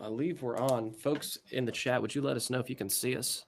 I believe we're on. Folks in the chat, would you let us know if you can see us?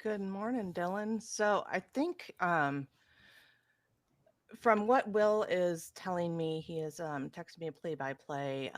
Good morning, Dylan. So I think from what Will is telling me, he has texted me a play-by-play.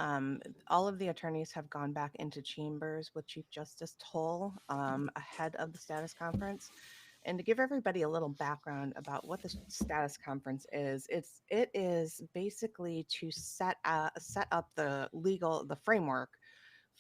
All of the attorneys have gone back into chambers with Chief Justice Toll ahead of the status conference. And to give everybody a little background about what the status conference is, it is basically to set up the framework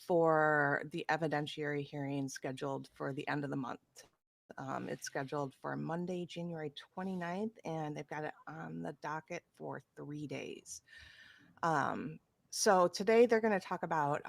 for the evidentiary hearing scheduled for the end of the month. It's scheduled for Monday, January 29th, and they've got it on the docket for 3 days. Um, so today they're going to talk about,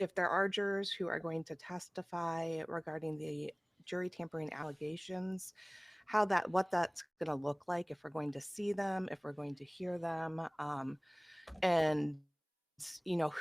if there are jurors who are going to testify regarding the jury tampering allegations, what that's going to look like, if we're going to see them, if we're going to hear them, and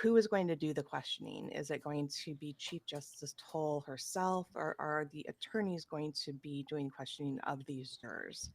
who is going to do the questioning. Is it going to be Chief Justice Toll herself, or are the attorneys going to be doing questioning of these jurors?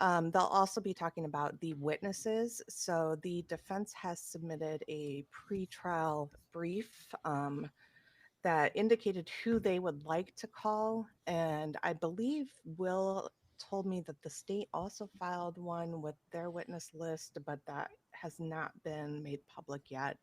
They'll also be talking about the witnesses. So the defense has submitted a pretrial brief that indicated who they would like to call. And I believe Will told me that the state also filed one with their witness list, but that has not been made public yet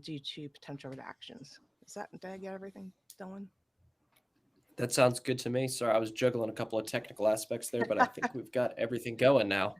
due to potential redactions. Did I get everything, Dylan? That sounds good to me. Sorry, I was juggling a couple of technical aspects there, but I think we've got everything going now.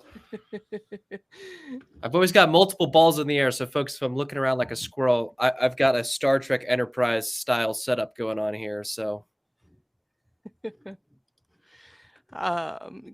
I've always got multiple balls in the air, so folks, if I'm looking around like a squirrel, I've got a Star Trek Enterprise style setup going on here. So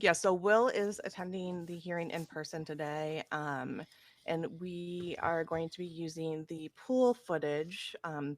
Yeah, so Will is attending the hearing in person today. And we are going to be using the pool footage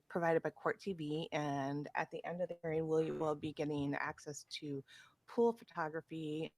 provided by Court TV. And at the end of the hearing, we will be getting access to pool photography.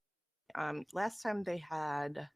Last time they had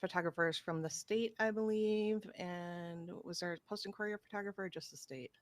photographers from the state, I believe. And was there a Post and Courier photographer or just the state?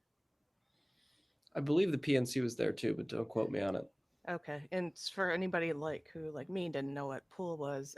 I believe the PNC was there too, but don't quote me on it. Okay, and for anybody like me didn't know what pool was,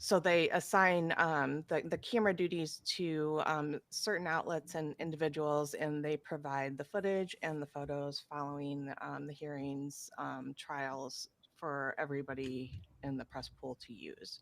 so they assign the camera duties to certain outlets and individuals, and they provide the footage and the photos following the hearings, trials for everybody in the press pool to use.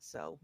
So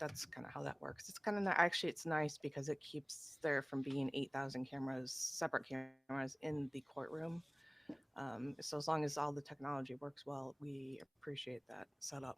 that's kind of how that works. It's kind of actually it's nice because it keeps there from being 8,000 cameras, separate cameras in the courtroom. So as long as all the technology works well, we appreciate that setup.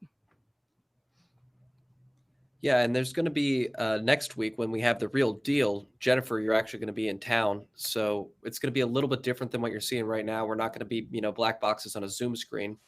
Yeah, and there's going to be next week when we have the real deal. Jennifer, you're actually going to be in town, so it's going to be a little bit different than what you're seeing right now. We're not going to be, black boxes on a Zoom screen.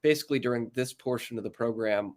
Basically, during this portion of the program,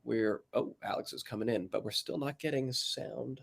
Alex is coming in, but we're still not getting sound.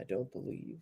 I don't believe.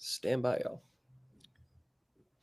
Stand by, y'all.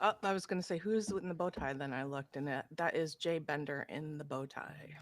Oh, I was going to say, who's in the bow tie? Then I looked, and that is Jay Bender in the bow tie.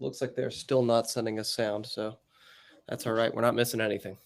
Looks like they're still not sending us sound, so that's all right. We're not missing anything.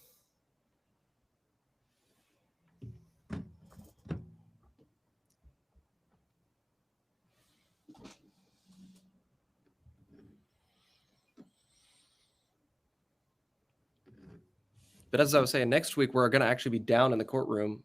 But as I was saying, next week we're going to actually be down in the courtroom.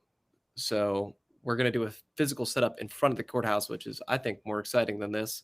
So we're going to do a physical setup in front of the courthouse, which is, I think, more exciting than this.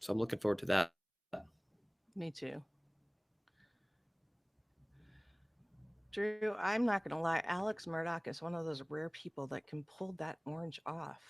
So I'm looking forward to that. Me too. Drew, I'm not going to lie. Alex Murdaugh is one of those rare people that can pull that orange off.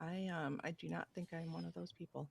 I do not think I'm one of those people.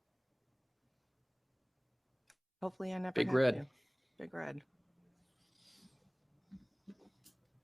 Hopefully, I never Big have Red. to. Big Red.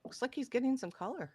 Looks like he's getting some color.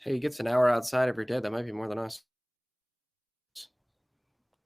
Hey, he gets an hour outside every day. That might be more than us.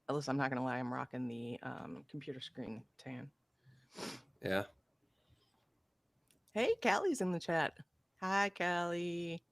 At least I'm not gonna lie, I'm rocking the computer screen tan. Yeah. Hey, Callie's in the chat. Hi, Callie.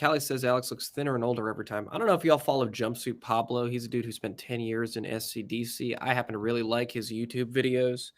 Callie says Alex looks thinner and older every time. I don't know if y'all follow Jumpsuit Pablo. He's a dude who spent 10 years in SCDC. I happen to really like his YouTube videos,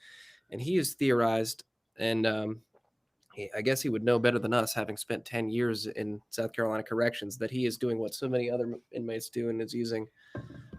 and he has theorized, and I guess he would know better than us, having spent 10 years in South Carolina corrections, that he is doing what so many other inmates do and is using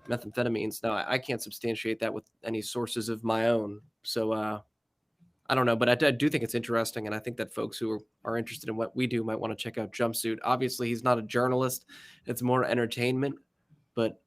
methamphetamines. Now, I can't substantiate that with any sources of my own. So, I don't know, but I do think it's interesting, and I think that folks who are interested in what we do might want to check out Jumpsuit. Obviously, he's not a journalist; it's more entertainment. But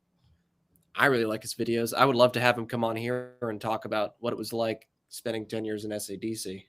I really like his videos. I would love to have him come on here and talk about what it was like spending 10 years in SADC.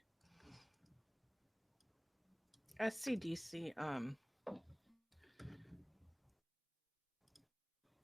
SCDC,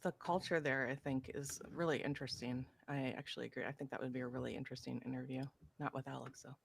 the culture there, I think, is really interesting. I actually agree. I think that would be a really interesting interview. Not with Alex, though.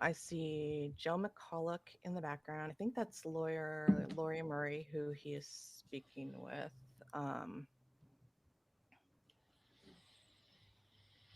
I see Joe McCulloch in the background. I think that's lawyer Lori Murray, who he is speaking with. Um,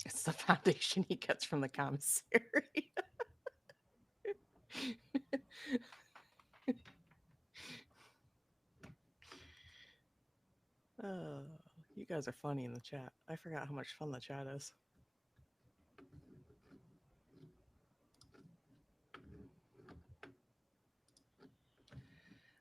it's the foundation he gets from the commissary. Oh, you guys are funny in the chat. I forgot how much fun the chat is.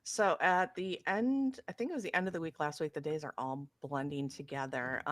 So at the end, I think it was the end of the week last week, the days are all blending together.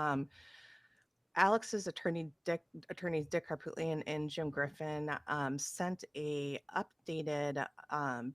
Alex's attorneys Dick Harpootlian and Jim Griffin sent a updated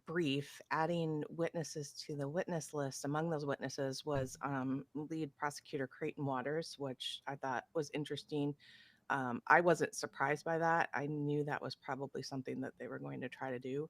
brief adding witnesses to the witness list. Among those witnesses was lead prosecutor Creighton Waters, which I thought was interesting. I wasn't surprised by that. I knew that was probably something that they were going to try to do.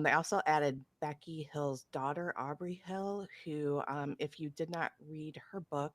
They also added Becky Hill's daughter, Aubrey Hill, who, if you did not read her book,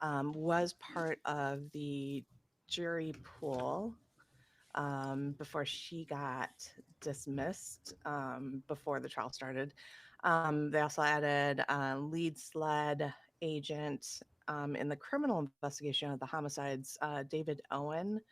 was part of the jury pool before she got dismissed before the trial started. They also added lead sled agent in the criminal investigation of the homicides, David Owen,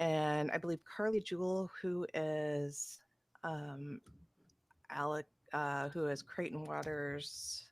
and I believe Carly Jewell, um, Alec, who is Creighton Waters'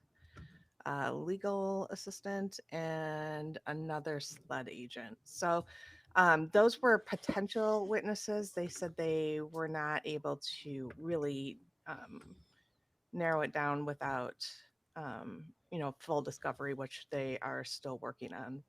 legal assistant, and another sled agent. So those were potential witnesses. They said they were not able to really narrow it down without, full discovery, which they are still working on.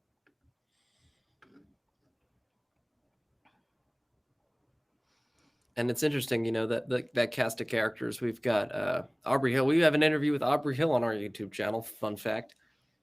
And it's interesting, that cast of characters. We've got Aubrey Hill. We have an interview with Aubrey Hill on our YouTube channel. Fun fact.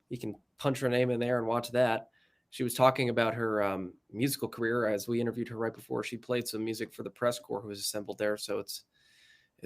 You can punch her name in there and watch that. She was talking about her musical career as we interviewed her right before. She played some music for the press corps who was assembled there. So it's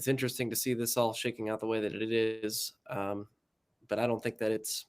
interesting to see this all shaking out the way that it is. But I don't think that it's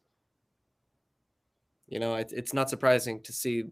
not surprising to see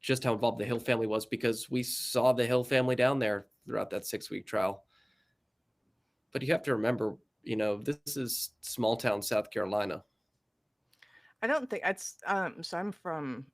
just how involved the Hill family was, because we saw the Hill family down there throughout that 6-week trial. But you have to remember, this is small town South Carolina. I don't think it's so I'm from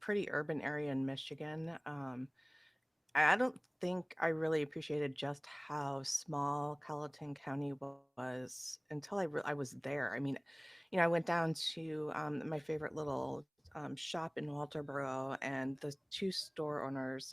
pretty urban area in Michigan. I don't think I really appreciated just how small Colleton County was until I was there. I mean, I went down to my favorite little shop in Walterboro, and the two store owners,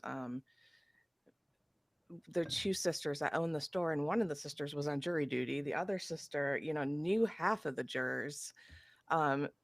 they're two sisters that own the store, and one of the sisters was on jury duty. The other sister, knew half of the jurors.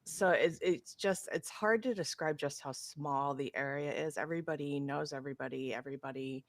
So it's hard to describe just how small the area is. Everybody knows everybody. Everybody,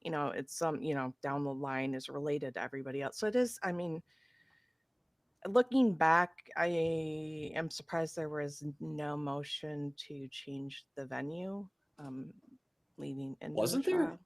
it's down the line is related to everybody else. So it is. I mean, looking back, I am surprised there was no motion to change the venue leading into the Wasn't there? trial.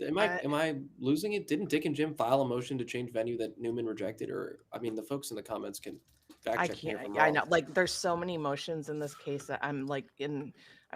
Am I Uh, am I losing it? Didn't Dick and Jim file a motion to change venue that Newman rejected? Or I mean, the folks in the comments can fact I check me can't. if I'm I wrong. know. Like, there's so many motions in this case that I'm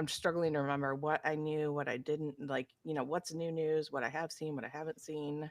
struggling to remember what I knew, what I didn't. Like, what's new news, what I have seen, what I haven't seen.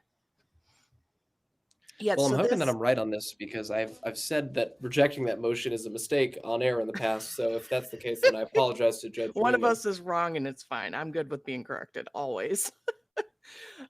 Yeah, Well, I'm so hoping that this I'm right on this because I've said that rejecting that motion is a mistake on air in the past. So if that's the case, then I apologize to Judge one of Newman. us is wrong and it's fine. I'm good with being corrected always.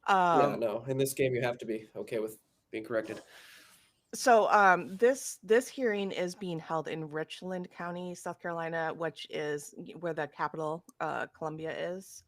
Yeah, um no, in this game you have to be okay with being corrected. so this hearing is being held in Richland County, South Carolina, which is where the capital Columbia is.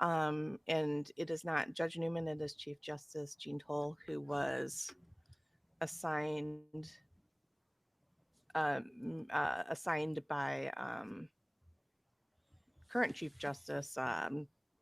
And it is not Judge Newman, it is Chief Justice Jean Toll who was assigned assigned by current Chief Justice.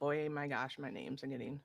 Boy, my gosh, my names are getting.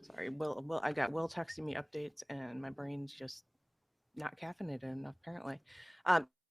Sorry, Will. I got Will texting me updates, and my brain's just not caffeinated enough, apparently.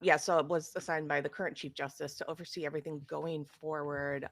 Yeah, so it was assigned by the current Chief Justice to oversee everything going forward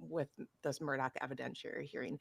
with this Murdaugh evidentiary hearing.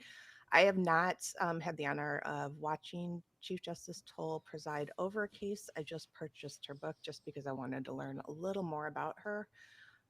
I have not had the honor of watching Chief Justice Toll preside over a case. I just purchased her book just because I wanted to learn a little more about her.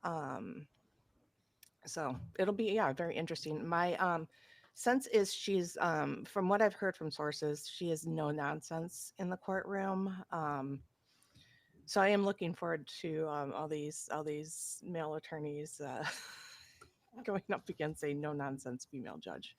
Um, so it'll be, yeah, very interesting. My sense is she's from what I've heard from sources, she is no nonsense in the courtroom. So I am looking forward to all these male attorneys going up against a no nonsense female judge.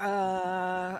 I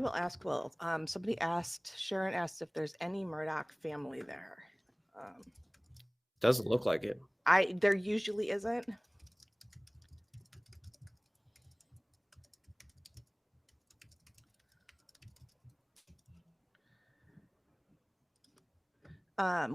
will ask Will. Somebody asked, Sharon asked if there's any Murdaugh family there. Um, Doesn't look like it. there usually isn't.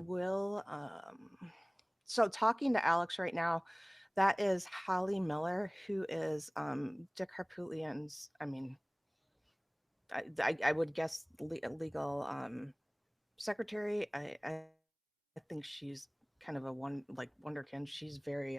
Will so talking to Alex right now, that is Holly Miller, who is Dick Harpootlian's, I mean, I would guess legal secretary. I think she's kind of a wonderkin. She's very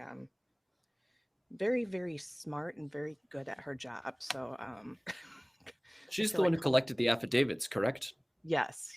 smart and very good at her job. So I She's feel the one like who collected the affidavits, correct? yes.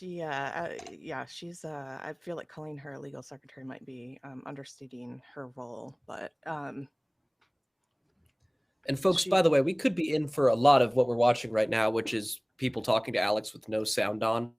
Yeah, she's I feel like calling her a legal secretary might be understating her role, but And folks, by she the way, we could be in for a lot of what we're watching right now, which is people talking to Alex with no sound on,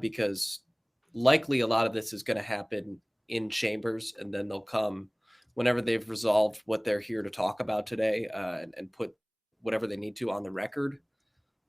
because likely a lot of this is going to happen in chambers, and then they'll come whenever they've resolved what they're here to talk about today, and put whatever they need to on the record.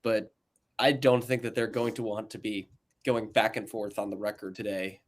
But I don't think that they're going to want to be going back and forth on the record today.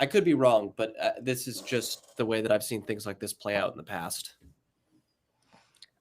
I could be wrong, but this is just the way that I've seen things like this play out in the past.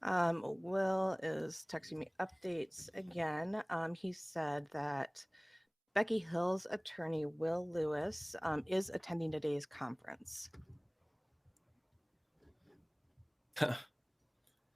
Will is texting me updates again. He said that Becky Hill's attorney Will Lewis is attending today's conference.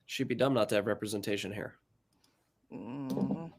She'd be dumb not to have representation here. Mhm.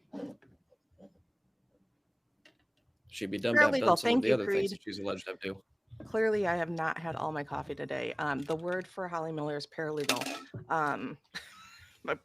She'd be dumb to have done Paralegal, some of thank the you, other things Creed. that she's alleged to do. Clearly, I have not had all my coffee today. The word for Holly Miller is paralegal. Um,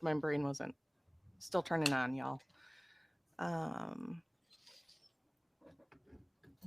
my brain wasn't still turning on, y'all. Um,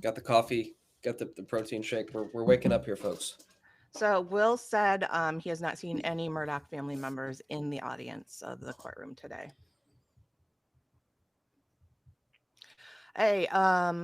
Got the coffee, got the protein shake. We're waking up here, folks. so Will said he has not seen any Murdaugh family members in the audience of the courtroom today. Hey,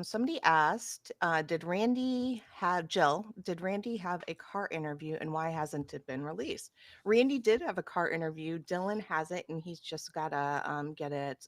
somebody asked, did Randy have Jill? Did Randy have a car interview, and why hasn't it been released? Randy did have a car interview. Dylan has it, and he's just gotta get it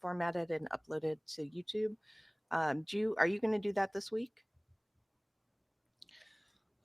formatted and uploaded to YouTube. Are you going to do that this week?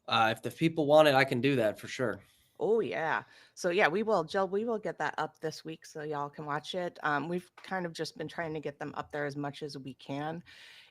If the people want it, I can do that for sure. Oh yeah. So yeah, we will, Jill. We will get that up this week so y'all can watch it. We've kind of just been trying to get them up there as much as we can.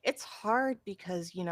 It's hard because in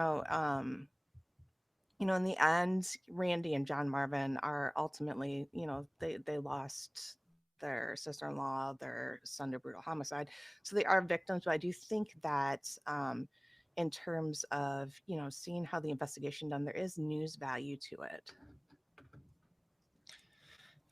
the end, Randy and John Marvin are ultimately, they lost their sister-in-law, their son to brutal homicide. So they are victims, but I do think that in terms of, seeing how the investigation done, there is news value to it.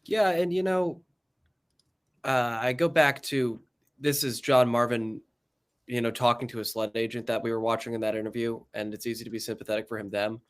Yeah, and I go back to this is John Marvin talking to a sled agent that we were watching in that interview, and it's easy to be sympathetic for them.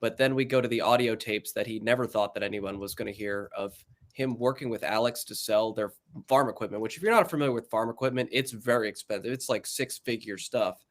But then we go to the audio tapes that he never thought that anyone was going to hear of him working with Alex to sell their farm equipment, which if you're not familiar with farm equipment, it's very expensive. It's like 6-figure stuff.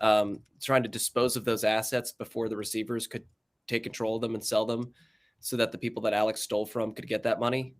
Trying to dispose of those assets before the receivers could take control of them and sell them so that the people that Alex stole from could get that money.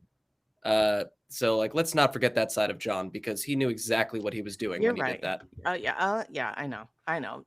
So like, let's not forget that side of John, because he knew exactly what he was doing You're when he did right. that. Yeah, I know.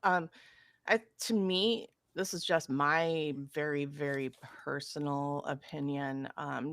To me, this is just my very, very personal opinion.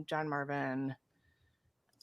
John Marvin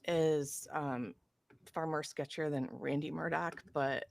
is far more sketchier than Randy Murdaugh, but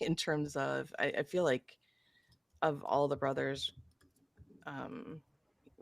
in terms of, I feel like of all the brothers, um,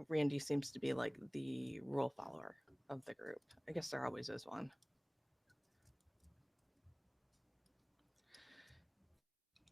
Randy seems to be like the rule follower of the group. I guess there always is one.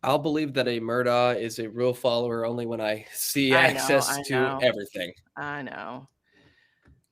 I'll believe that a Murdaugh is a rule follower only when I see I know, access I to know, everything. I know.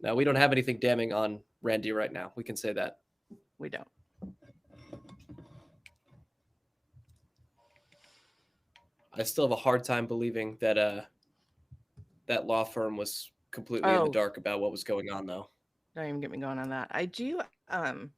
Now, we don't have anything damning on Randy right now. We can say that. We don't. I still have a hard time believing that that law firm was completely in the Oh, dark about what was going on, though. don't even get me going on that. I do have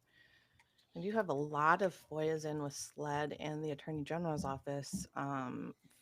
a lot of FOIAs in with SLED and the Attorney General's office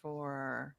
for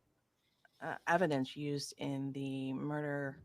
evidence used in the murder,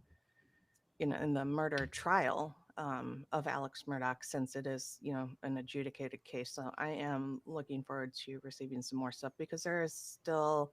in the murder trial of Alex Murdaugh, since it is, an adjudicated case. So I am looking forward to receiving some more stuff, because there is still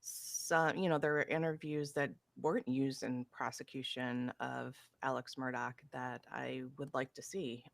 some, there were interviews that weren't used in prosecution of Alex Murdaugh that I would like to see.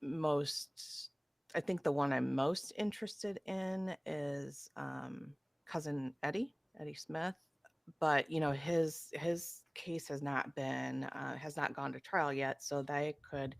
Most, I think the one I'm most interested in is cousin Eddie Smith. But his case has not gone to trial yet, so they could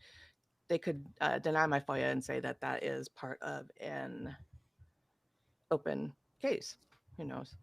deny my FOIA and say that that is part of an open case. Who knows?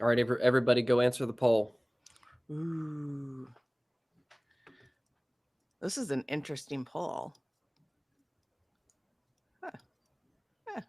All right, everybody go answer the poll. Ooh, this is an interesting poll. Huh. Huh.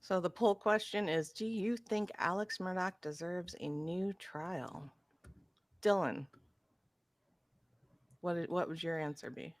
So the poll question is: do you think Alex Murdaugh deserves a new trial? Dylan, what would your answer be?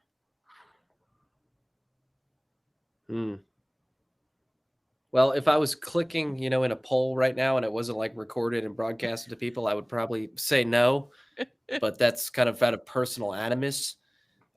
Well, if I was clicking, in a poll right now and it wasn't like recorded and broadcasted to people, I would probably say no. But that's kind of out of personal animus.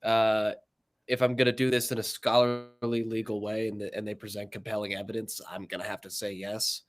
If I'm going to do this in a scholarly, legal way and they present compelling evidence, I'm going to have to say yes.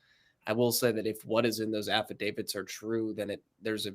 I will say that if what is in those affidavits are true, then there's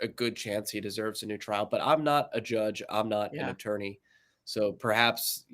a good chance he deserves a new trial. But I'm not a judge. I'm not an Yeah. attorney. So perhaps,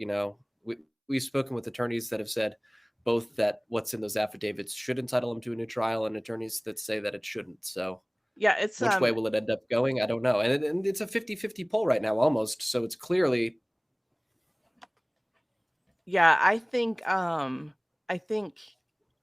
we've spoken with attorneys that have said both that what's in those affidavits should entitle him to a new trial, and attorneys that say that it shouldn't. So Yeah, it's which way will it end up going? I don't know. And it's a 50-50 poll right now almost. So it's clearly. Yeah, I think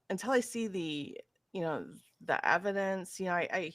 until I see the evidence, I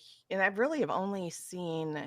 really have only seen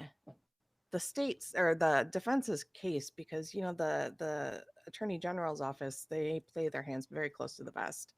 the state's or the defense's case, because the attorney general's office, they play their hands very close to the vest.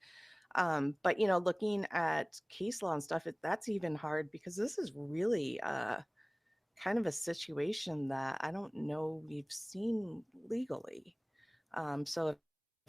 But looking at case law and stuff, that's even hard, because this is really kind of a situation that I don't know we've seen legally. So if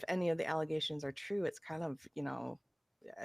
any of the allegations are true, it's kind of,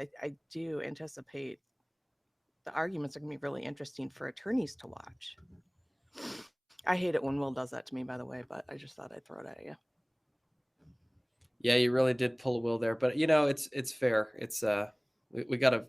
I do anticipate the arguments are going to be really interesting for attorneys to watch. I hate it when Will does that to me, by the way, but I just thought I'd throw it at you. Yeah, you really did pull a Will there, but it's fair. It's we gotta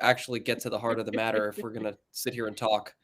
actually get to the heart of the matter if we're gonna sit here and talk.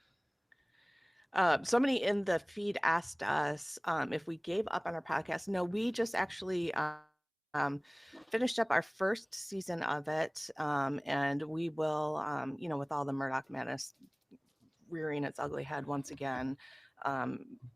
Somebody in the feed asked us if we gave up on our podcast. No, we just actually finished up our first season of it, and we will, with all the Murdaugh madness rearing its ugly head once again,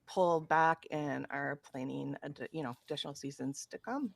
pull back and are planning, additional seasons to come.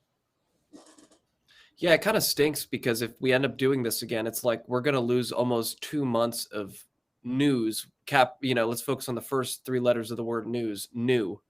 Yeah, it kind of stinks because if we end up doing this again, it's like we're going to lose almost 2 months of news. Let's focus on the first three letters of the word news. New.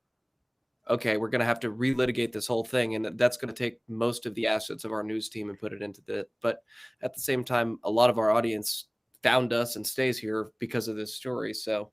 Okay, we're going to have to relitigate this whole thing, and that's going to take most of the assets of our news team and put it into the. But at the same time, a lot of our audience found us and stays here because of this story. So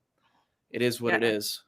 it is what it Yeah, is.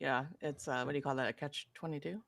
yeah. It's what do you call that? A catch-22.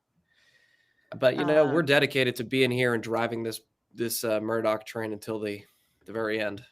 But we're Um, dedicated to being here and driving this Murdaugh train until the very end.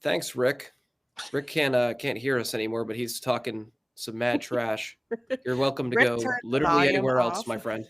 Thanks, Rick. Rick can't hear us anymore, but he's talking some mad trash. You're welcome to Rick go turned the literally volume anywhere else, off my friend.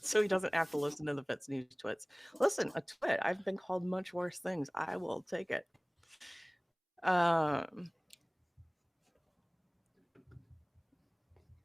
so he doesn't have to listen to the FITSNews twits. Listen, a twit. I've been called much worse things. I will take it. Um,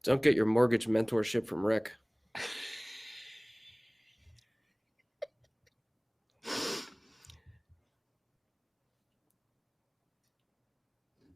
Don't get your mortgage mentorship from Rick.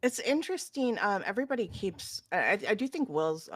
it's interesting. Everybody keeps. I do think Will's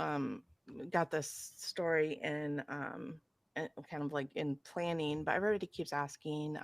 got this story in kind of like in planning, but everybody keeps asking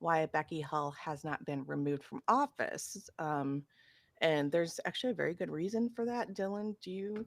why Becky Hull has not been removed from office. And there's actually a very good reason for that. Dylan, do you?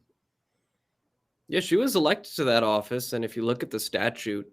Yeah, she was elected to that office, and if you look at the statute,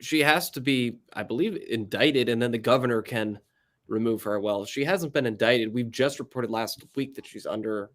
she has to be, I believe, indicted, and then the governor can remove her. Well, she hasn't been indicted. We've just reported last week that she's under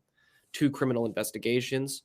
2 criminal investigations.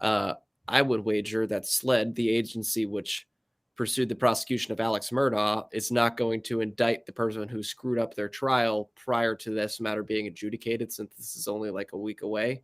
Uh, I would wager that SLED, the agency which pursued the prosecution of Alex Murdaugh, is not going to indict the person who screwed up their trial prior to this matter being adjudicated, since this is only like a week away.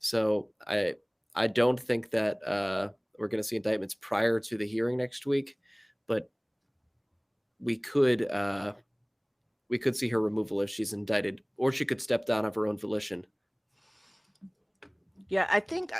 So I don't think that we're going to see indictments prior to the hearing next week, but we could see her removal if she's indicted, or she could step down of her own volition. Yeah, I think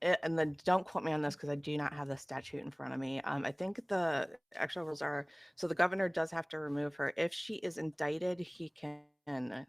and then don't quote me on this because I do not have the statute in front of me. I think the actual rules are so the governor does have to remove her. If she is indicted, he can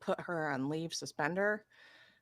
put her on leave, suspend her.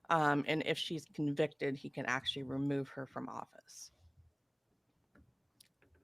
And if she's convicted, he can actually remove her from office.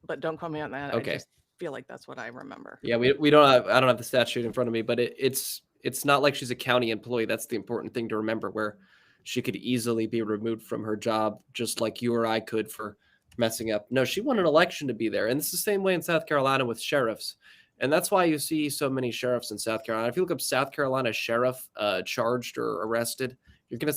But don't quote me on that. I Okay. just feel like that's what I remember. Yeah, we don't have I don't have the statute in front of me, but it's not like she's a county employee. That's the important thing to remember, where she could easily be removed from her job, just like you or I could for messing up. No, she won an election to be there, and it's the same way in South Carolina with sheriffs, and that's why you see so many sheriffs in South Carolina. If you look up South Carolina sheriff charged or arrested, you're going to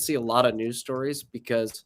see a lot of news stories because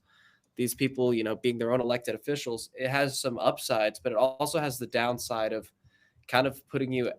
these people, being their own elected officials, it has some upsides, but it also has the downside of kind of putting you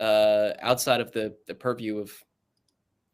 outside of the purview of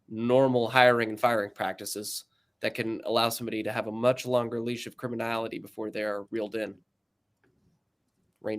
normal hiring and firing practices that can allow somebody to have a much longer leash of criminality before they are reined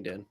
in.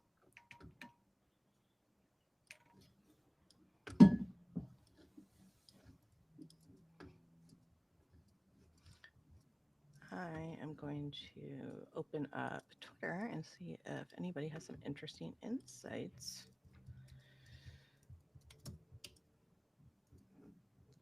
I am going to open up Twitter and see if anybody has some interesting insights.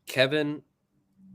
Kevin,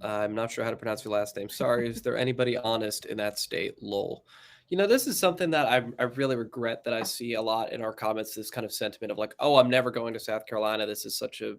I'm not sure how to pronounce your last name. Sorry. Is there anybody honest in that state? Lol. This is something that I really regret that I see a lot in our comments, this kind of sentiment of like, oh, I'm never going to South Carolina. This is such a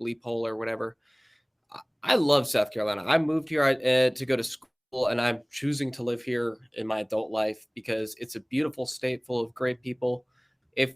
bleep hole or whatever. I love South Carolina. I moved here to go to school, and I'm choosing to live here in my adult life because it's a beautiful state full of great people. If,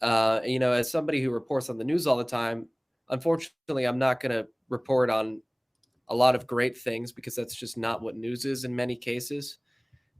as somebody who reports on the news all the time, unfortunately, I'm not going to report on a lot of great things because that's just not what news is in many cases.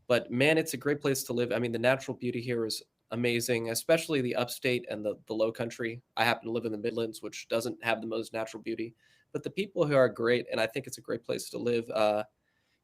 But man, it's a great place to live. I mean, the natural beauty here is amazing, especially the upstate and the low country. I happen to live in the Midlands, which doesn't have the most natural beauty, but the people here are great, and I think it's a great place to live.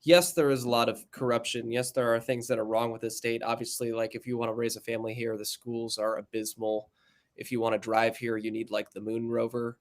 yes, there is a lot of corruption. Yes, there are things that are wrong with this state. Obviously, like if you want to raise a family here, the schools are abysmal. If you want to drive here, you need like the moon rover.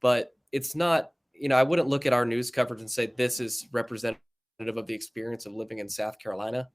But it's not, I wouldn't look at our news coverage and say this is representative of the experience of living in South Carolina,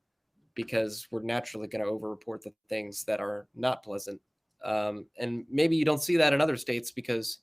because we're naturally going to overreport the things that are not pleasant. And maybe you don't see that in other states because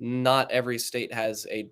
not every state has a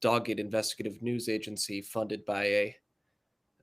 dogged investigative news agency funded by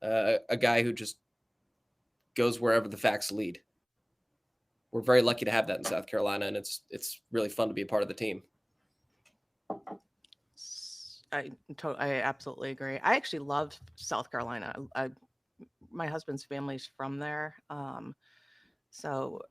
a guy who just goes wherever the facts lead. We're very lucky to have that in South Carolina, and it's really fun to be a part of the team. I absolutely agree. I actually love South Carolina. My husband's family's from there. So,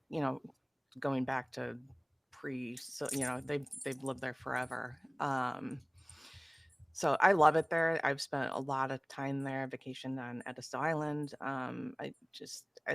going back to so, they've lived there forever. So I love it there. I've spent a lot of time there, vacation on Edisto Island. I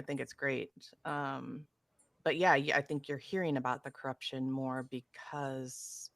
think it's great. But yeah, I think you're hearing about the corruption more because,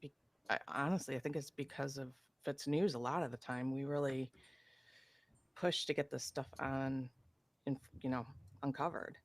be, honestly, I think it's because of FITSNews a lot of the time. We really push to get this stuff in, uncovered.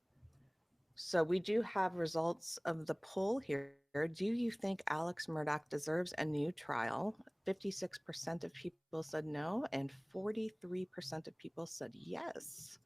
So we do have results of the poll here. Do you think Alex Murdaugh deserves a new trial? 56% of people said no, and 43% of people said yes.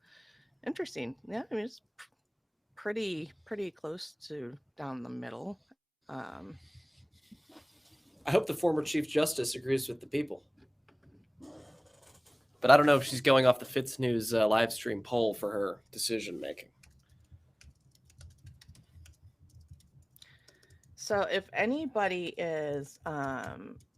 Interesting. Yeah, I mean, it's pretty close to down the middle. I hope the former Chief Justice agrees with the people. But I don't know if she's going off the FITSNews live stream poll for her decision making. So if anybody is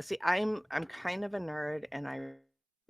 see, I'm kind of a nerd and I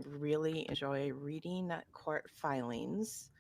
really enjoy reading court filings.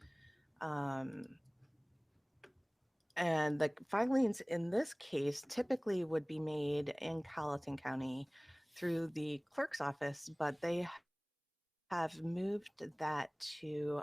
Um and the filings in this case typically would be made in Colleton County through the clerk's office, but they have moved that to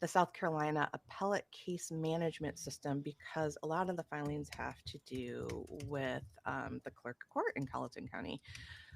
the South Carolina appellate case management system because a lot of the filings have to do with the clerk of court in Colleton County.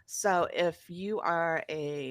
So if you are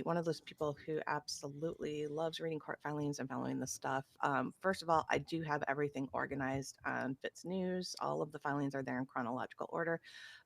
one of those people who absolutely loves reading court filings and following this stuff, first of all, I do have everything organized on FITSNews. All of the filings are there in chronological order,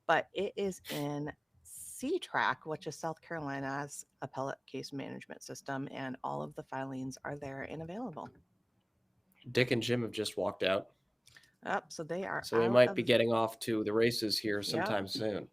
but it is in C-Track, which is South Carolina's appellate case management system, and all of the filings are there and available. Dick and Jim have just walked out, Up, so they are so we out might of. be getting off to the races here Yep. sometime soon.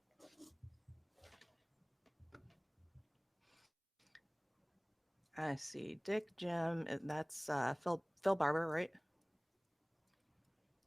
I see. Dick, Jim. That's Phil Barber, right?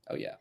Oh yeah.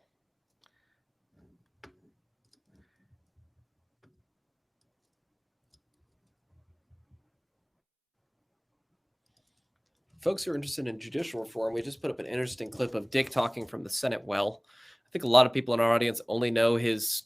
Folks who are interested in judicial reform, we just put up an interesting clip of Dick talking from the Senate well. I think a lot of people in our audience only know his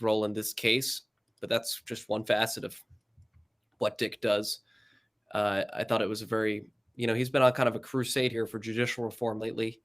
role in this case, but that's just one facet of what Dick does. I thought it was a very, he's been on kind of a crusade here for judicial reform lately.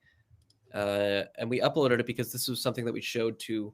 And we uploaded it because this was something that we showed to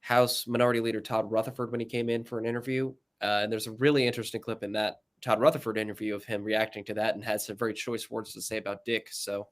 House Minority Leader Todd Rutherford when he came in for an interview. And there's a really interesting clip in that Todd Rutherford interview of him reacting to that and has some very choice words to say about Dick. So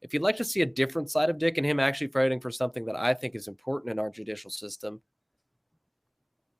if you'd like to see a different side of Dick and him actually fighting for something that I think is important in our judicial system,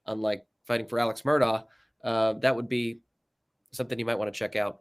unlike fighting for Alex Murdaugh, that would be something you might want to check out.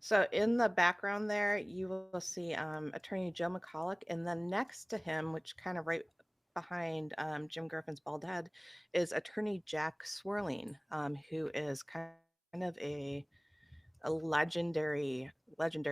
So in the background there, you will see Attorney Joe McCulloch, and then next to him, which kind of right behind Jim Griffin's bald head, is Attorney Jack Swirling, who is kind of a legendary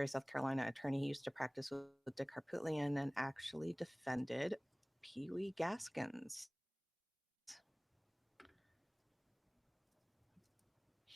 South Carolina attorney. He used to practice with Dick Harpootlian and actually defended Pee Wee Gaskins.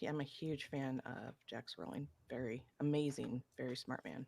I'm a huge fan of Jack Swirling. Very amazing, very smart man.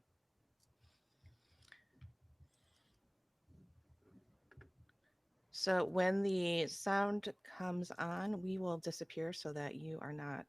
So when the sound comes on, we will disappear so that you are not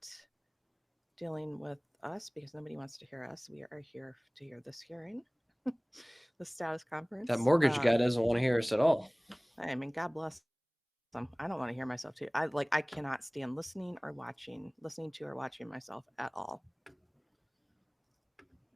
dealing with us because nobody wants to hear us. We are here to hear this hearing, the status That conference. mortgage guy doesn't want to hear us at all. I mean, God bless him. I don't want to hear myself too. I cannot stand listening to or watching myself at all.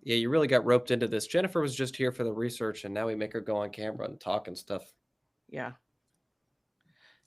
Yeah, you really got roped into this. Jennifer was just here for the research, and now we make her go on camera and talk and stuff. Yeah.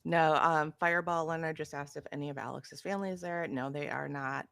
No, Fireball Leonard just asked if any of Alex's family is there. No, they are not.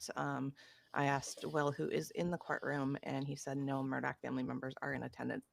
I asked Will, who is in the courtroom, and he said no Murdaugh family members are in attendance.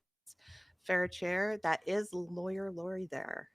Fair Chair, that is lawyer Lori there.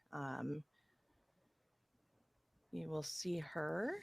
You will see her.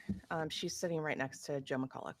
She's sitting right next to Joe McCulloch.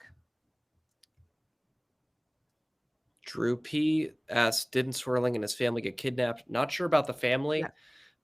Drew P asked, didn't Swirling and his family get kidnapped? Not sure about the family,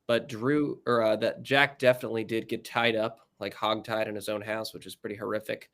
but that Jack definitely did get tied up, like hogtied in his own house, which is pretty horrific.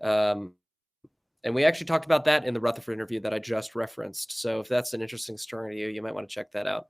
And we actually talked about that in the Rutherford interview that I just referenced. So if that's an interesting story to you, you might want to check that out.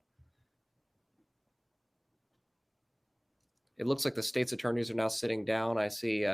It looks like the state's attorneys are now sitting down. I see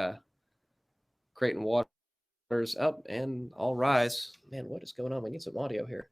Creighton Waters up and all rise. Man, what is going on? We need some audio here.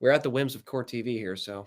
We're at the whims of Court TV here, so.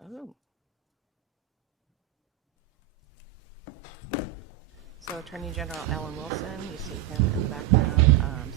Oh. So Attorney General Alan Wilson, you see him in the background.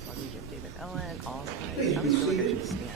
Sluggy Jim David Ellen, all guys. I was really good to stand.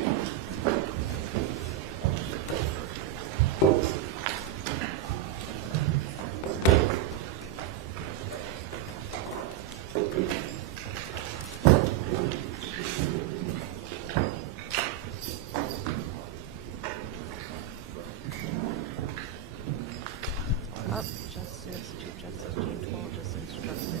Chief Justice James Cole just instructed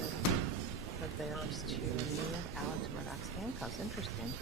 that there's to remove Alex Murdaugh's handcuffs. Interesting.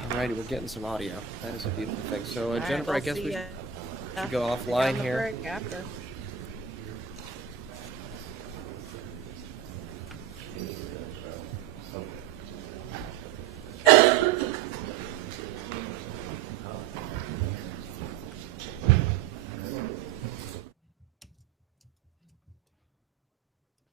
All righty, we're getting some audio. That is a beautiful thing. So, Jennifer, right, I guess we should go offline here. After.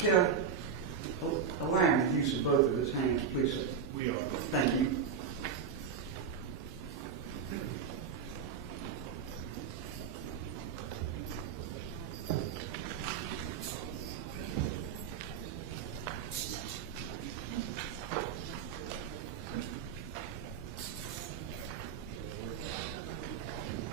Kelly, allow him to use of both of his hands, please, sir. We are. Thank you.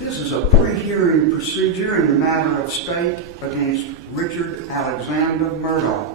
This is a pre-hearing procedure in the matter of state against Richard Alexander Murdaugh.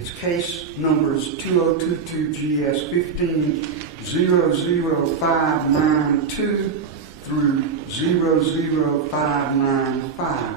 It's case numbers 2022 GS 1500592 through 00595.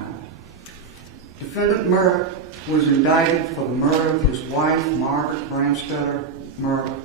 Defendant Murdaugh was indicted for the murder of his wife, Margaret Branstetter Murdaugh,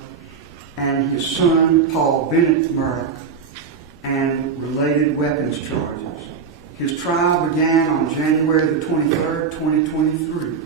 and his son, Paul Bennett Murdaugh, and related weapons charges. His trial began on January the 23rd, 2023.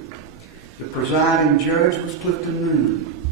The presiding judge was Clifton Newman.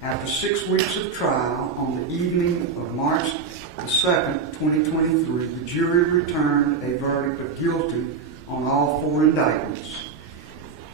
After 6 weeks of trial, on the evening of March the 2nd, 2023, the jury returned a verdict of guilty on all 4 indictments,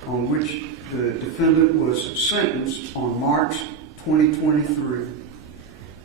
on which the defendant was sentenced on March 2023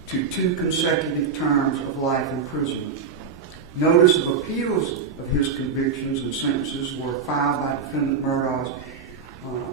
to 2 consecutive terms of life imprisonment. Notice of appeals of his convictions and sentences were filed by Defendant Murdaugh's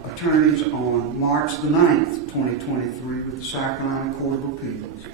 attorneys on March the 9th, 2023 with the South Carolina Court of Appeals.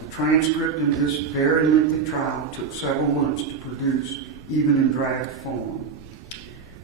The transcript in this very lengthy trial took several months to produce, even in draft form.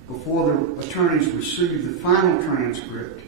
Before the attorneys received the final transcript,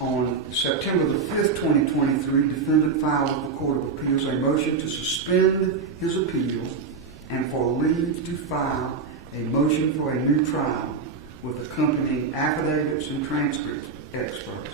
on September the 5th, 2023, defendant filed with the Court of Appeals a motion to suspend his appeal and for leave to file a motion for a new trial with accompanying affidavits and transcript experts.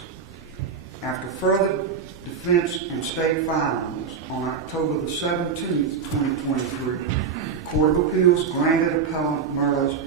After further defense and state filings on October the 17th, 2023, the Court of Appeals granted appellant Murdaugh's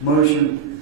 motion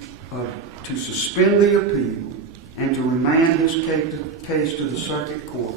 to suspend the appeal and to remand his case to the circuit court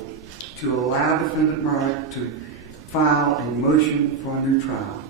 to allow defendant Murdaugh to file a motion for a new trial.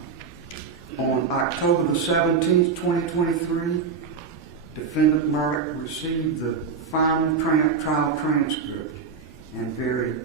On October the 17th, 2023, defendant Murdaugh received the final trial transcript and very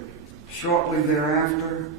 shortly thereafter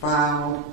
filed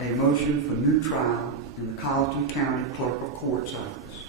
a motion for new trial in the Colleton County Clerk of Court's office.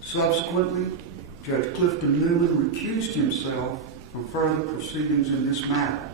Subsequently, Judge Clifton Newman recused himself from further proceedings in this matter.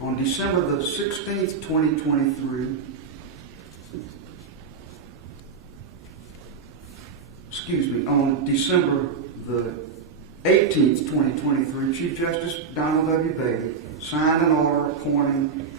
On December the 16th, 2023, on December the 18th, 2023, Chief Justice Donald W. Bailey signed an order appointing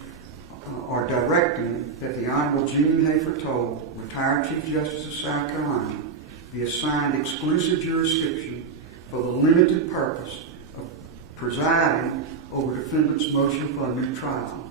or directing that the Honorable Jean Hayford Toll, retired Chief Justice of South Carolina, be assigned exclusive jurisdiction for the limited purpose of presiding over defendant's motion for a new trial.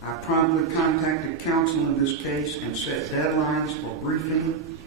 I promptly contacted counsel in this case and set deadlines for briefing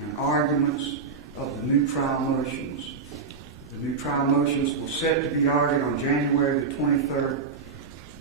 and arguments of the new trial motions. The new trial motions were set to be argued on January the 23rd,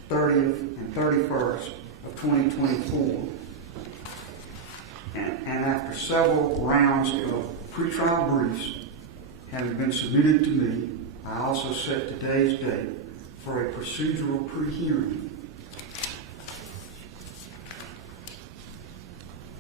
30th, and 31st of 2024. And after several rounds of pretrial briefs having been submitted to me, I also set today's date for a procedural pre-hearing.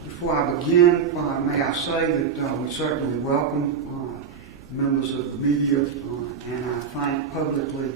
Before I begin, may I say that we certainly welcome members of the media, and I thank publicly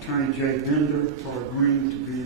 Attorney Jay Bender for agreeing to be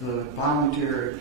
the voluntary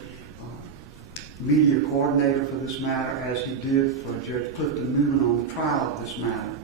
media coordinator for this matter, as he did for Judge Clifton Newman on the trial of this matter.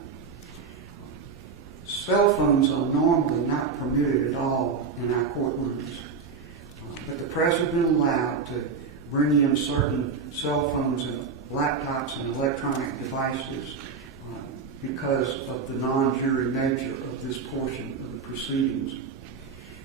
Cell phones are normally not permitted at all in our courtrooms, but the press has been allowed to bring in certain cell phones and laptops and electronic devices because of the non-jury nature of this portion of the proceedings.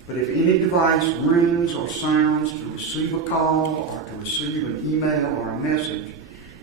But if any device rings or sounds to receive a call or to receive an email or a message,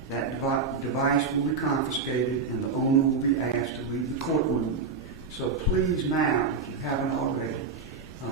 that device will be confiscated and the owner will be asked to leave the courtroom. So please now, if you haven't already,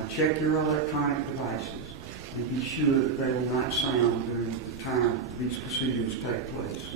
check your electronic devices and be sure that they will not sound during the time these proceedings take place.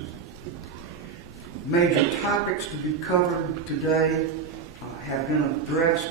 Major topics to be covered today have been addressed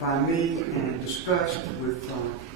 by me and discussed with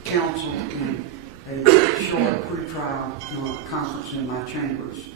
counsel in a short pretrial conference in my chambers.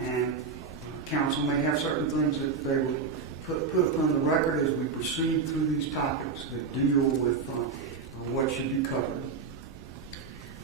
And counsel may have certain things that they will put upon the record as we proceed through these topics that deal with what should be covered.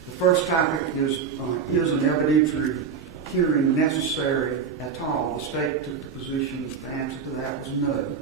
The first topic is an evidentiary hearing necessary at all? The state took the position that the answer to that was no.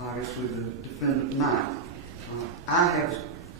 Obviously, the defendant not. I have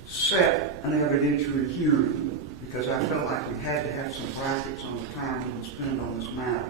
set an evidentiary hearing because I felt like we had to have some brackets on the time we would spend on this matter.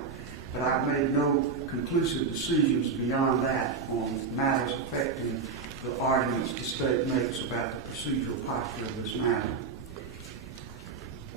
But I've made no conclusive decisions beyond that on matters affecting the arguments the state makes about the procedural posture of this matter.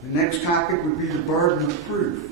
The next topic would be the burden of proof.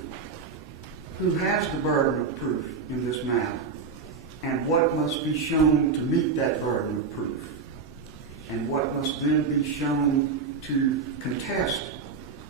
Who has the burden of proof in this matter? And what must be shown to meet that burden of proof? And what must then be shown to contest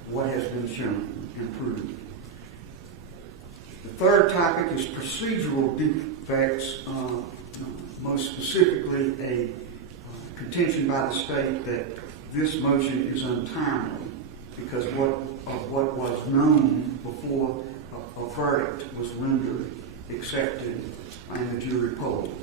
what has been shown and proved? The third topic is procedural defects, most specifically a contention by the state that this motion is untimely because of what was known before a verdict was rendered accepted in the jury poll.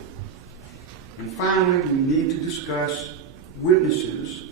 And finally, we need to discuss witnesses,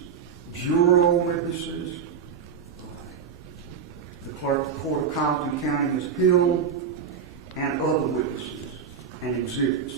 juror witnesses, the clerk of the court of Charleston County, Ms. Hill, and other witnesses and exhibits.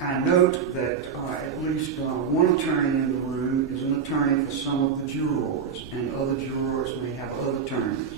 I note that at least one attorney in the room is an attorney for some of the jurors, and other jurors may have other attorneys.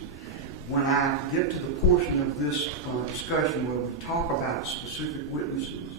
When I get to the portion of this discussion where we talk about specific witnesses,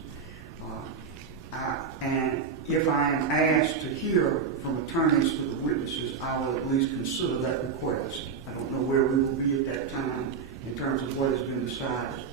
and if I am asked to hear from attorneys for the witnesses, I will at least consider that request. I don't know where we will be at that time in terms of what has been decided,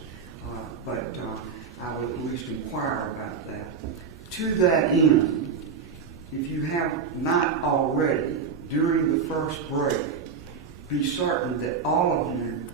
but I will at least inquire about that. To that end, if you have not already, during the first break, be certain that all of you,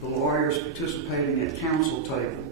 the lawyers participating at council table,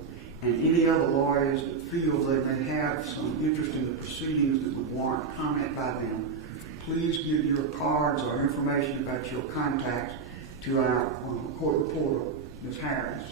and any other lawyers that feel they may have some interest in the proceedings that would warrant comment by them, please give your cards or information about your contacts to our court reporter, Ms. Harris.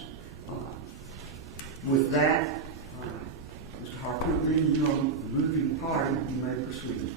With that, Mr. Harper, being your moving party, you may proceed.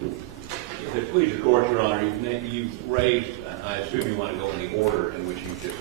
If it please the court, Your Honor, you've raised, I assume you want to go in the order in which you just...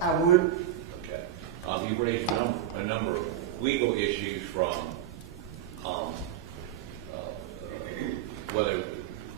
I would. Okay. You've raised a number of legal issues from whether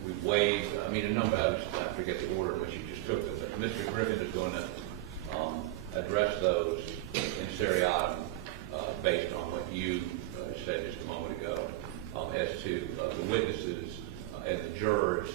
we've waived, a number, I forget the order in which you just took them, but Mr. Griffin is going to address those in seriatim based on what you said just a moment ago as to the witnesses and the jurors.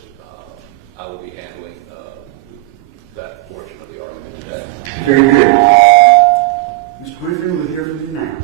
I will be handling that portion of the argument today. Very good. Mr. Greenville, we'll hear from you now.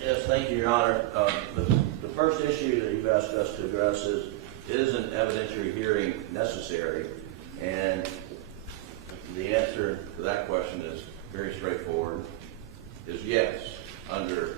Yes, thank you, Your Honor. The first issue that you've asked us to address is an evidentiary hearing necessary? And the answer to that question is very straightforward, is yes, under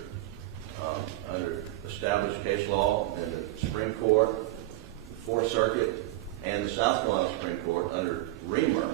established case law in the Supreme Court, the Fourth Circuit, and the South Carolina Supreme Court under Reamer.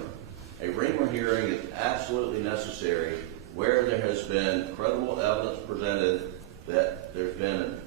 A Reamer hearing is absolutely necessary where there has been credible evidence presented that there's been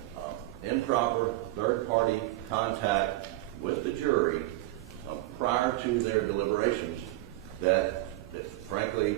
improper third-party contact with the jury prior to their deliberations that frankly,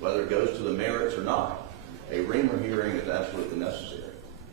whether it goes to the merits or not, a Reamer hearing is absolutely necessary.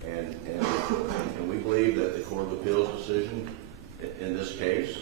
And we believe that the Court of Appeals decision in this case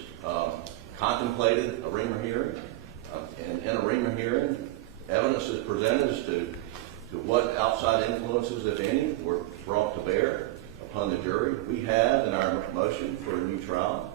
contemplated a Reamer hearing. And in a Reamer hearing, evidence is presented as to what outside influences, if any, were brought to bear upon the jury. We have, in our motion for a new trial,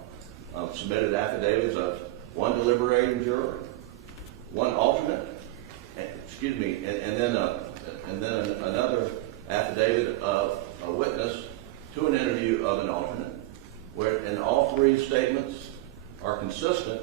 submitted affidavits of one deliberating juror, one alternate, and then another affidavit of a witness to an interview of an alternate, and all three statements are consistent,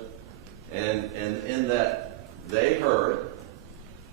and in that they heard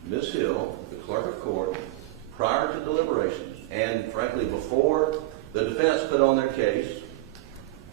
Ms. Hill, the clerk of court, prior to deliberations, and frankly before the defense put on their case.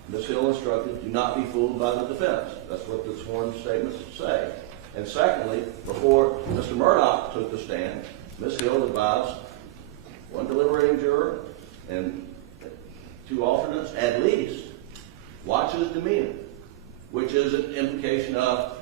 Ms. Hill instructed, do not be fooled by the defense. That's what the sworn statements say. And secondly, before Mr. Murdaugh took the stand, Ms. Hill advised one deliberating juror and two alternates, at least, watch his demeanor, which is an implication of,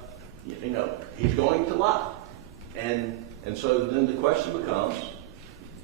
he's going to lie. And so then the question becomes,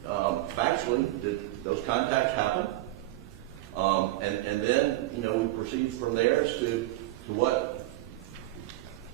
factually, did those contacts happen? And then, we proceed from there as to what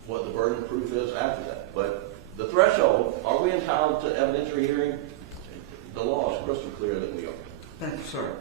the burden of proof is after that. But the threshold, are we entitled to evidentiary hearing? The law is crystal clear that we are. Thank you, sir.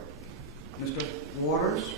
Mr. Waters,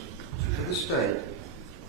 to the state.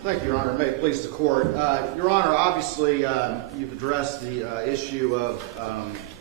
Thank you, Your Honor. May it please the court. Your Honor, obviously you've addressed the issue of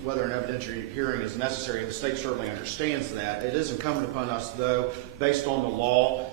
whether an evidentiary hearing is necessary. The state certainly understands that. It is incumbent upon us, though, based on the law,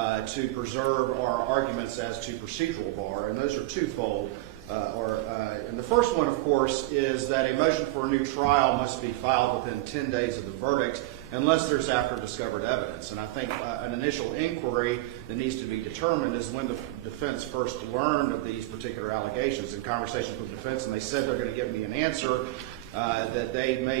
to preserve our arguments as to procedural bar, and those are twofold. And the first one, of course, is that a motion for a new trial must be filed within 10 days of the verdict. unless there's after discovered evidence. And I think an initial inquiry that needs to be determined is when the defense first learned of these particular allegations. In conversations with the defense, and they said they're going to give me an answer, that they may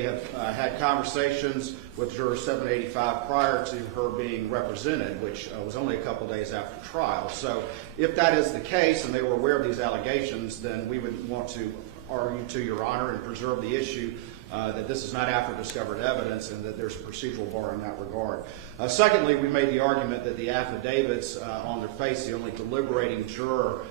have had conversations with juror 785 prior to her being represented, which was only a couple days after trial. So if that is the case and they were aware of these allegations, then we would want to argue to Your Honor and preserve the issue that this is not after discovered evidence and that there's a procedural bar in that regard. Secondly, we made the argument that the affidavits on their face, the only deliberating juror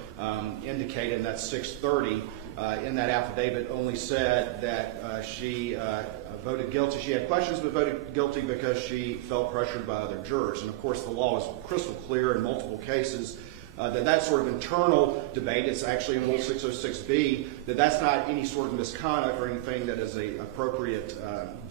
indicated, and that's 630, in that affidavit only said that she voted guilty. She had questions but voted guilty because she felt pressured by other jurors. And of course the law is crystal clear in multiple cases that sort of internal debate, it's actually in Rule 606B, that's not any sort of misconduct or anything that is an appropriate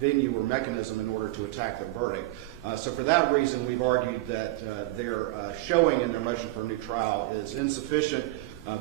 venue or mechanism in order to attack the verdict. So for that reason, we've argued that their showing in their motion for a new trial is insufficient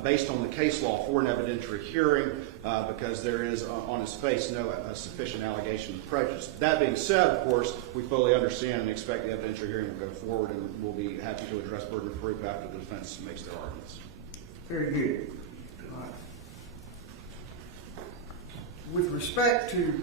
based on the case law for an evidentiary hearing because there is on its face no sufficient allegation of prejudice. That being said, of course, we fully understand and expect the evidentiary hearing will go forward, and we'll be happy to address burden of proof after the defense makes their arguments. Very good. With respect to,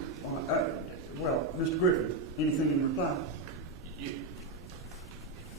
well, Mr. Griffin, anything in reply?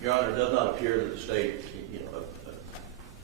Your Honor, it does not appear that the state,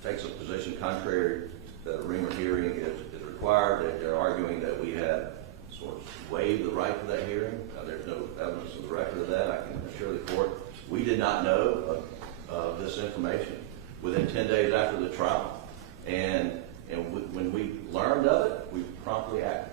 takes a position contrary that a Reamer hearing is required. That they're arguing that we had sort of waived the right to that hearing. There's no evidence of the record of that. I can assure the court we did not know of this information within 10 days after the trial, and when we learned of it, we promptly acted.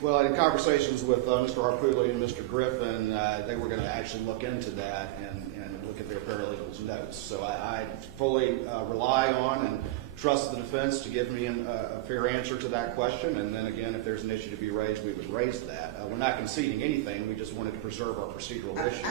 Well, in conversations with Mr. Harpootli and Mr. Griffin, they were going to actually look into that and look at their paralegals' notes. So I fully rely on and trust the defense to give me a fair answer to that question. And then again, if there's an issue to be raised, we would raise that. We're not conceding anything. We just wanted to preserve our procedural issues.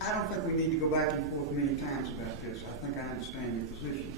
I don't think we need to go back and forth many times about this. I think I understand your position.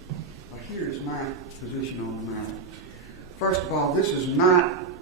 Here is my position on the matter. First of all,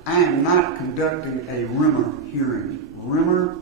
I am not conducting a Rimmer hearing. Rimmer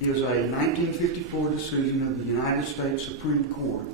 is a 1954 decision of the United States Supreme Court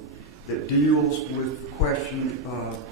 that deals with the question of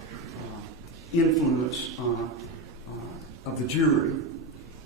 influence of the jury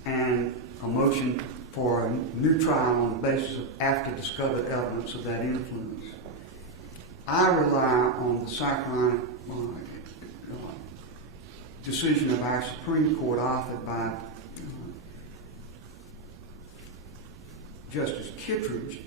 and a motion for a new trial on the basis of after discovered evidence of that influence. I rely on the South Carolina decision of our Supreme Court authored by Justice Kittredge,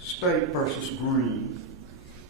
State versus Green.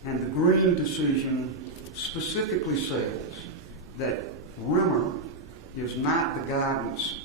And the Green decision specifically says that Rimmer is not the guidance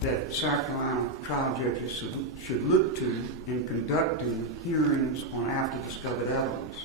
that South Carolina trial judges should look to in conducting hearings on after discovered evidence.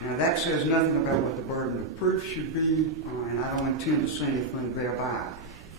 Now that says nothing about what the burden of proof should be, and I don't intend to say anything thereby.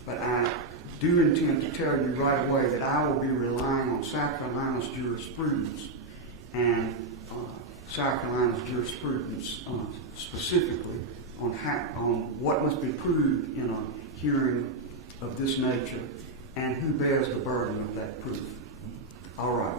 But I do intend to tell you right away that I will be relying on South Carolina's jurisprudence and South Carolina's jurisprudence specifically on what must be proved in a hearing of this nature and who bears the burden of that proof. All right.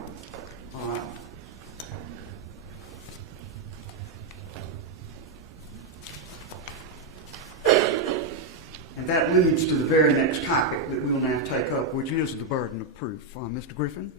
And that leads to the very next topic that we'll now take up, which is the burden of proof. Mr. Griffin?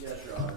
Yes, Your Honor.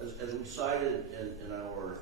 As we cited in our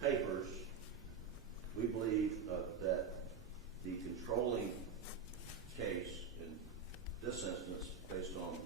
papers, we believe that the controlling case in this instance, based on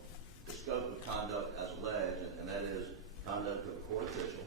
the scope of conduct as alleged, and that is conduct of a court official,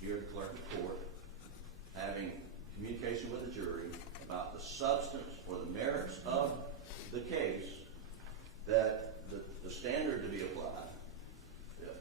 here at the clerk of court, having communication with the jury about the substance or the merits of the case, that the standard to be applied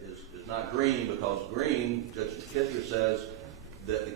is not Green, because Green, Judge Kittredge says that the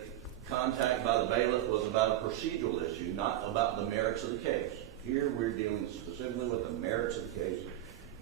contact by the bailiff was about a procedural issue, not about the merits of the case. Here we're dealing specifically with the merits of the case,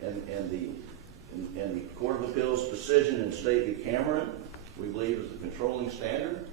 and the Court of Appeals decision in State v. Cameron, we believe, is the controlling standard.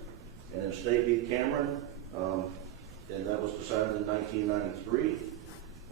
And in State v. Cameron, and that was decided in 1993,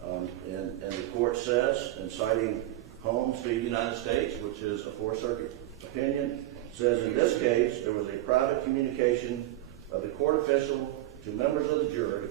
And the court says, in citing Holmes v. United States, which is a Fourth Circuit opinion, says in this case there was a private communication of the court official to members of the jury,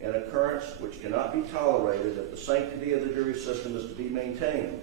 an occurrence which cannot be tolerated if the sanctity of the jury system is to be maintained.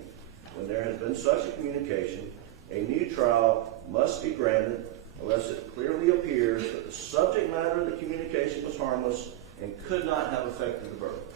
When there has been such a communication, a new trial must be granted unless it clearly appears that the subject matter of the communication was harmless and could not have affected the verdict.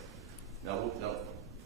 Now,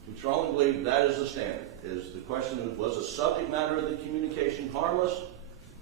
we strongly believe that is the standard. Is the question, was the subject matter of the communication harmless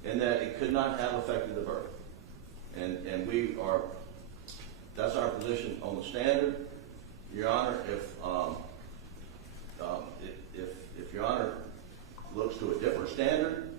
and that it could not have affected the verdict? And we are, that's our position on the standard. Your Honor, if Your Honor looks to a different standard,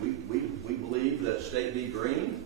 we believe that State v. Green,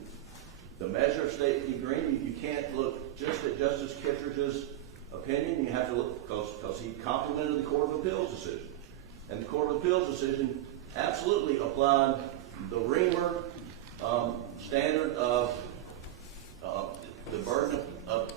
the measure of State v. Green, you can't look just at Justice Kittredge's opinion. You have to look, because he complimented the Court of Appeals decision. And the Court of Appeals decision absolutely applied the Reamer standard of the burden of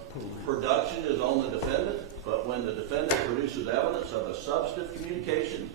production is on the defendant, but when the defendant produces evidence of a substantive communication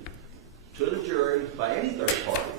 to the jury by any third party,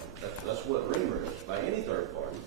that's what Reamer is, by any third party,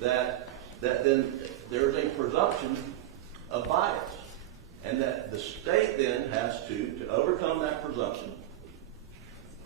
that then there's a presumption of bias. And that the state then has to overcome that presumption,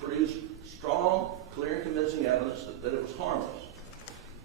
produce strong, clear, and convincing evidence that it was harmless.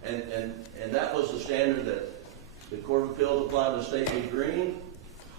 And that was the standard that the Court of Appeals applied to State v. Green.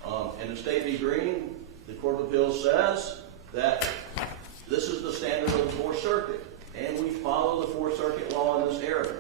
And in State v. Green, the Court of Appeals says that this is the standard of the Fourth Circuit, and we follow the Fourth Circuit law in this area.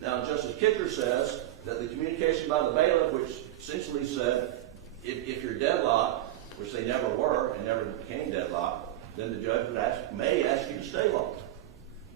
Now, Justice Kittredge says that the communication by the bailiff, which essentially said, if you're deadlocked, which they never were and never became deadlocked, then the judge may ask you to stay locked.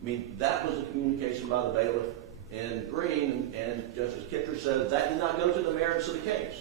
I mean, that was a communication by the bailiff in Green, and Justice Kittredge said that did not go to the merits of the case.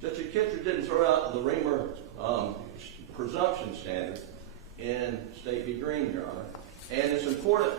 Justice Kittredge didn't throw out the Reamer presumption standard in State v. Green, Your Honor. And it's important,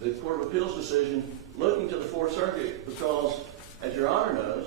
the Court of Appeals decision, looking to the Fourth Circuit, because, as Your Honor knows,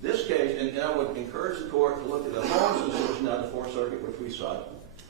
this case, and I would encourage the Court to look at the Holmes decision out of the Fourth Circuit, which we cite,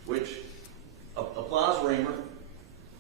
which applies Reamer.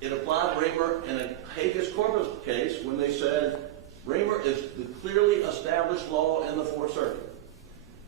It applied Reamer in a habeas corpus case when they said Reamer is the clearly established law in the Fourth Circuit.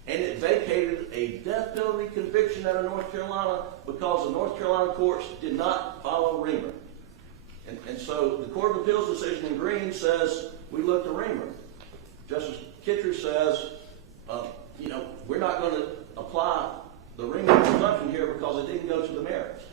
And it vacated a death penalty conviction out of North Carolina because the North Carolina courts did not follow Reamer. And so the Court of Appeals decision in Green says we look to Reamer. Justice Kittredge says, we're not going to apply the Reamer presumption here because it didn't go to the merits.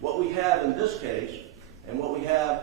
What we have in this case, and what we have,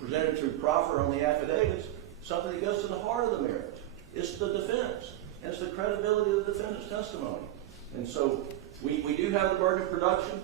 presented through proffer on the affidavits, something that goes to the heart of the merits. It's the defense, and it's the credibility of the defendant's testimony. And so we do have the burden of production,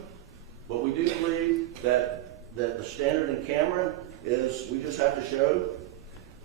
but we do believe that the standard in Cameron is we just have to show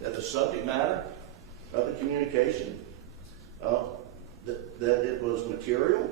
that the subject matter of the communication, that it was material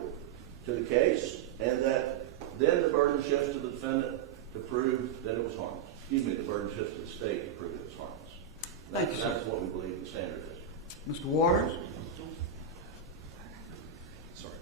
to the case, and that then the burden shifts to the defendant to prove that it was harmless. Excuse me, the burden shifts to the state to prove it was harmless. Thank you, sir. That's what we believe the standard is. Mr. Waters? Sorry,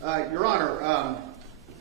Carl. Your Honor,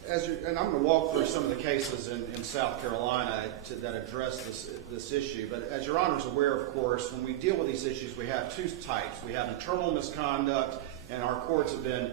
and I'm going to walk through some of the cases in South Carolina that address this issue. But as Your Honor is aware, of course, when we deal with these issues, we have two types. We have internal misconduct, and our courts have been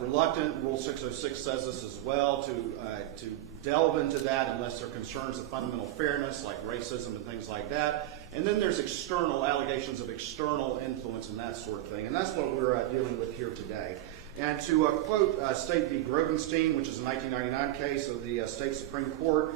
reluctant. Rule 606 says this as well, to delve into that unless there are concerns of fundamental fairness, like racism and things like that. And then there's external allegations of external influence and that sort of thing. And that's what we're dealing with here today. And to quote State v. Grovenstein, which is a 1999 case of the State Supreme Court,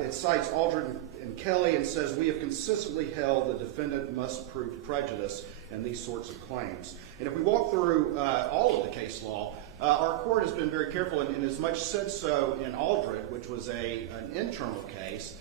it cites Aldred and Kelly and says, "We have consistently held the defendant must prove prejudice in these sorts of claims." And if we walk through all of the case law, our court has been very careful, and as much said so in Aldred, which was an internal case,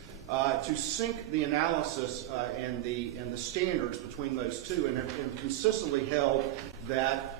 to sync the analysis and the standards between those two, and have consistently held that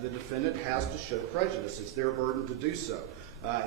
the defendant has to show prejudice. It's their burden to do so.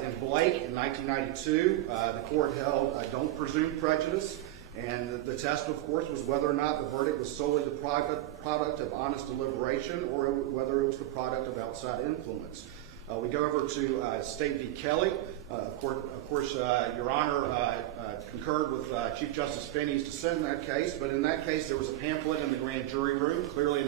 In Blake in 1992, the court held don't presume prejudice. And the test, of course, was whether or not the verdict was solely the product of honest deliberation or whether it was the product of outside influence. We go over to State v. Kelly. Of course, Your Honor concurred with Chief Justice Finney's dissent in that case, but in that case there was a pamphlet in the grand jury room. Clearly an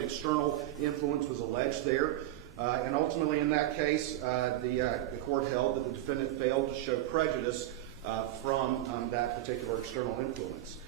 external influence was alleged there. And ultimately in that case, the court held that the defendant failed to show prejudice from that particular external influence.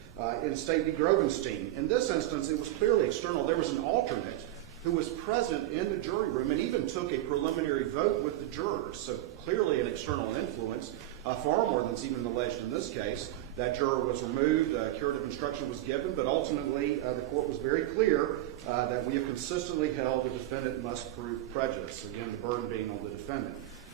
In State v. Grovenstein, in this instance, it was clearly external. There was an alternate who was present in the jury room and even took a preliminary vote with the jurors. So clearly an external influence, far more than's even alleged in this case. That juror was removed, curative instruction was given, but ultimately the court was very clear that we have consistently held the defendant must prove prejudice, again, the burden being on the defendant.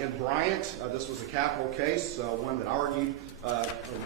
In Bryant, this was a capital case, one that argued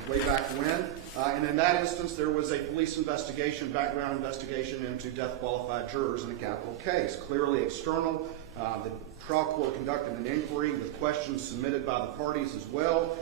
way back when. And in that instance, there was a police investigation, background investigation into death-qualified jurors in a capital case. Clearly external. The trial court conducted an inquiry with questions submitted by the parties as well,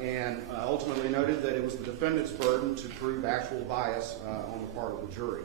and ultimately noted that it was the defendant's burden to prove actual bias on the part of the jury.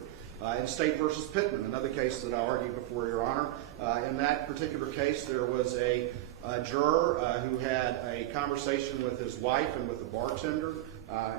In State v. Pittman, another case that I argued before, Your Honor, in that particular case, there was a juror who had a conversation with his wife and with the bartender,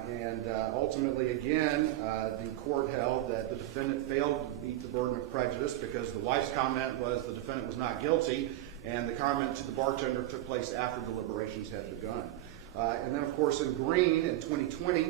and ultimately, again, the court held that the defendant failed to meet the burden of prejudice because the wife's comment was the defendant was not guilty, and the comment to the bartender took place after deliberations had begun. And then, of course, in Green in 2020,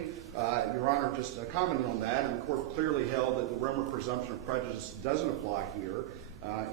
Your Honor just commented on that, and the court clearly held that the Romer presumption of prejudice doesn't apply here,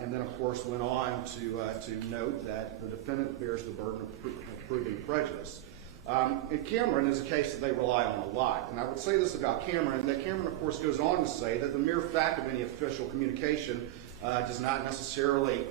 and then, of course, went on to note that the defendant bears the burden of proving prejudice. And Cameron is a case that they rely on a lot, and I would say this about Cameron, that Cameron, of course, goes on to say that the mere fact of any official communication does not necessarily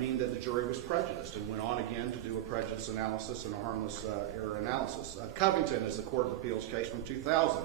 mean that the jury was prejudiced, and went on again to do a prejudice analysis and a harmless error analysis. Covington is the Court of Appeals case from 2000.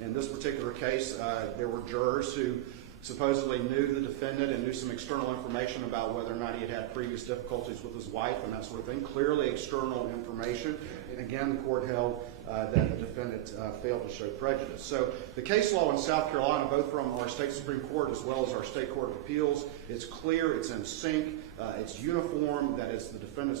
In this particular case, there were jurors who supposedly knew the defendant and knew some external information about whether or not he had had previous difficulties with his wife and that sort of thing. Clearly external information. And again, the court held that the defendant failed to show prejudice. So the case law in South Carolina, both from our state Supreme Court as well as our state Court of Appeals, it's clear, it's in sync, it's uniform, that it's the defendant's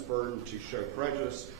burden to show prejudice.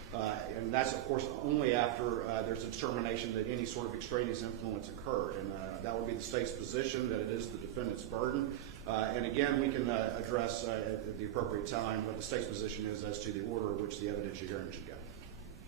And that's, of course, only after there's a determination that any sort of extraneous influence occurred. And that would be the state's position, that it is the defendant's burden. And again, we can address at the appropriate time what the state's position is as to the order in which the evidentiary hearing should go.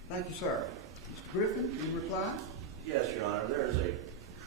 Thank you, sir. Mr. Griffin, you reply? Yes, Your Honor. There is a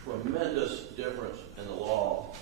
tremendous difference in the law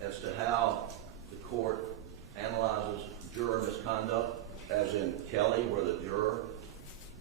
as to how the court analyzes juror misconduct, as in Kelly, where the juror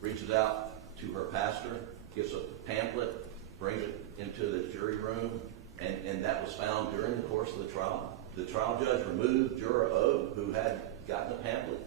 reaches out to her pastor, gets a pamphlet, brings it into the jury room, and that was found during the course of the trial. The trial judge removed juror O, who had gotten the pamphlet,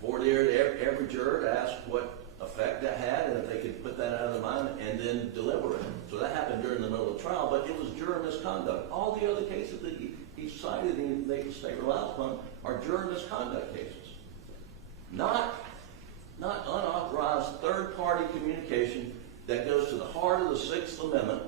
voir dire every juror to ask what effect that had and if they could put that out of their mind and then deliberate. So that happened during the middle of the trial, but it was juror misconduct. All the other cases that he cited and the state relies upon are juror misconduct cases. Not unauthorized third-party communication that goes to the heart of the Sixth Amendment,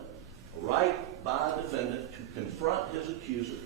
right by a defendant to confront his accuser,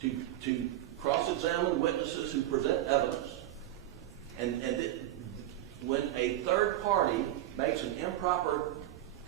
to cross-examine witnesses who present evidence. When a third party makes an improper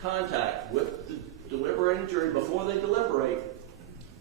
contact with the deliberating jury before they deliberate,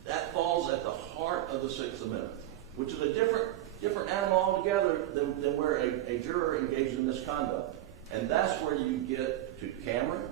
that falls at the heart of the Sixth Amendment, which is a different animal altogether than where a juror engages in misconduct. And that's where you get to Cameron.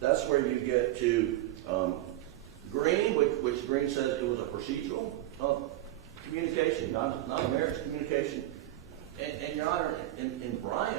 That's where you get to Green, which Green says it was a procedural communication, not a merits communication. And Your Honor, in Bryant,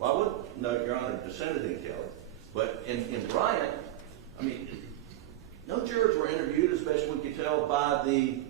well, I would note, Your Honor, dissented in Kelly, but in Bryant, I mean, no jurors were interviewed, especially we could tell by the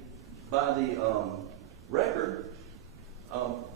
record.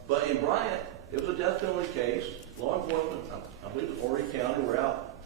But in Bryant, it was a death penalty case. Law enforcement, I believe the Horry County, were out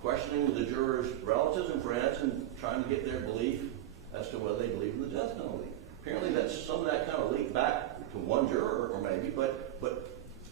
questioning the jurors' relatives and friends and trying to get their belief as to whether they believe in the death penalty. Apparently, some of that kind of leaked back to one juror, or maybe, but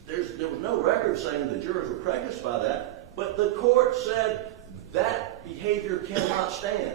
there was no record saying the jurors were prejudiced by that. But the court said that behavior cannot stand.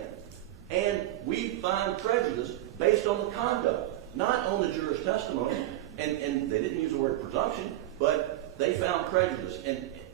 And we find prejudice based on the conduct, not on the juror's testimony. And they didn't use the word presumption, but they found prejudice.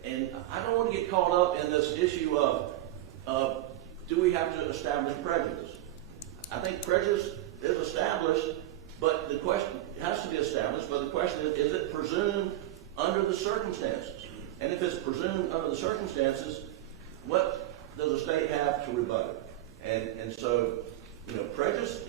And I don't want to get caught up in this issue of do we have to establish prejudice? I think prejudice is established, but the question has to be established, but the question is it presumed under the circumstances? And if it's presumed under the circumstances, what does the state have to rebut it? And so, prejudice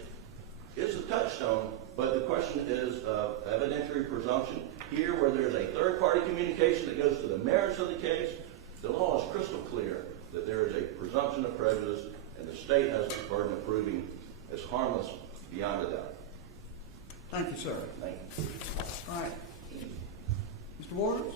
is a touchstone, but the question is evidentiary presumption. Here, where there's a third-party communication that goes to the merits of the case, the law is crystal clear that there is a presumption of prejudice, and the state has the burden of proving it's harmless beyond a doubt. Thank you, sir. Thank you. All right. Mr. Waters?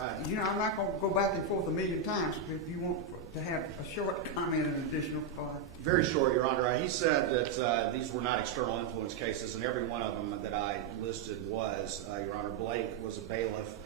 I'm not going to go back and forth a million times, but if you want to have a short comment and additional thought. Very short, Your Honor. He said that these were not external influence cases, and every one of them that I listed was, Your Honor. Blake was a bailiff.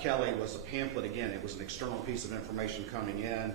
Kelly was a pamphlet. Again, it was an external piece of information coming in.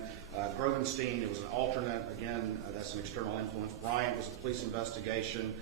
Grovenstein, it was an alternate. Again, that's an external influence. Bryant was a police investigation.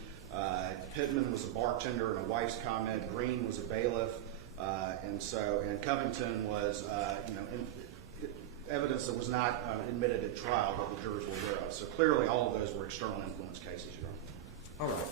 Pittman was a bartender and a wife's comment. Green was a bailiff. And Covington was, evidence that was not admitted at trial that the jurors were aware of. So clearly all of those were external influence cases, Your Honor. All right.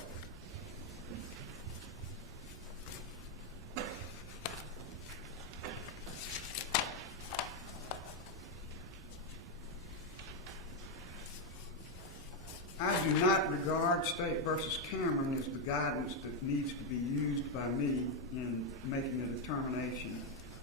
I do not regard State versus Cameron as the guidance that needs to be used by me in making a determination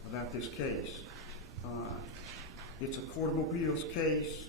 about this case. It's a Court of Appeals case.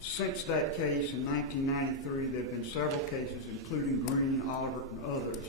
Since that case in 1993, there have been several cases, including Green, Oliver, and others,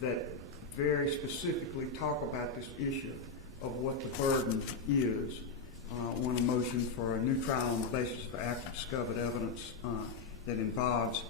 that very specifically talk about this issue of what the burden is when a motion for a new trial on the basis of after discovered evidence that involves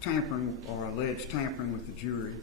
tampering or alleged tampering with the jury.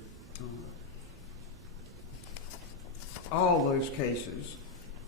All those cases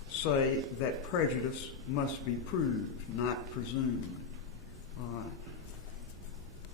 say that prejudice must be proved, not presumed.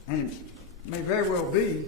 And it may very well be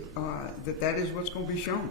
that is what's going to be shown.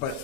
But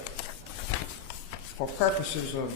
for purposes of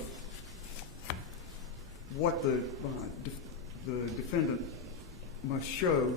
what the defendant must show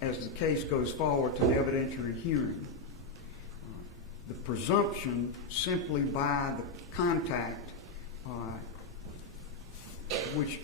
as the case goes forward to the evidentiary hearing, the presumption simply by the contact, which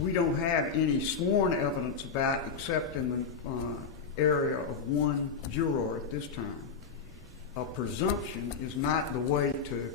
we don't have any sworn evidence about except in the area of one juror at this time. A presumption is not the way to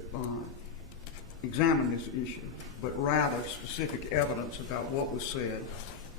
examine this issue, but rather specific evidence about what was said,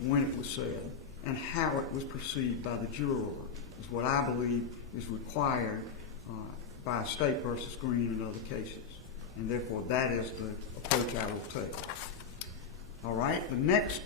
when it was said, and how it was perceived by the juror is what I believe is required by State versus Green and other cases. And therefore, that is the approach I will take. All right, the next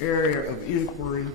area of inquiry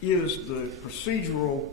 is the procedural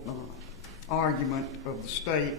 argument of the state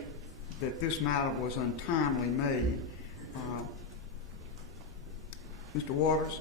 that this matter was untimely made. Mr. Waters?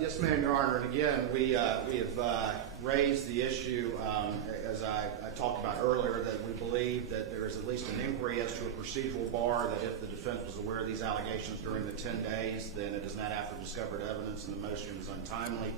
Yes, ma'am, Your Honor. And again, we have raised the issue, as I talked about earlier, that we believe that there is at least an inquiry as to a procedural bar, that if the defense was aware of these allegations during the 10 days, then it is not after discovered evidence and the motion is untimely.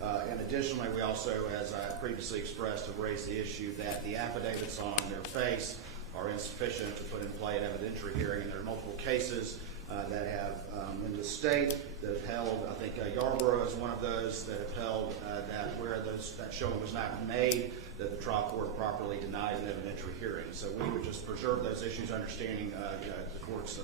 And additionally, we also, as I previously expressed, have raised the issue that the affidavits on their face are insufficient to put in play an evidentiary hearing. And there are multiple cases that have in the state that have held, I think Yarborough is one of those that have held that where that showing was not made, that the trial court properly denied an evidentiary hearing. So we would just preserve those issues, understanding the court's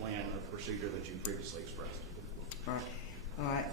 plan of procedure that you previously expressed. All right.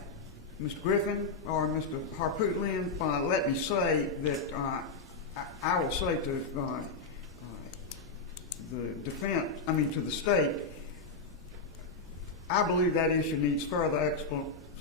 Mr. Griffin or Mr. Harpootlian, let me say that I will say to the to the state, I believe that issue needs further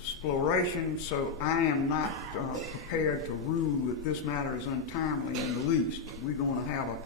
exploration, so I am not prepared to rule that this matter is untimely in the least. We're going to have a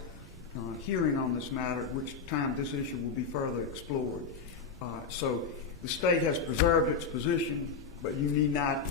hearing on this matter, at which time this issue will be further explored. So the state has preserved its position, but you need not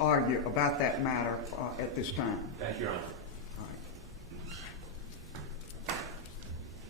argue about that matter at this time. Thank you, Your Honor.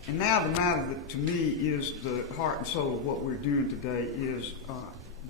And now the matter that to me is the heart and soul of what we're doing today is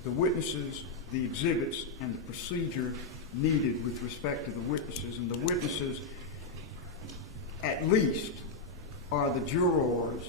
the witnesses, the exhibits, and the procedure needed with respect to the witnesses. And the witnesses, at least, are the jurors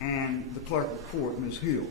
and the clerk of court, Ms. Hill.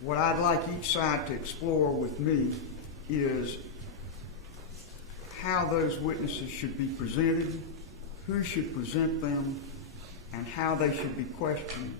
What I'd like each side to explore with me is how those witnesses should be presented, who should present them, and how they should be questioned,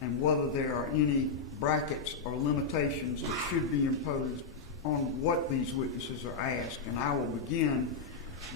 and whether there are any brackets or limitations that should be imposed on what these witnesses are asked. And I will begin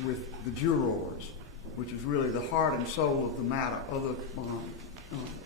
with the jurors, which is really the heart and soul of the matter. Other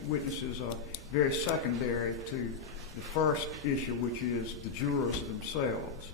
witnesses are very secondary to the first issue, which is the jurors themselves.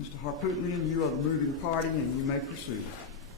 Mr. Harpootlian, you are the moving party, and you may proceed.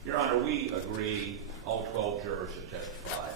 Your Honor, we agree all 12 jurors should testify.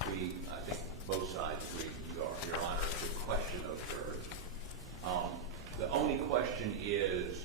I think both sides agree, Your Honor, the question of jurors. The only question is,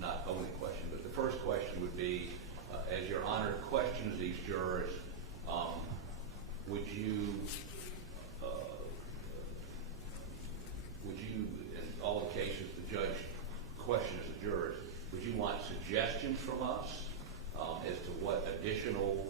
not only question, but the first question would be, as Your Honor questions these jurors, would you, in all the cases the judge questions the jurors, would you want suggestions from us as to what additional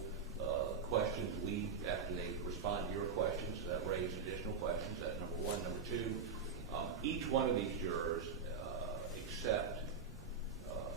questions after they respond to your questions, that raise additional questions? That's number one. Number two, each one of these jurors, except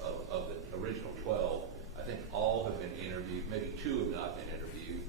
of the original 12, I think all have been interviewed. Maybe two have not been interviewed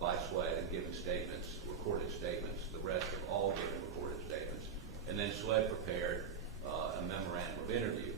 by SLED and given statements, recorded statements. The rest have all given recorded statements. And then SLED prepared a memorandum of interview.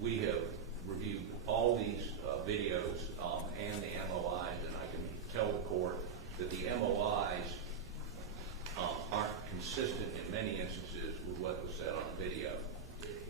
We have reviewed all these videos and the MOIs, and I can tell the court that the MOIs aren't consistent in many instances with what was said on the video,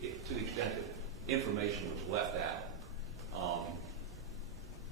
to the extent that information was left out.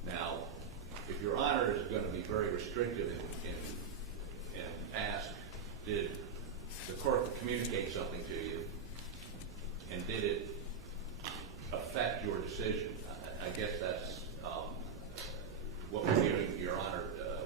Now, if Your Honor is going to be very restrictive and ask, did the court communicate something to you, and did it affect your decision? I guess that's what we're hearing, Your Honor,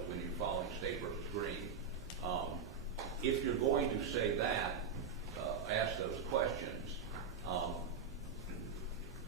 when you're following State versus Green. If you're going to say that, ask those questions.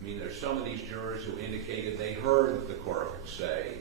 There's some of these jurors who indicated they heard the court say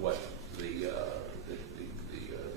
what the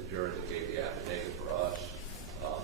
juror that gave the affidavit for us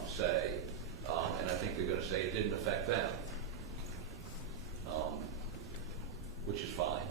say, and I think they're going to say it didn't affect them, which is fine.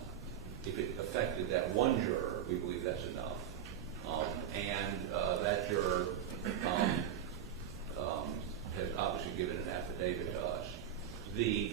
If it affected that one juror, we believe that's enough. That juror has obviously given an affidavit to us. The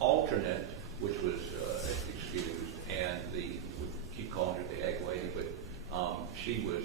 alternate, which was excused, and we keep calling her the egg lady, but she was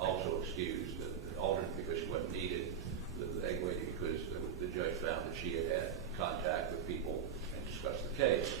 also excused, the alternate because she wasn't needed, the egg lady because the judge found that she had contact with people and discussed the case.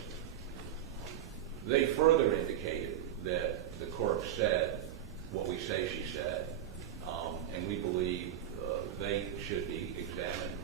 They further indicated that the court said what we say she said, and we believe they should be examined.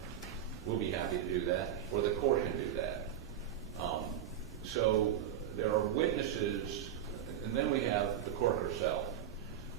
We'll be happy to do that, or the court can do that. So there are witnesses, and then we have the court herself.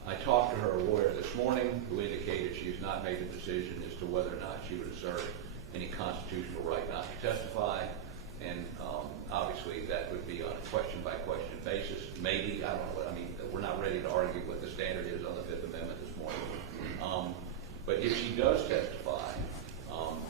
I talked to her lawyer this morning, who indicated she's not made a decision as to whether or not she would assert any constitutional right not to testify, and obviously that would be on a question-by-question basis. Maybe, I don't know, we're not ready to argue what the standard is on the Fifth Amendment this morning. But if she does testify,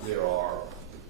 there are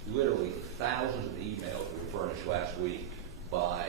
literally thousands of emails we furnished last week by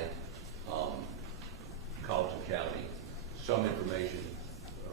Colleton County, some information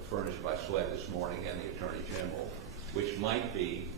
furnished by SLED this morning and the Attorney General, which might be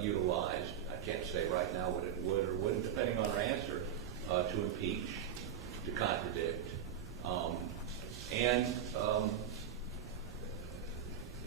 utilized, I can't say right now what it would or wouldn't, depending on her answer, to impeach, to contradict.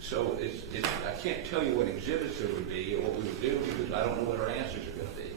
So I can't tell you what exhibits there would be or what we would do because I don't know what our answers are going to be.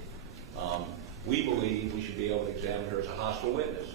We believe we should be able to examine her as a hostile witness.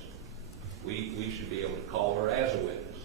We should be able to call her as a witness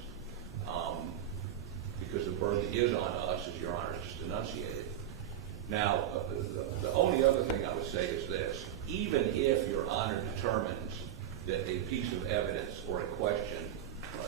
because the burden is on us, as Your Honor just enunciated. Now, the only other thing I would say is this. Even if Your Honor determines that a piece of evidence or a question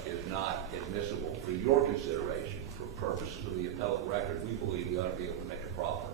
is not admissible for your consideration for purposes of the appellate record, we believe we ought to be able to make it proper.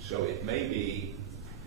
So it may be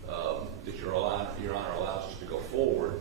that Your Honor allows us to go forward,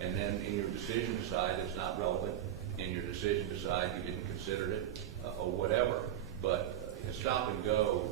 and then in your decision decide it's not relevant, in your decision decide you didn't consider it, or whatever. But a stop and go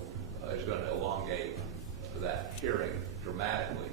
is going to elongate that hearing dramatically.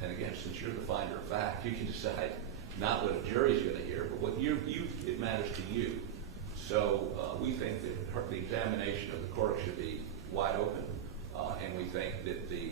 And again, since you're the finder of fact, you can decide not what a jury's going to hear, but what it matters to you. So we think that the examination of the court should be wide open, and we think that the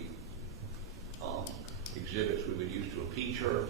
exhibits we would use to impeach her,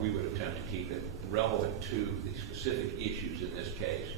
we would attempt to keep it relevant to the specific issues in this case.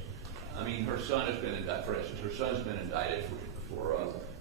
I mean, her son has been indicted, for instance, her son's been indicted for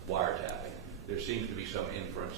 wiretapping. There seems to be some inference,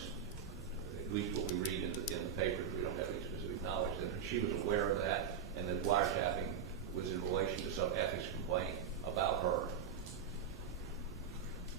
at least what we read in the papers, we don't have any specific knowledge, that she was aware of that and that wiretapping was in relation to some ethics complaint about her.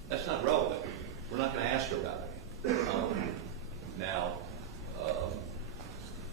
That's not relevant. We're not going to ask her about it. Now,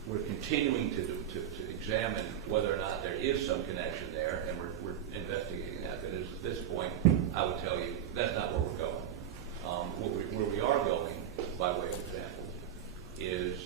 we're continuing to examine whether or not there is some connection there, and we're investigating that. But at this point, I would tell you that's not where we're going. Where we are going, by way of example, is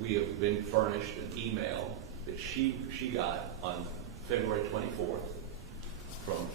we have been furnished an email that she got on February 24th from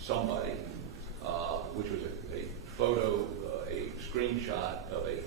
somebody, which was a photo, a screenshot of a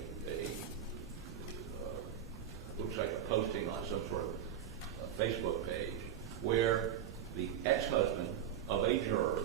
looks like a posting on some sort of Facebook page, where the ex-husband of a juror,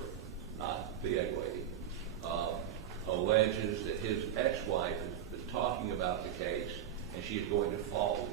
not the egg lady, alleges that his ex-wife has been talking about the case and she is going to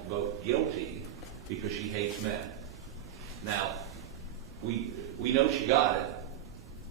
vote guilty because she hates men. Now, we know she got it.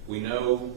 We know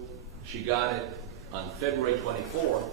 she got it on February 24th,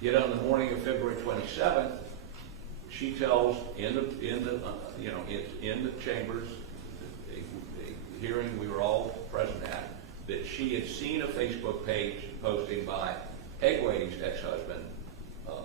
yet on the morning of February 27th, she tells in the chambers, a hearing we were all present at, that she had seen a Facebook page posting by Egg Lady's ex-husband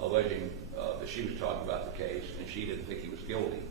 alleging that she was talking about the case and she didn't think he was guilty.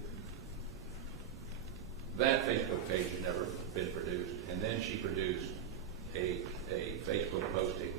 That Facebook page has never been produced, and then she produced a Facebook posting,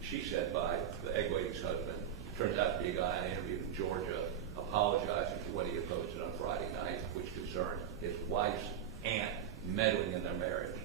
she said, by the Egg Lady's husband. Turns out to be a guy I interviewed in Georgia, apologizing for what he had posted on Friday night, which concerned his wife's aunt meddling in their marriage.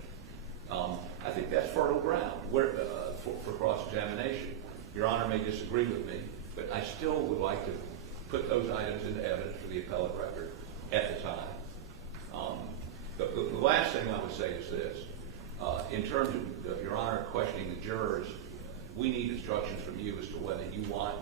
I think that's fertile ground for cross-examination. Your Honor may disagree with me, but I still would like to put those items into evidence for the appellate record at the time. The last thing I would say is this. In terms of Your Honor questioning the jurors, we need instructions from you as to whether you want,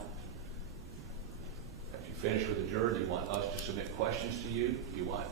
after you finish with the juror, do you want us to submit questions to you?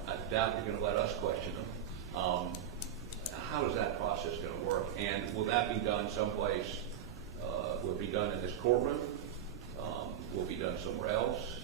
I doubt you're going to let us question them. How is that process going to work? And will that be done someplace? Will it be done in this courtroom? Will it be done somewhere else?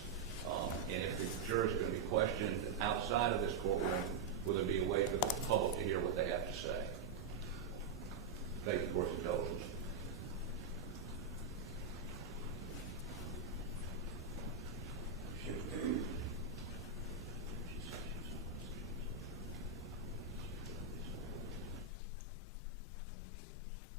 And if the jurors are going to be questioned outside of this courtroom, will there be a way for the public to hear what they have to say? Thank you for your indulgence.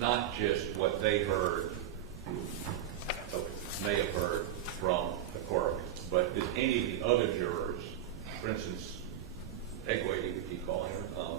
Not just what they heard, may have heard from the court, but did any of the other jurors, for instance, Egg Lady, we keep calling her,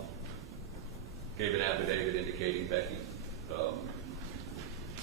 gave an affidavit indicating Becky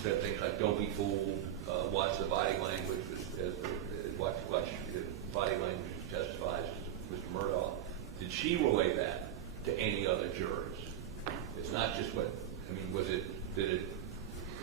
said things like, "Don't be fooled, watch the body language," watch body language testifies to Mr. Murdaugh. Did she relay that to any other jurors? It's not just what, I mean, did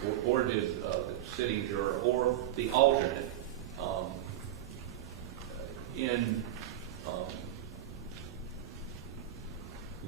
the sitting juror or the alternate in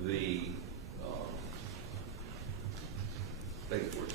the thank you for it.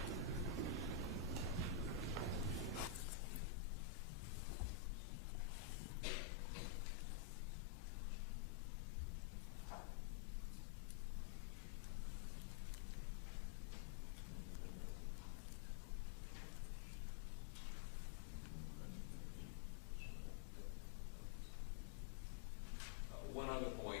One other point,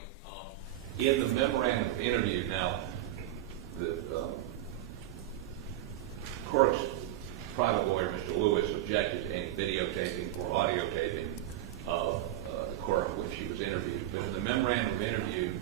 in the memorandum of interview, now, the Cork's private lawyer, Mr. Lewis, objected to any videotaping or audio taping of the Cork when she was interviewed. But in the memorandum of interview,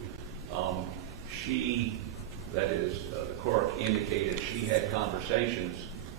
the Cork indicated she had conversations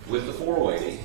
with the forelady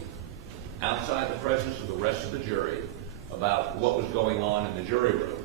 outside the presence of the rest of the jury about what was going on in the jury room.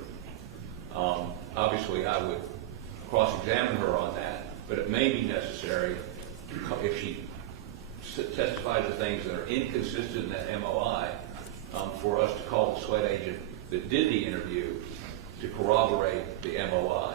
Obviously, I would cross-examine her on that, but it may be necessary if she testifies to things that are inconsistent in that MOI for us to call the SWET agent that did the interview to corroborate the MOI.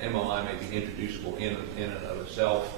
The MOI may be introducible in and of itself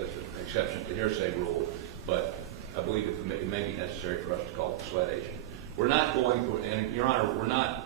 as an exception to hearsay rule, but I believe it may be necessary for us to call the SWET agent. We're not going to, and Your Honor,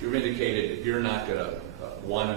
you've indicated that you're not going to want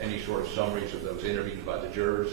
any sort of summaries of those interviewed by the jurors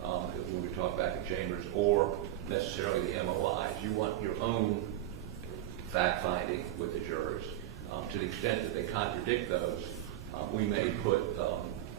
when we talk back in chambers, or necessarily the MOIs. You want your own fact-finding with the jurors. To the extent that they contradict those, we may put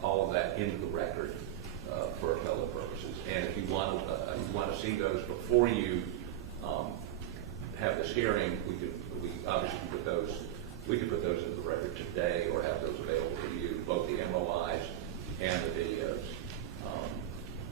all of that into the record for appellate purposes. And if you want to see those before you have this hearing, we obviously put those. We could put those into the record today, or have those available to you, both the MOIs and the videos.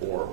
We're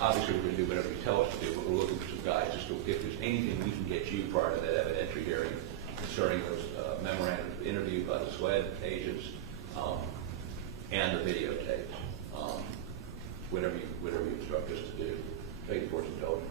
obviously we're going to do whatever you tell us to do, but we're looking for some guidance as to if there's anything we can get you prior to that evidentiary hearing concerning those memorandums of interview by the SWET agents and the videotapes. Whatever you instruct us to do. Thank you for your indulgence.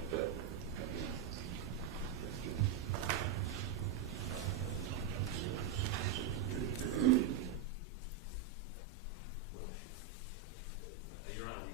Your Honor,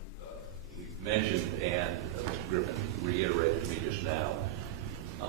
we mentioned, and Mr. Griffin reiterated to me just now,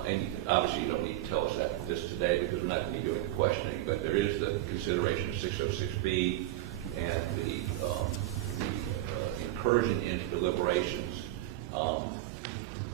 and obviously you don't need to tell us this today because we're not going to be doing the questioning, but there is the consideration of 606B and the incursion into deliberations.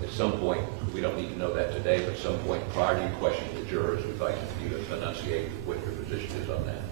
At some point, we don't need to know that today, but at some point prior to you questioning the jurors, we'd like you to enunciate what your position is on that.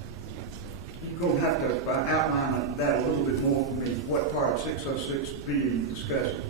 You're going to have to outline that a little bit more for me. What part of 606B are you discussing?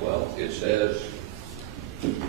Well, it says, if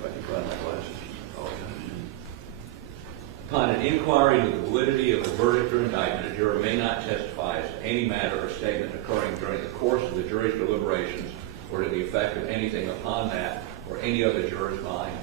I can find my glasses. Oh, upon an inquiry into the validity of the verdict or indictment, a juror may not testify as to any matter or statement occurring during the course of the jury's deliberations or to the effect of anything upon that or any other juror's mind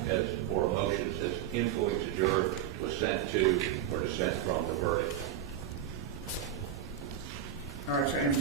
or emotions as influence a juror to assent to or dissent from the verdict. All right, and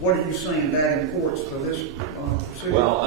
what are you saying that in courts for this proceeding? Well,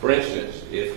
for instance, if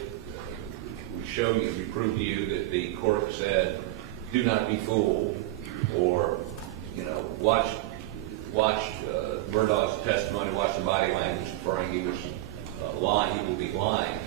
we prove to you that the court said, "Do not be fooled," or watch Murdaugh's testimony, watch the body language inferring he was lying, he will be lying.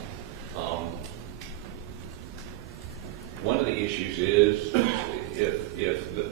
One of the issues is if the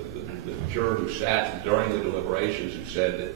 juror who sat during the deliberations and said that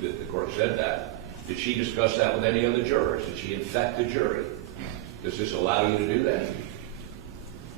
the court said that, did she discuss that with any other jurors? Did she infect the jury? Does this allow you to do that?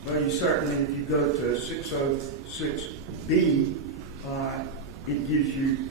Well, you certainly, if you go to 606B, it gives you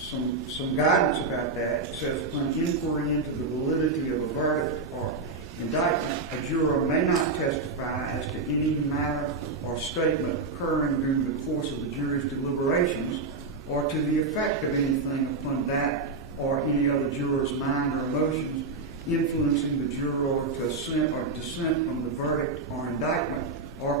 some guidance about that. It says, an inquiry into the validity of a verdict or indictment, a juror may not testify as to any matter or statement occurring during the course of the jury's deliberations or to the effect of anything upon that or any other juror's mind or emotions influencing the juror to assent or dissent from the verdict or indictment or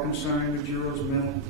concerning the juror's mental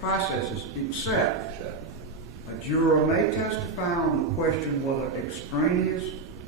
processes, except a juror may testify on the question whether extraneous,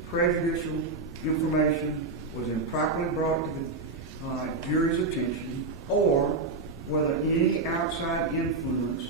prejudicial information was improperly brought to the jury's attention, or whether any outside influence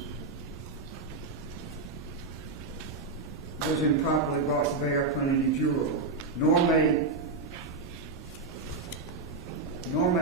was improperly brought to bear upon any juror, nor may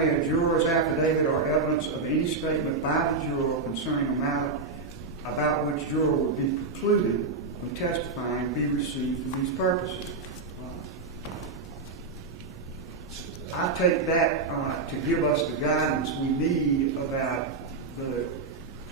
a juror's affidavit or evidence of any statement by the juror concerning a matter about which juror would be precluded from testifying be received for these purposes. I take that to give us the guidance we need about the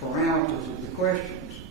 parameters of the questions.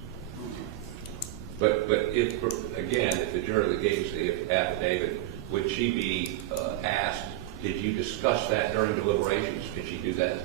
But if, again, if the juror that gave us the affidavit, would she be asked, did you discuss that during deliberations? Did she do that?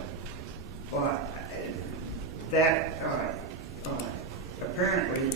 That apparently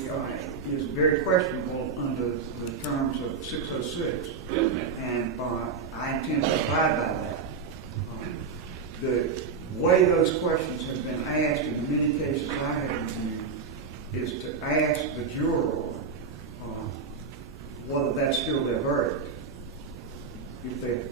is very questionable under the terms of 606. Yes, ma'am. And I intend to abide by that. The way those questions have been asked in many cases I have reviewed is to ask the juror whether that's still their verdict. If they're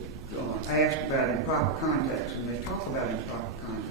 asked about improper context and they talk about improper context,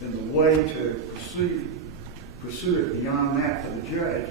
then the way to pursue it beyond that for the judge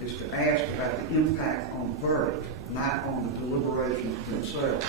is to ask about the impact on the verdict, not on the deliberations themselves.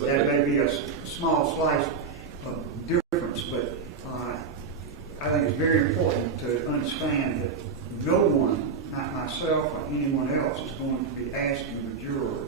That may be a small slice of difference, but I think it's very important to understand that no one, not myself or anyone else, is going to be asking the juror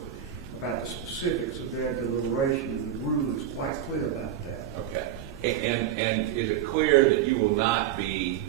about the specifics of their deliberation, and the rule is quite clear about that. Okay. And is it clear that you will not be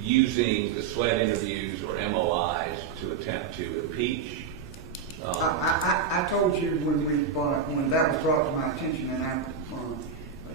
using the SLED interviews or MOIs to attempt to impeach? I told you when that was brought to my attention in our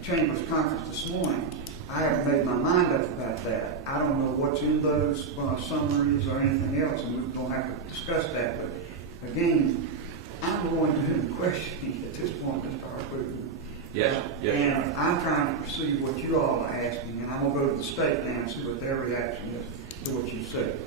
Chamber's conference this morning, I haven't made my mind up about that. I don't know what's in those summaries or anything else, and we're going to have to discuss that. But again, I'm the one doing the questioning at this point, Mr. Harper. Yes. Yes. And I'm trying to perceive what you all are asking, and I'm going to go to the state now and see what their reaction is to what you said.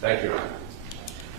Thank you, Your Honor.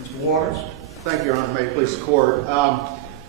Mr. Waters? Thank you, Your Honor. May it please the court.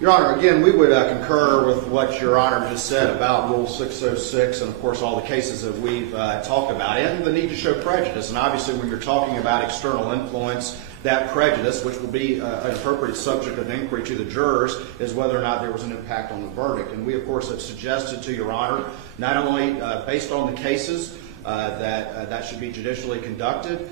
Your Honor, again, we would concur with what Your Honor just said about Rule 606 and, of course, all the cases that we've talked about, and the need to show prejudice. And obviously, when you're talking about external influence, that prejudice, which will be an appropriate subject of inquiry to the jurors, is whether or not there was an impact on the verdict. And we, of course, have suggested to Your Honor, not only based on the cases, that should be judicially conducted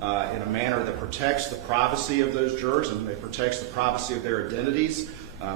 in a manner that protects the privacy of those jurors and that protects the privacy of their identities.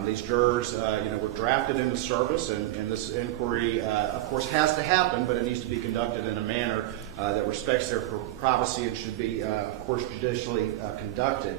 These jurors, were drafted into service, and this inquiry, of course, has to happen, but it needs to be conducted in a manner that respects their privacy and should be, of course, judicially conducted.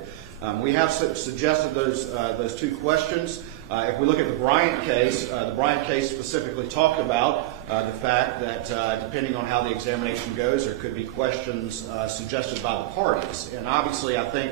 We have suggested those two questions. If we look at the Bryant case specifically talked about the fact that depending on how the examination goes, there could be questions suggested by the parties. And obviously, I think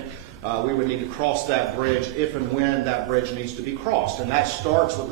we would need to cross that bridge if and when that bridge needs to be crossed. And that starts with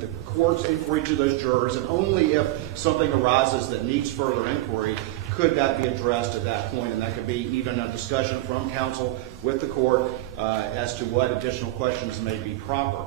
the court's inquiry to those jurors, and only if something arises that needs further inquiry could that be addressed at that point. And that could be even a discussion from counsel with the court as to what additional questions may be proper.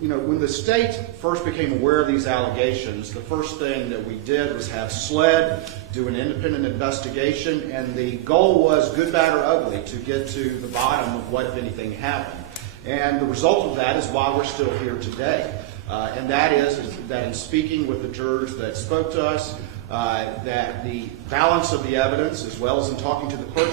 When the state first became aware of these allegations, the first thing that we did was have SLED do an independent investigation, and the goal was, good, bad, or ugly, to get to the bottom of what, if anything, happened. And the result of that is why we're still here today. And that is that in speaking with the jurors that spoke to us, that the balance of the evidence, as well as in talking to the clerk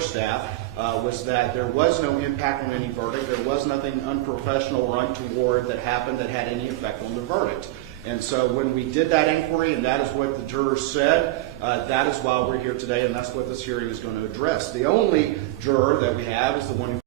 staff, was that there was no impact on any verdict. There was nothing unprofessional or untoward that happened that had any effect on the verdict. And so when we did that inquiry, and that is what the jurors said, that is why we're here today, and that's what this hearing is going to address. The only juror that we have is the one who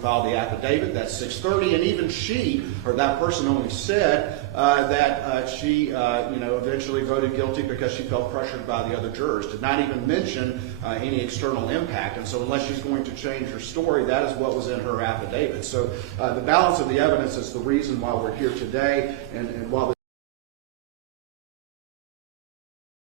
filed the affidavit. That's 6:30, and even she, or that person, only said that she, eventually voted guilty because she felt pressured by the other jurors. Did not even mention any external impact. And so, unless she's going to change her story, that is what was in her affidavit. So, the balance of the evidence is the reason why we're here today, and while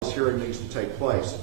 this hearing needs to take place.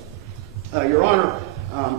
Your Honor,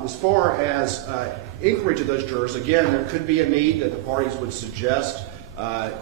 as far as inquiry to those jurors, again, there could be a need that the parties would suggest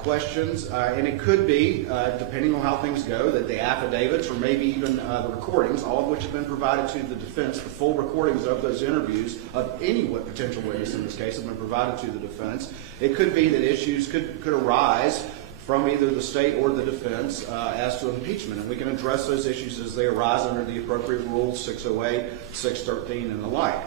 questions, and it could be, depending on how things go, that the affidavits or maybe even the recordings, all of which have been provided to the defense, the full recordings of those interviews of any potential witness in this case have been provided to the defense. It could be that issues could arise from either the state or the defense as to impeachment, and we can address those issues as they arise under the appropriate rules, 608, 613, and the like,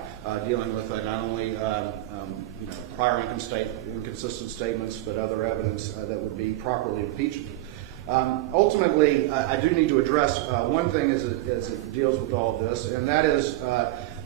dealing with not only prior inconsistent statements, but other evidence that would be properly impeachable. Ultimately, I do need to address one thing as it deals with all of this, and that is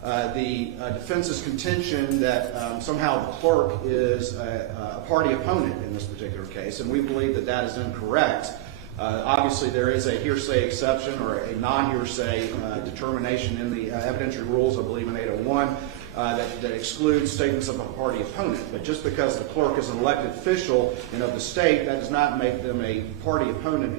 the defense's contention that somehow the clerk is a party opponent in this particular case, and we believe that that is incorrect. Obviously, there is a hearsay exception or a non-hearsay determination in the evidentiary rules, I believe in 801, that excludes statements of a party opponent. But just because the clerk is an elected official and of the state, that does not make them a party opponent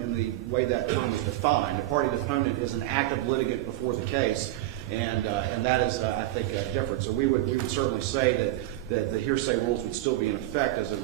in the way that term is defined. A party opponent is an active litigant before the case, and that is, I think, different. So we would certainly say that the hearsay rules would still be in effect as it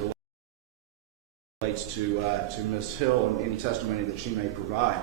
relates to Ms. Hill and any testimony that she may provide.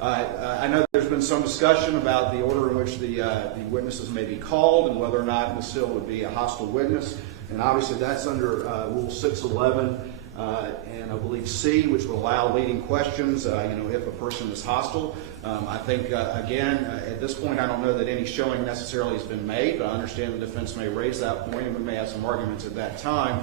I know there's been some discussion about the order in which the witnesses may be called and whether or not Ms. Hill would be a hostile witness, and obviously that's under Rule 611 and I believe C, which will allow leading questions, if a person is hostile. I think, again, at this point, I don't know that any showing necessarily has been made, but I understand the defense may raise that point and we may have some arguments at that time.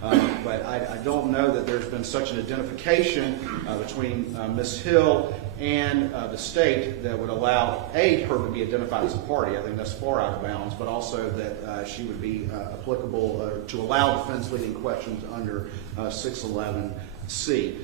But I don't know that there's been such an identification between Ms. Hill and the state that would allow, her to be identified as a party. I think that's far out of bounds, but also that she would be applicable to allow defense leading questions under 611C.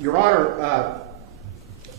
Your Honor,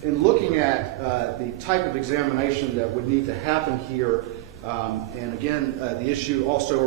in looking at the type of examination that would need to happen here, and again, the issue also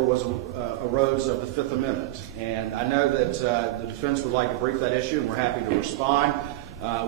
arose of the Fifth Amendment. And I know that the defense would like to brief that issue, and we're happy to respond.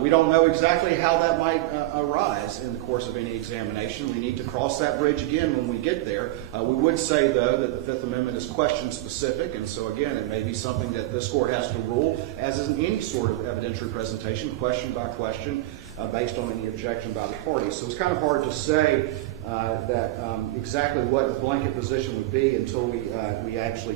We don't know exactly how that might arise in the course of any examination. We need to cross that bridge again when we get there. We would say, though, that the Fifth Amendment is question-specific, and so, again, it may be something that this court has to rule, as is in any sort of evidentiary presentation, question by question, based on any objection by the parties. So it's kind of hard to say that exactly what the blanket position would be until we actually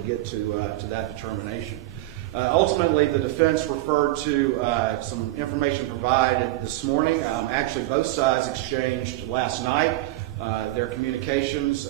get to that determination. Ultimately, the defense referred to some information provided this morning. Actually, both sides exchanged last night their communications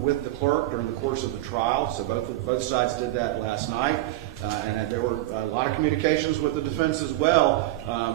with the clerk during the course of the trial. So both sides did that last night. And there were a lot of communications with the defense as well.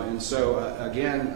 And so, again,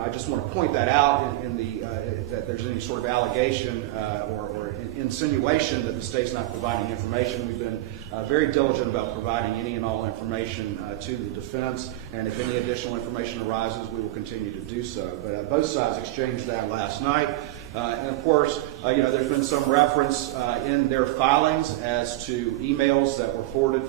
I just want to point that out that there's any sort of allegation or insinuation that the state's not providing information. We've been very diligent about providing any and all information to the defense. And if any additional information arises, we will continue to do so. But both sides exchanged that last night. And of course, there's been some reference in their filings as to emails that were forwarded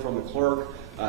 from the clerk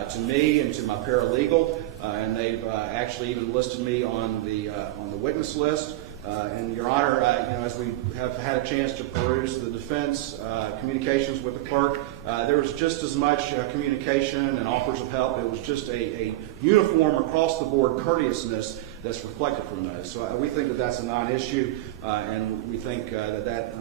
to me and to my paralegal, and they've actually even listed me on the witness list. And Your Honor, as we have had a chance to peruse the defense communications with the clerk, there was just as much communication and offers of help. It was just a uniform across the board courteousness that's reflected from those. So we think that that's a non-issue, and we think that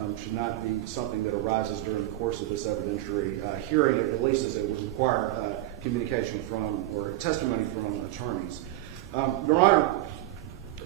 should not be something that arises during the course of this evidentiary hearing, at least as it would require communication from or testimony from attorneys. Your Honor,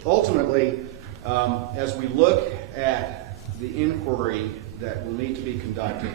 ultimately, as we look at the inquiry that will need to be conducted,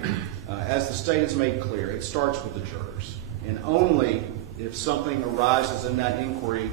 as the state has made clear, it starts with the jurors. And only if something arises in that inquiry,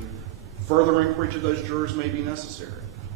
further inquiry to those jurors may be necessary.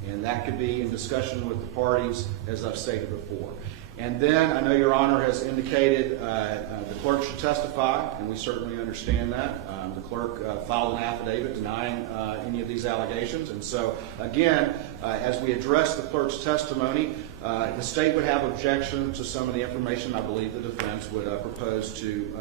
And that could be in discussion with the parties, as I've stated before. And then I know Your Honor has indicated the clerk should testify, and we certainly understand that. The clerk filed an affidavit denying any of these allegations. And so, again, as we address the clerk's testimony, the state would have objection to some of the information I believe the defense would propose to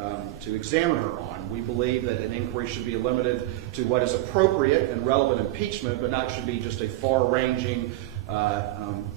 examine her on. We believe that an inquiry should be limited to what is appropriate and relevant impeachment, but not should be just a far-ranging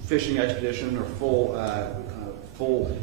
fishing expedition or full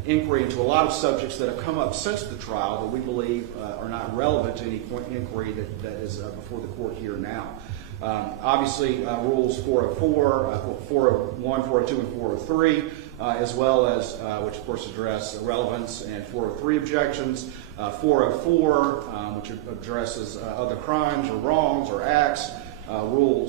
inquiry into a lot of subjects that have come up since the trial that we believe are not relevant to any inquiry that is before the court here now. Obviously, rules 404, 401, 402, and 403, as well as, which of course address relevance and 403 objections, 404, which addresses other crimes or wrongs or acts, Rule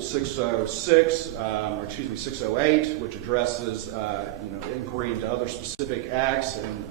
606, or excuse me, 608, which addresses inquiry into other specific acts and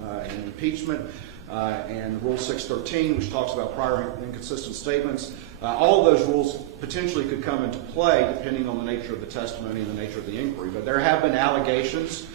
impeachment, and Rule 613, which talks about prior inconsistent statements. All of those rules potentially could come into play depending on the nature of the testimony and the nature of the inquiry. But there have been allegations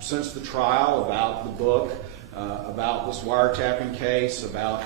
since the trial about the book, about this wiretapping case, about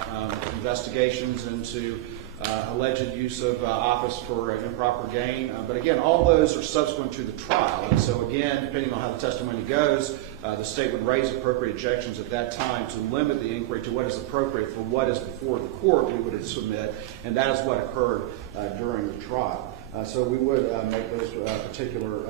investigations into alleged use of office for improper gain. But again, all those are subsequent to the trial. And so again, depending on how the testimony goes, the state would raise appropriate objections at that time to limit the inquiry to what is appropriate for what is before the court we would submit, and that is what occurred during the trial. So we would make those particular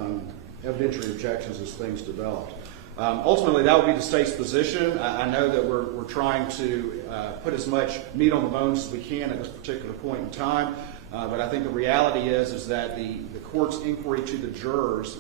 evidentiary objections as things developed. Ultimately, that would be the state's position. I know that we're trying to put as much meat on the bones as we can at this particular point in time, but I think the reality is that the court's inquiry to the jurors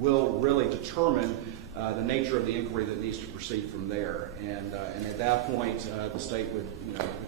will really determine the nature of the inquiry that needs to proceed from there. And at that point, the state would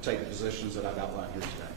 take the positions that I've outlined here today.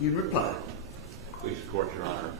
You reply. Please, Court, Your Honor.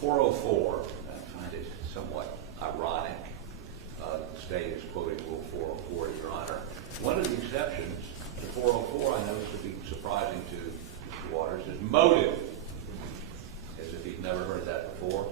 404, I find it somewhat ironic. The state is quoting Rule 404, Your Honor. One of the exceptions to 404, I know this would be surprising to Mr. Waters, is motive, as if he'd never heard that before.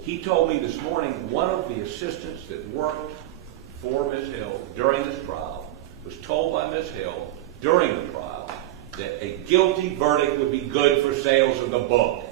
He told me this morning one of the assistants that worked for Ms. Hill during this trial was told by Ms. Hill during the trial that a guilty verdict would be good for sales of the book.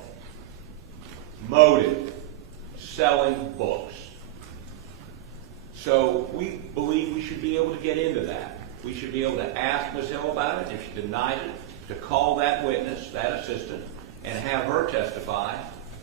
Motive, selling books. So we believe we should be able to get into that. We should be able to ask Ms. Hill about it. If she denies it, to call that witness, that assistant, and have her testify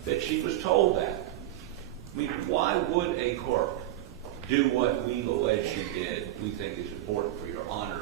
that she was told that. I mean, why would a clerk do what we allege she did? We think is important for Your Honor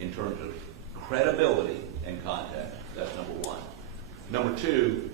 in terms of credibility and context. That's number one. Number two,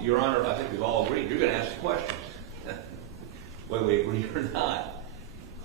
Your Honor, I think we've all agreed, you're going to ask the questions, whether we agree or not.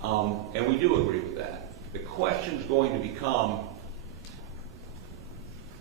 And we do agree with that. The question's going to become,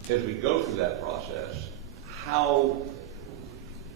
as we go through that process, how,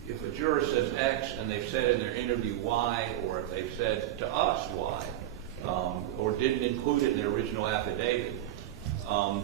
if a juror says X and they've said in their interview Y, or if they've said to us Y, or didn't include it in their original affidavit, and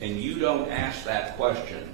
you don't ask that question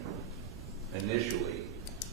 initially,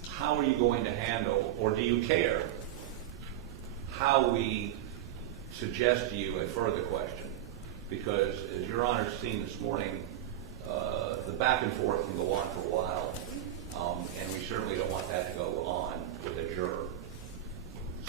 how are you going to handle, or do you care, how we suggest to you a further question? Because, as Your Honor's seen this morning, the back and forth can go on for a while, and we certainly don't want that to go on with a juror.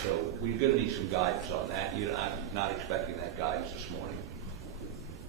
So we're going to need some guidance on that. I'm not expecting that guidance this morning.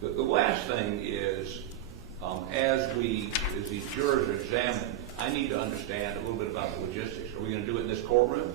The last thing is, as these jurors are examined, I need to understand a little bit about the logistics. Are we going to do it in this courtroom?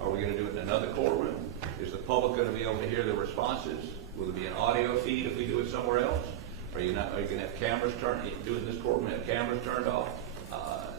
Are we going to do it in another courtroom? Is the public going to be able to hear the responses? Will there be an audio feed if we do it somewhere else? Are you going to have cameras turned? Do it in this courtroom and have cameras turned off?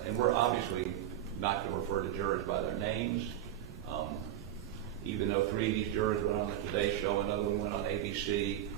And we're obviously not going to refer to jurors by their names. Even though 3 of these jurors went on the Today Show, another one went on ABC.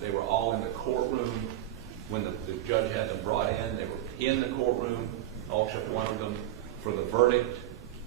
They were all in the courtroom when the judge had them brought in. They were in the courtroom, all except one of them, for the verdict.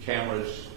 Cameras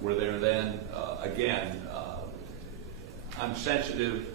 were there then. Again, I'm sensitive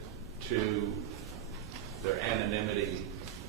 to their anonymity,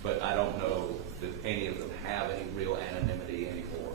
but I don't know that any of them have any real anonymity anymore.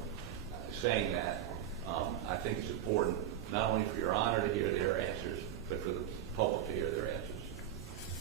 Saying that, I think it's important not only for Your Honor to hear their answers, but for the public to hear their answers.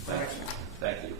Thanks. Thank you.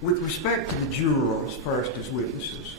With respect to the jurors first as witnesses,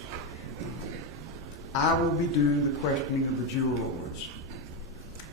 I will be doing the questioning of the jurors,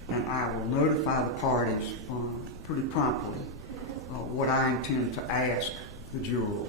and I will notify the parties pretty promptly what I intend to ask the jurors.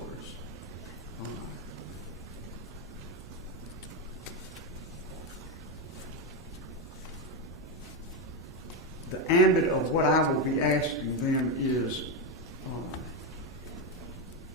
The ambit of what I will be asking them is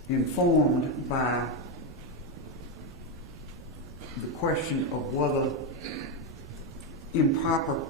informed by the question of whether improper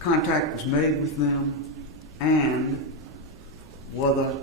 contact was made with them and whether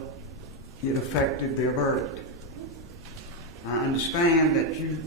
it affected their verdict. I understand that you,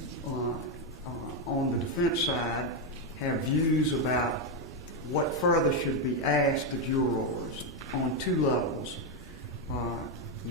on the defense side, have views about what further should be asked the jurors on two levels.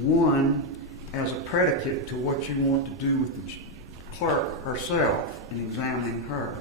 One, as a predicate to what you want to do with the clerk herself in examining her.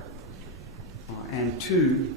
And two,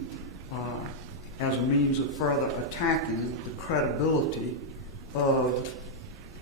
as a means of further attacking the credibility of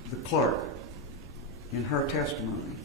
the clerk in her testimony.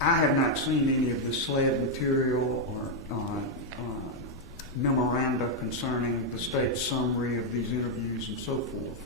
I have not seen any of the SLED material or memoranda concerning the state's summary of these interviews and so forth.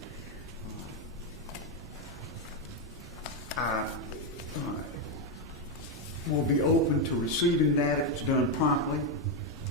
I will be open to receiving that if it's done promptly,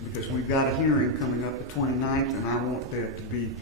because we've got a hearing coming up the 29th, and I want there to be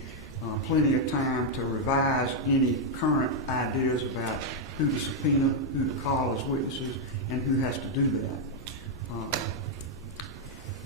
plenty of time to revise any current ideas about who to subpoena, who to call as witnesses, and who has to do that.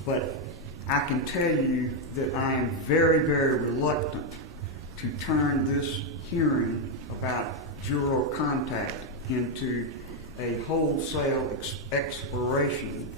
But I can tell you that I am very, very reluctant to turn this hearing about juror contact into a wholesale exploration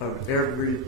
of every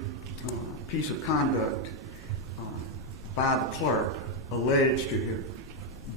piece of conduct by the clerk alleged to have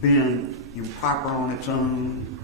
been improper on its own,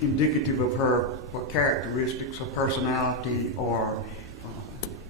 indicative of her characteristics, her personality, or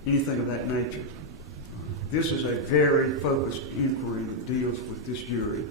anything of that nature. This is a very focused inquiry that deals with this jury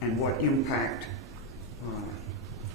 and what impact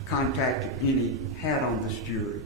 contact, if any, had on this jury.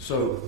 So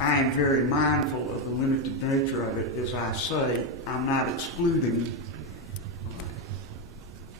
I am very mindful of the limited nature of it. As I say, I'm not excluding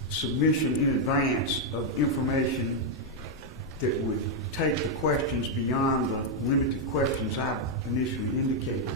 submission in advance of information that would take the questions beyond the limited questions I've initially indicated.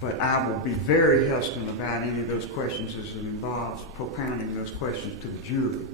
But I will be very hesitant about any of those questions as it involves propounding those questions to the jury.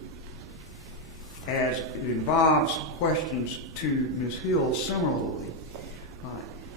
As it involves questions to Ms. Hill similarly,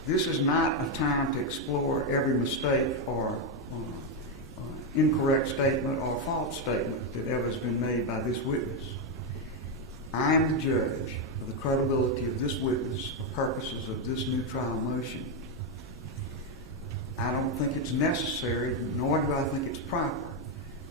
this is not a time to explore every mistake or incorrect statement or false statement that ever has been made by this witness. I am the judge of the credibility of this witness for purposes of this new trial motion. I don't think it's necessary, nor do I think it's proper,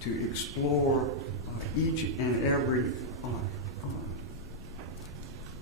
to explore each and every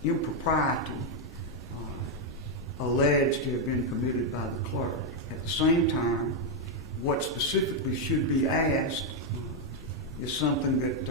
impropriety alleged to have been committed by the clerk. At the same time, what specifically should be asked is something that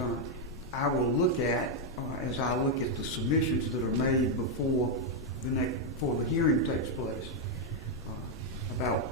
I will look at as I look at the submissions that are made before the hearing takes place about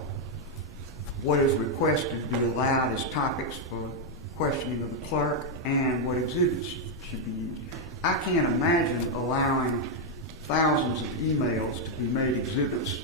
what is requested to be allowed as topics for questioning of the clerk and what exhibits should be used. I can't imagine allowing thousands of emails to be made exhibits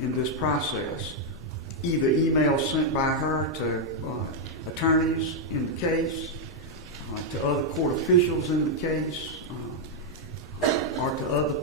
in this process either emails sent by her to attorneys in the case, to other court officials in the case, or to other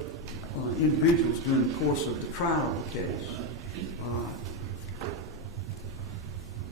individuals during the course of the trial of the case.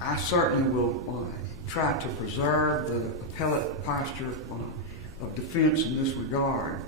I certainly will try to preserve the appellate posture of defense in this regard,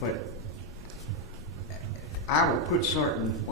but I will put certain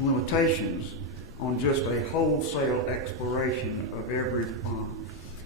limitations on just a wholesale exploration of every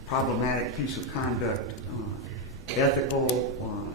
problematic piece of conduct, ethical,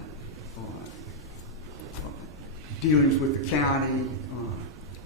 dealings with the county,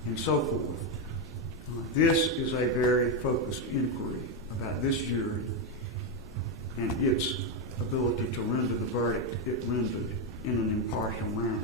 and so forth. This is a very focused inquiry about this jury and its ability to render the verdict it rendered in an impartial manner.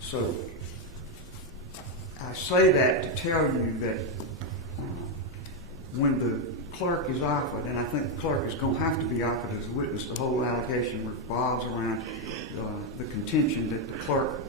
So, I say that to tell you that when the clerk is offered, and I think the clerk is going to have to be offered as a witness, the whole allegation revolves around the contention that the clerk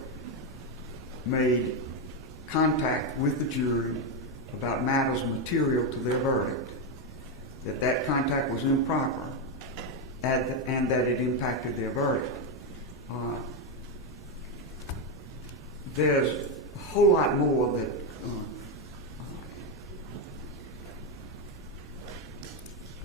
made contact with the jury about matters material to their verdict, that contact was improper, and that it impacted their verdict. There's a whole lot more that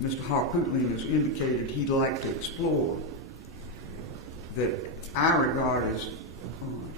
Mr. Harpootlian has indicated he'd like to explore that I regard as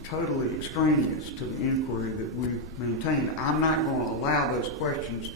totally extraneous to the inquiry that we maintain. I'm not going to allow those questions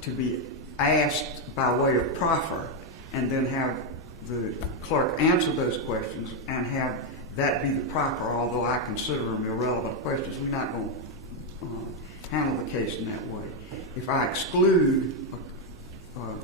to be asked by way of proffer and then have the clerk answer those questions and have that be the proffer, although I consider them irrelevant questions. We're not going to handle the case in that way. If I exclude a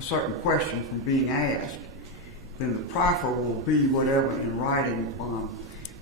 certain question from being asked, then the proffer will be whatever in writing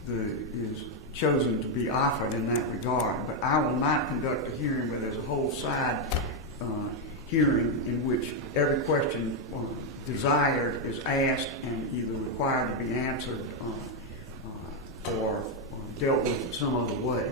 is chosen to be offered in that regard. But I will not conduct a hearing where there's a whole side hearing in which every question desired is asked and either required to be answered or dealt with in some other way.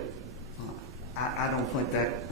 I don't think that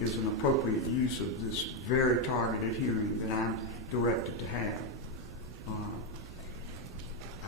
is an appropriate use of this very targeted hearing that I'm directed to have.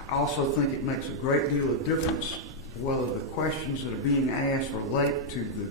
I also think it makes a great deal of difference whether the questions that are being asked relate to the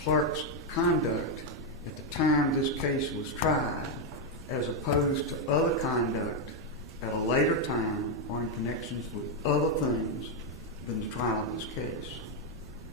clerk's conduct at the time this case was tried, as opposed to other conduct at a later time or in connections with other things than the trial of this case.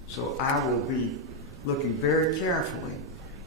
So I will be looking very carefully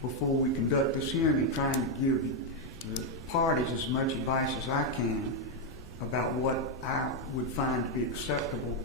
before we conduct this hearing and trying to give the parties as much advice as I can about what I would find to be acceptable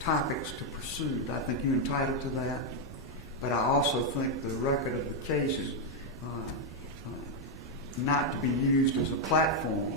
topics to pursue. I think you're entitled to that, but I also think the record of the case is not to be used as a platform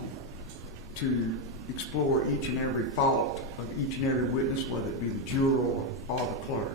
to explore each and every fault of each and every witness, whether it be the juror or the clerk.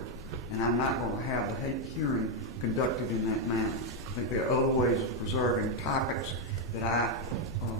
And I'm not going to have the hearing conducted in that manner. I think there are other ways of preserving topics that I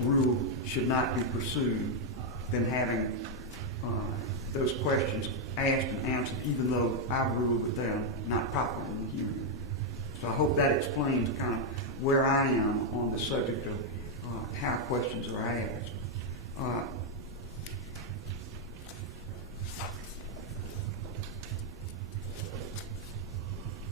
rule should not be pursued than having those questions asked and answered, even though I rule that they're not proper in the hearing. So I hope that explains kind of where I am on the subject of how questions are asked.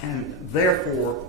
And therefore,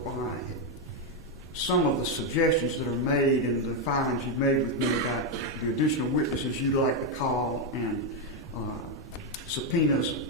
some of the suggestions that are made in the filings you've made with me about the additional witnesses you'd like to call and subpoenas,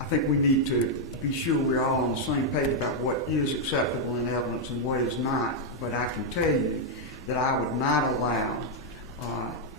I think we need to be sure we're all on the same page about what is acceptable in evidence and what is not. But I can tell you that I would not allow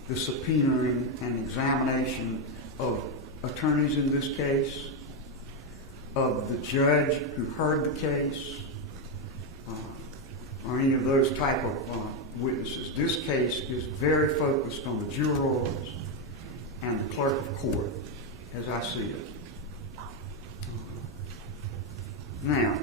the subpoenaing and examination of attorneys in this case, of the judge who heard the case, or any of those type of witnesses. This case is very focused on the jurors and the clerk of court, as I see it. Now,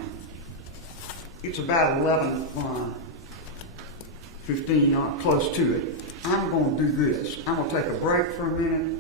it's about 11:15, close to it, I'm going to do this. I'm going to take a break for a minute.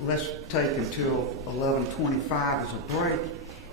Let's take until 11:25 as a break.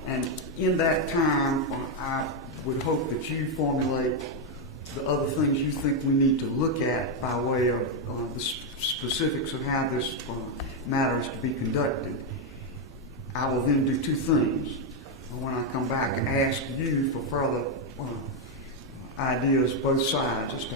And in that time, I would hope that you formulate the other things you think we need to look at by way of the specifics of how this matter is to be conducted. I will then do two things. When I come back and ask you for further ideas, both sides, as to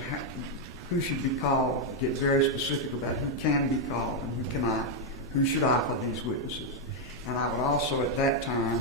who should be called, get very specific about who can be called and who cannot, who should offer these witnesses. And I would also at that time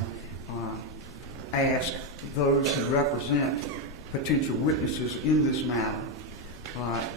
ask those who represent potential witnesses in this matter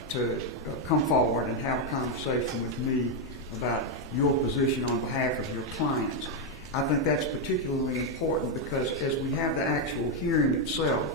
to come forward and have a conversation with me about your position on behalf of your clients. I think that's particularly important because as we have the actual hearing itself,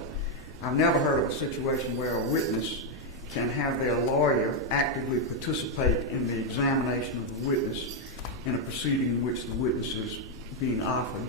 I've never heard of a situation where a witness can have their lawyer actively participate in the examination of the witness in a proceeding in which the witness is being offered.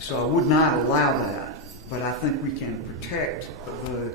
So I would not allow that, but I think we can protect the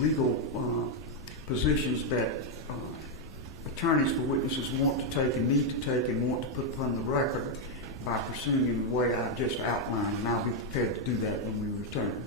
legal positions that attorneys for witnesses want to take and need to take and want to put upon the record by pursuing in the way I just outlined, and I'll be prepared to do that when we return.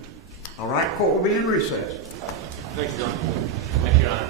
All right, court will be in recess. Thank you, John. Thank you, Your Honor.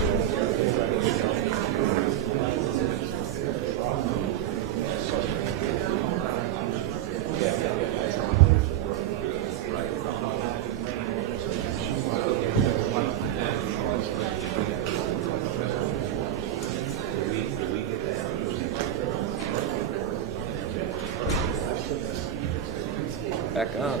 Back on.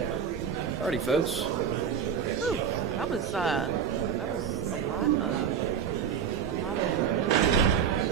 Alrighty, folks. Whew, that was a lot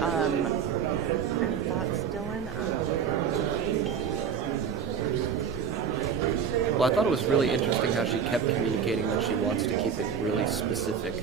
of any thoughts, Dylan? Well, I thought it was really interesting how she kept communicating that she wants to keep it really specific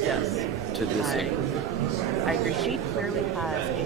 Yes. to this. I agree. She clearly has a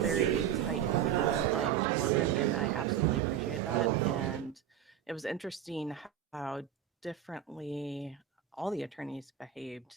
very tight and I absolutely appreciate that. And it was interesting how differently all the attorneys behaved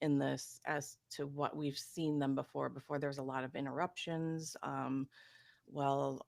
in this as to what we've seen them before. Before there was a lot of interruptions. Well,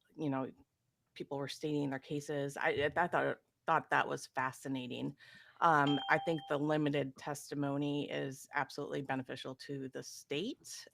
people were stating their cases. I thought that was fascinating. I think the limited testimony is absolutely beneficial to the state.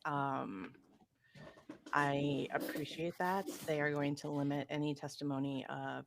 I appreciate that. They are going to limit any testimony of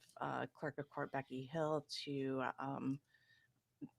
Clerk of Court Becky Hill to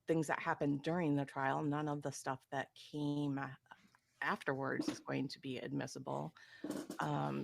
things that happened during the trial. None of the stuff that came afterwards is going to be admissible.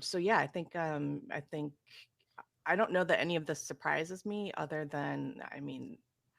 So yeah, I think I don't know that any of this surprises me, other than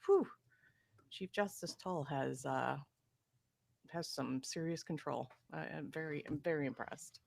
whew, Chief Justice Tull has some serious control. I'm very impressed.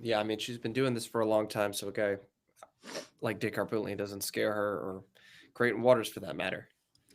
Yeah, I mean, she's been doing this for a long time, so a guy like Dick Arbuthnot doesn't scare her, or Creighton Waters for that matter.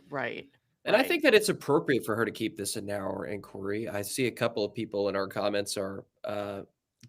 Right. And I think that it's appropriate for her to keep this a narrower inquiry. I see a couple of people in our comments are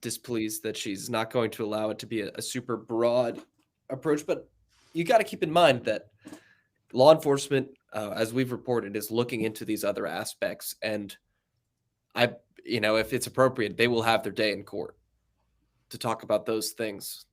displeased that she's not going to allow it to be a super broad approach, but you got to keep in mind that law enforcement, as we've reported, is looking into these other aspects, and if it's appropriate, they will have their day in court to talk about those things.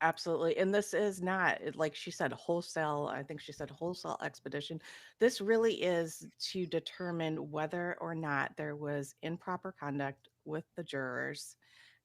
Absolutely. And this is not, like she said, wholesale. I think she said wholesale expedition. This really is to determine whether or not there was improper conduct with the jurors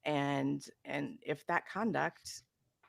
and if that conduct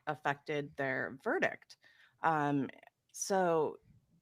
affected their verdict. Um, so,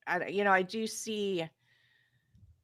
I do see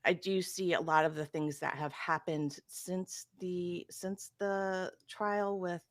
a lot of the things that have happened since the trial with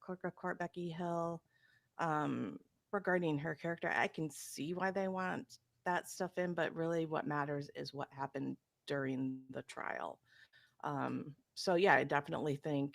Clerk of Court Becky Hill, um, regarding her character. I can see why they want that stuff in, but really what matters is what happened during the trial. So yeah, I definitely think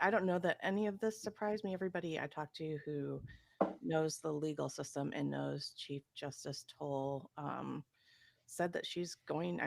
I don't know that any of this surprised me. Everybody I talked to who knows the legal system and knows Chief Justice Toll said that she is going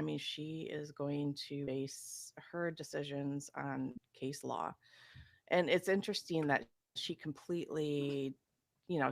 to base her decisions on case law. And it's interesting that she completely,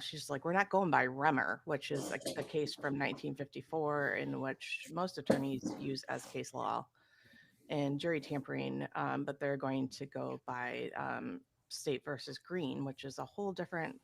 she's like, we're not going by Remmer, which is a case from 1954 in which most attorneys use as case law and jury tampering, but they're going to go by State versus Green, which is a whole different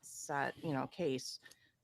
case.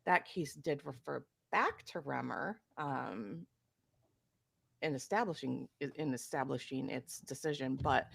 That case did refer back to Remmer, in establishing its decision. But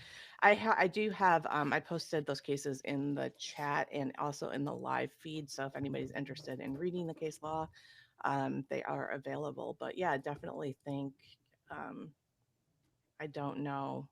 I do have I posted those cases in the chat and also in the live feed. So if anybody's interested in reading the case law, they are available. But yeah, I definitely think um, I don't know.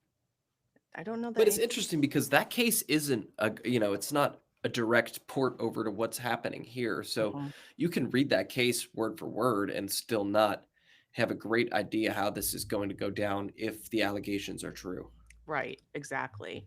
I don't know But that. it's interesting because that case isn't it's not a direct port over to what's happening here. So Mhm. you can read that case word for word and still not have a great idea how this is going to go down if the allegations are true. Right, exactly.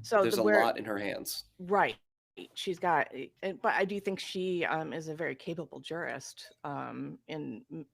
So There's a lot in her hands. right, she's got, but I do think she is a very capable jurist in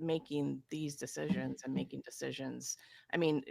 making these decisions and making decisions. I mean,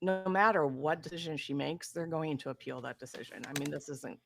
no matter what decision she makes, they're going to appeal that decision. I mean, this isn't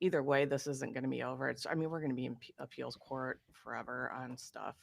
either way. This isn't going to be over. We're going to be in appeals court forever on stuff.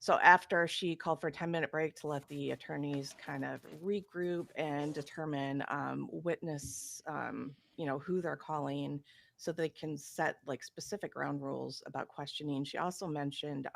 So after she called for a 10-minute break to let the attorneys kind of regroup and determine witness, who they're calling so they can set like specific ground rules about questioning. She also mentioned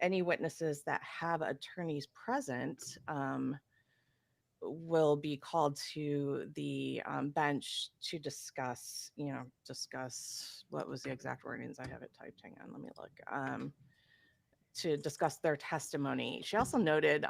any witnesses that have attorneys present will be called to the bench to discuss what was the exact wordings. I have it typed. Hang on, let me look. To discuss their testimony. She also noted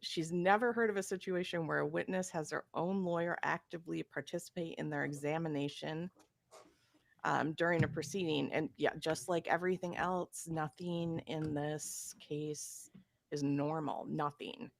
she's never heard of a situation where a witness has their own lawyer actively participate in their examination during a proceeding. And yeah, just like everything else, nothing in this case is normal. Nothing.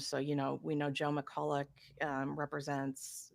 So, we know Joe McCulloch represents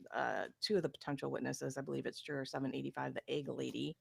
two of the potential witnesses. I believe it's juror 785, the egg lady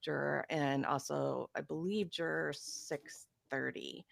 juror, and also I believe juror 630.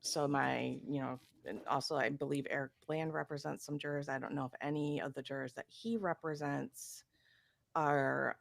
So and also I believe Eric Bland represents some jurors. I don't know if any of the jurors that he represents are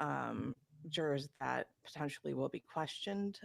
jurors that potentially will be questioned.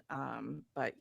But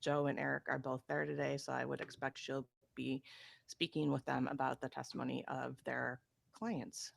Joe and Eric are both there today, so I would expect she'll be speaking with them about the testimony of their clients.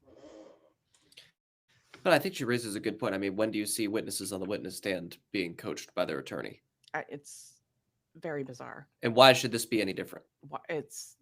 But I think she raises a good point. I mean, when do you see witnesses on the witness stand being coached by their attorney? It's very bizarre. And why should this be any different? It's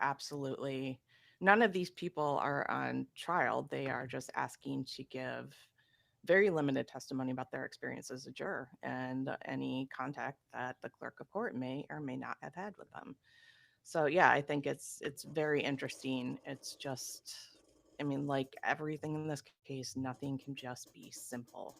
absolutely, none of these people are on trial. They are just asking to give very limited testimony about their experience as a juror and any contact that the clerk of court may or may not have had with them. So yeah, I think it's very interesting. It's just, like everything in this case, nothing can just be simple.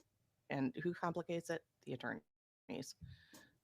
And who complicates it? The attorneys,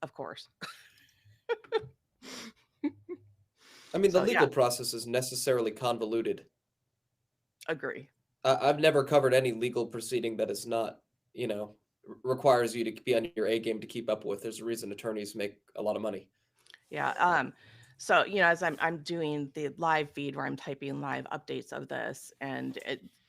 of course. I mean, the So yeah, legal process is necessarily convoluted. agree. I've never covered any legal proceeding that is not, requires you to be on your A game to keep up with. There's a reason attorneys make a lot of money. Yeah. So as I'm doing the live feed where I'm typing live updates of this, and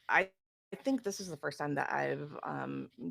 I think this is the first time that I've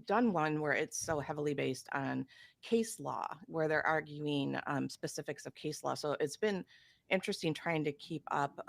done one where it's so heavily based on case law, where they're arguing specifics of case law. So it's been interesting trying to keep up.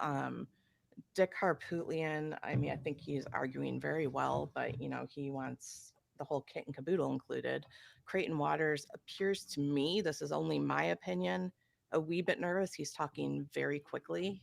Dick Harpootlian, I think he's arguing very well, but he wants the whole kit and caboodle included. Creighton Waters appears to me, this is only my opinion, a wee bit nervous. He's talking very quickly.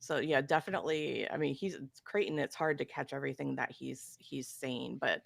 So yeah, definitely. I mean, Creighton. It's hard to catch everything that he's saying, but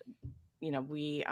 we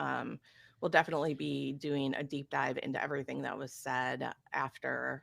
will definitely be doing a deep dive into everything that was said after,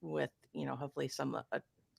with hopefully some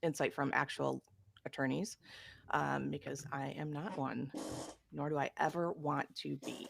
insight from actual attorneys, because I am not one, nor do I ever want to be.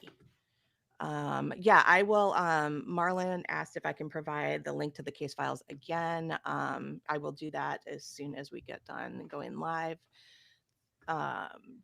Yeah, I will. Marlon asked if I can provide the link to the case files again. I will do that as soon as we get done going live.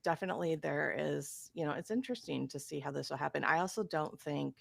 Definitely there is, it's interesting to see how this will happen. I also don't think,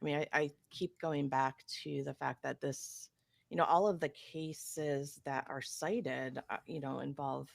I mean, I keep going back to the fact that this, all of the cases that are cited, involve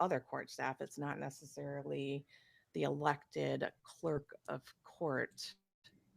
other court staff. It's not necessarily the elected clerk of court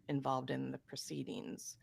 involved in the proceedings.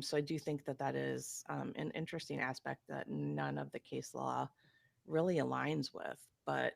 So I do think that that is an interesting aspect that none of the case law really aligns with. But,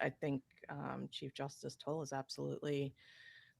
I think Chief Justice Toll is absolutely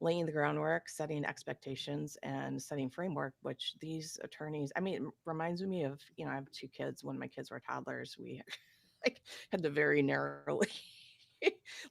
laying the groundwork, setting expectations, and setting framework, which these attorneys, I mean, it reminds me of, I have 2 kids. When my kids were toddlers, we like had to very narrowly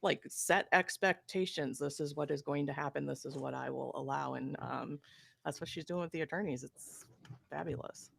like set expectations. This is what is going to happen. This is what I will allow. And that's what she's doing with the attorneys. It's fabulous.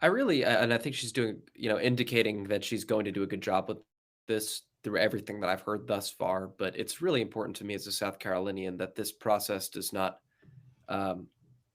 And I think she's doing, indicating that she's going to do a good job with this through everything that I've heard thus far. But it's really important to me as a South Carolinian that this process does not um,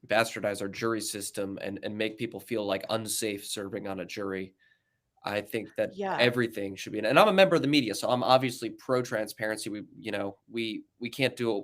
bastardize our jury system and make people feel like unsafe serving on a jury. I think that Yeah, everything should be, and I'm a member of the media, so I'm obviously pro transparency. We can't do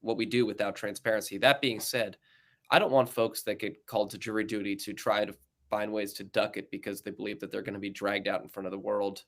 what we do without transparency. That being said, I don't want folks that get called to jury duty to try to find ways to duck it because they believe that they're going to be dragged out in front of the world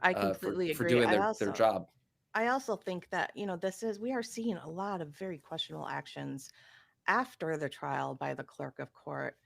I for completely agree. doing their job. I also think that, we are seeing a lot of very questionable actions after the trial by the clerk of court.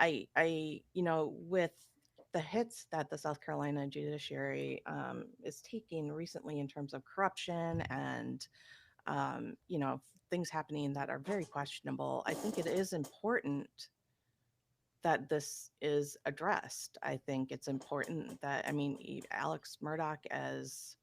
With the hits that the South Carolina judiciary is taking recently in terms of corruption and, things happening that are very questionable, I think it is important that this is addressed. I think it's important that, I mean, Alex Murdaugh, as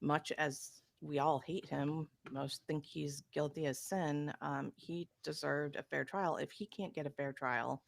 much as we all hate him, most think he's guilty as sin, he deserved a fair trial. If he can't get a fair trial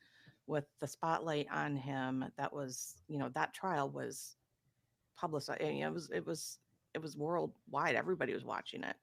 with the spotlight on him, that trial was publicized. It was worldwide. Everybody was watching it.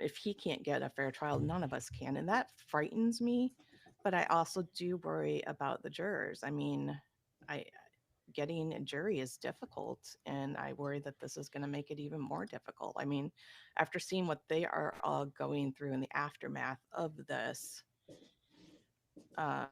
If he can't get a fair trial, none of us can, and that frightens me. But I also do worry about the jurors. I mean, I getting a jury is difficult, and I worry that this is going to make it even more difficult. I mean, after seeing what they are all going through in the aftermath of this, uh,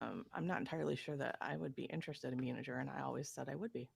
I'm not entirely sure that I would be interested in being a juror, and I always said I would be.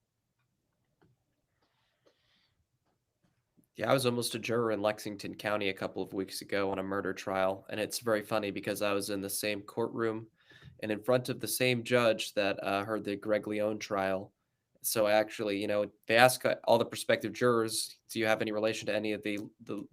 Yeah, I was almost a juror in Lexington County a couple of weeks ago on a murder trial, and it's very funny because I was in the same courtroom and in front of the same judge that heard the Greg Leone trial. So actually, they ask all the prospective jurors, "Do you have any relation to any of the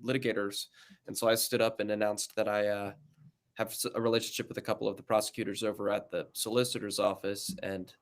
litigators?" And so I stood up and announced that I have a relationship with a couple of the prosecutors over at the solicitor's office, and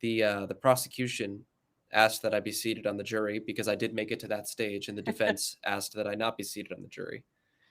the prosecution asked that I be seated on the jury because I did make it to that stage, and the defense asked that I not be seated on the jury.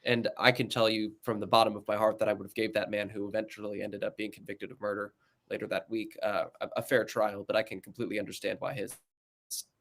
And I can tell you from the bottom of my heart that I would have gave that man who eventually ended up being convicted of murder later that week a fair trial, but I can completely understand why his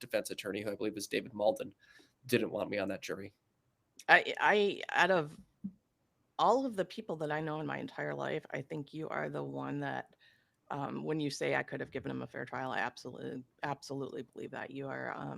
defense attorney, who I believe is David Malden, didn't want me on that jury. Out of all of the people that I know in my entire life, I think you are the one that, when you say I could have given him a fair trial, I absolutely believe that. You are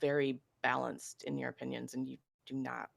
very balanced in your opinions, and you do not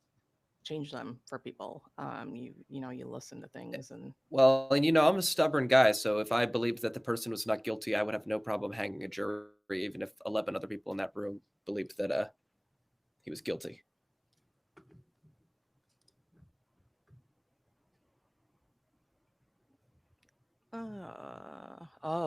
change them for people. You listen to things, and Well, and I'm a stubborn guy, so if I believed that the person was not guilty, I would have no problem hanging a jury, even if 11 other people in that room believed that he was guilty.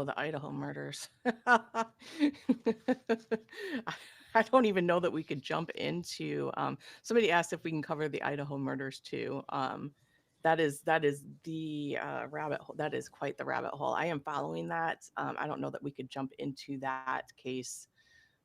the Idaho murders. I don't even know that we could jump into. Somebody asked if we can cover the Idaho murders too. that is the rabbit hole. That is quite the rabbit hole. I am following that. I don't know that we could jump into that case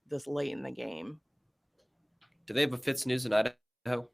this late in the game. Do they have a FITSNews in Idaho?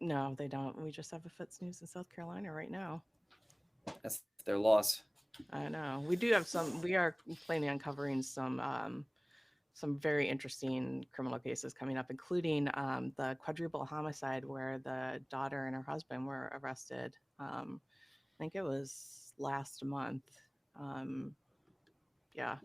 No, they don't. We just have a FITSNews in South Carolina right now. That's their loss. I know. We do have some. We are planning on covering some very interesting criminal cases coming up, including the quadruple homicide where the daughter and her husband were arrested. I think it was last month. Yeah,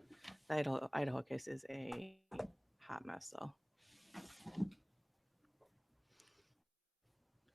the Idaho case is a hot mess, though.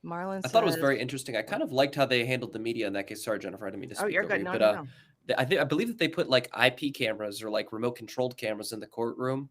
Marlon I thought it was says- very interesting. I kind of liked how they handled the media in that case. Sorry, Jennifer, I didn't mean to speak you're over good. you, No, but no. I believe that they put like IP cameras or like remote controlled cameras in the courtroom,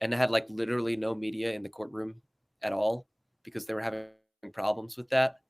and it had like literally no media in the courtroom at all because they were having problems with that.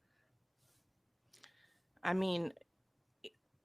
I mean,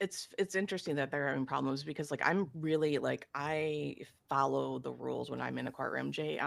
it's interesting that they're having problems because like I'm really like I follow the rules when I'm in a courtroom. Jay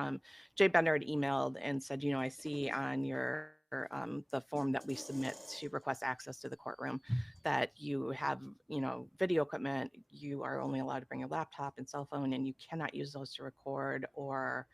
Bender had emailed and said, you know, I see on your the form that we submit to request access to the courtroom that you have, you know, video equipment. You are only allowed to bring a laptop and cell phone, and you cannot use those to record or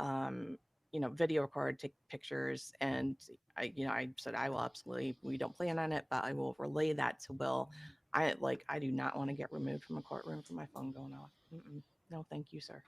you know, video record, take pictures. And I said, I will absolutely, we don't plan on it, but I will relay that to Will. I do not want to get removed from a courtroom for my phone going off. No, thank you, sir.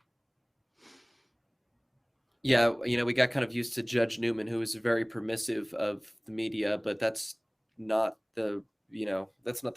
Yeah, you know, we got kind of used to Judge Newman, who is very permissive of the media, but that's not the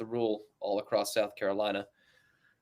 rule all across South Carolina.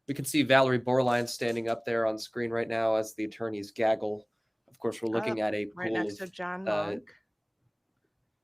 We can see Valerie Borline standing up there on screen right now as the attorneys gaggle. Of course, we're looking at a right pool next of to John Monk.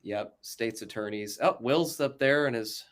Yep, state's attorneys. Oh, Will's up there in his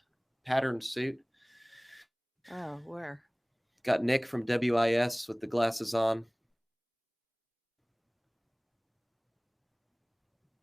patterned suit. Oh, where? Got Nick from WIS with the glasses on.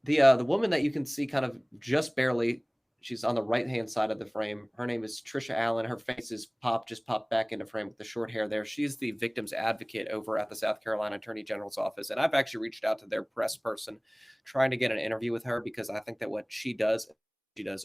The woman that you can see kind of just barely, she's on the right-hand side of the frame. Her name is Trisha Allen. Her face is just popped back into frame with the short hair there. She's the victim's advocate over at the South Carolina Attorney General's office. And I've actually reached out to their press person trying to get an interview with her because I think that what she does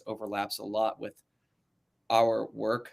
overlaps a lot with our work.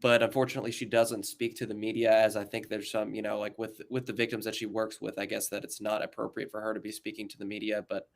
But unfortunately, she doesn't speak to the media, as I think there's some, you know, like with the victims that she works with, I guess that it's not appropriate for her to be speaking to the media. But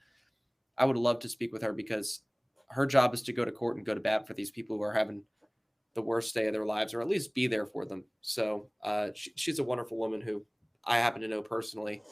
I would love to speak with her because her job is to go to court and go to bat for these people who are having the worst day of their lives, or at least be there for them. So she's a wonderful woman who I happen to know personally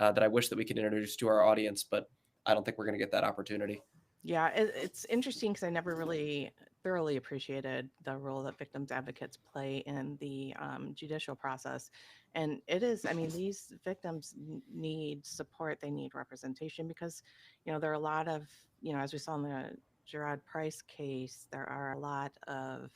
that I wish that we could introduce to our audience, but I don't think we're going to get that opportunity. Yeah, it's interesting because I never really thoroughly appreciated the role that victims advocates play in the judicial process. And it is, I mean, these victims need support. They need representation because, you know, there are a lot of, you know, as we saw in the Gerard Price case, there are a lot of,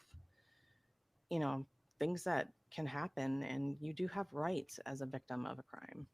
you know, things that can happen, and you do have rights as a victim of a crime.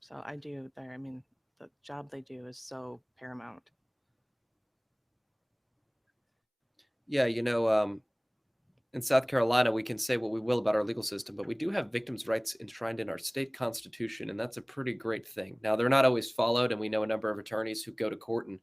So I mean, the job they do is so paramount. Yeah, you know, in South Carolina, we can say what we will about our legal system, but we do have victims' rights enshrined in our state constitution, and that's a pretty great thing. Now, they're not always followed, and we know a number of attorneys who go to court and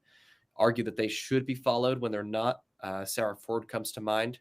argue that they should be followed when they're not. Sarah Ford comes to mind.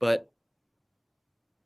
But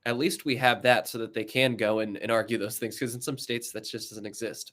at least we have that so that they can go and argue those things, because in some states that just doesn't exist.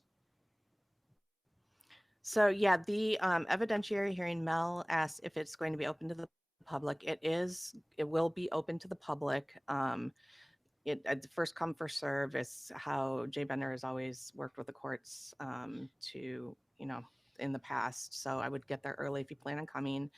So, yeah, the evidentiary hearing, Mel asked if it's going to be open to the public. It will be open to the public. At first come, first serve is how Jay Bender has always worked with the courts to, you know, in the past. So I would get there early if you plan on coming.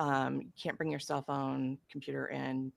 You can't bring your cell phone, computer in.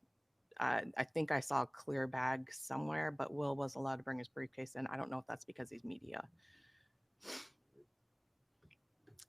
I think I saw a clear bag somewhere, but Will was allowed to bring his briefcase in. I don't know if that's because he's media.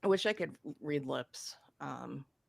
I wish I could read lips.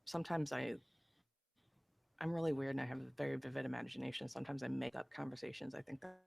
Sometimes I'm really weird and I have a very vivid imagination. Sometimes I make up conversations I think that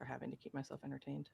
are having to keep myself entertained.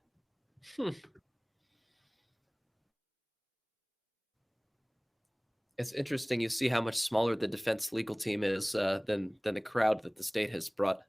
It's interesting. You see how much smaller the defense legal team is than the crowd that the state has brought.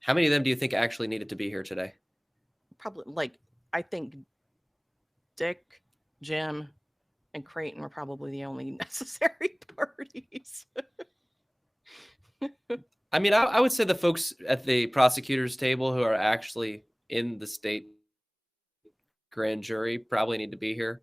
How many of them do you think actually needed to be here today? Probably, like, I think Dick, Jim, and Creighton were probably the only necessary parties. I mean, I would say the folks at the prosecutor's table who are actually in the state grand jury probably need to be here.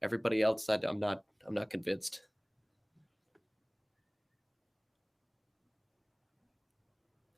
Everybody else, I'm not convinced.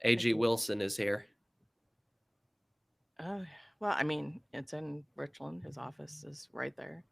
A.G. Wilson is here. Well, I mean, it's in Richland. His office is right there.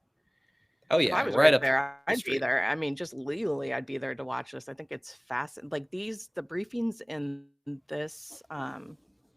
Oh If yeah, I was right right up there, the I'd be street. there. I mean, just legally, I'd be there to watch this. I think it's fast. Like the briefings in this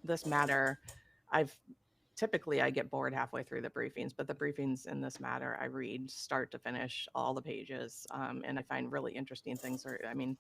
this matter, typically I get bored halfway through the briefings, but the briefings in this matter, I read start to finish all the pages, and I find really interesting things. I mean,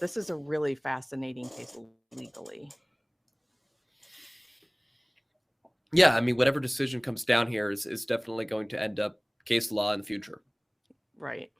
this is a really fascinating case legally. Yeah, I mean, whatever decision comes down here is definitely going to end up case law in the future. Right.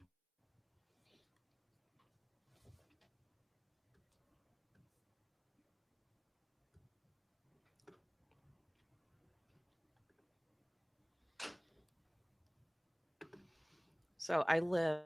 So I live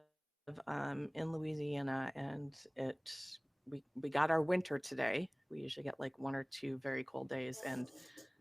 in Louisiana, and we got our winter today. We usually get like 1 or 2 very cold days, and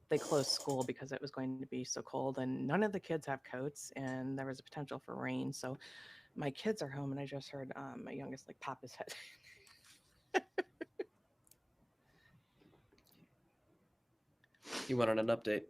they closed school because it was going to be so cold, and none of the kids have coats, and there was a potential for rain. So my kids are home, and I just heard my youngest like pop his head. You wanted an update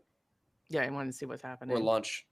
Yeah, I wanted to see what's happening. or lunch?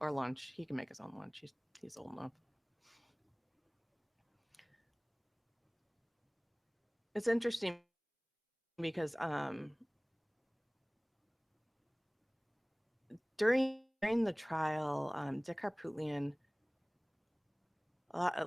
Or lunch. He can make his own lunch. He's old enough. It's interesting because during the trial, Dick Harpootlian, I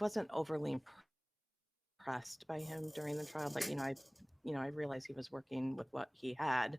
wasn't overly impressed by him during the trial, but I realized he was working with what he had.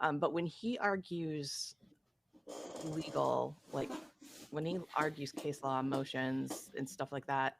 But when he argues legal, like when he argues case law motions and stuff like that,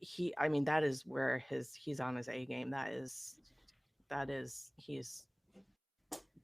that is where he's on his A game. He's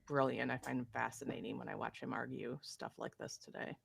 brilliant. I find him fascinating when I watch him argue stuff like this today.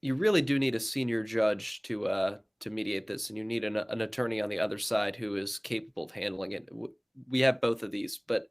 You really do need a senior judge to mediate this, and you need an attorney on the other side who is capable of handling it. We have both of these, but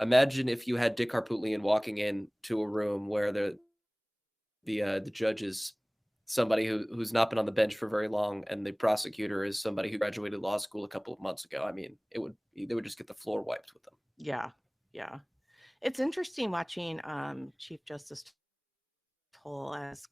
imagine if you had Dick Harpootlian walking into a room where the judge is somebody who's not been on the bench for very long, and the prosecutor is somebody who graduated law school a couple of months ago. I mean, they would just get the floor wiped with them. Yeah. It's interesting watching Chief Justice Toll as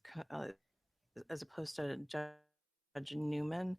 opposed to Judge Newman,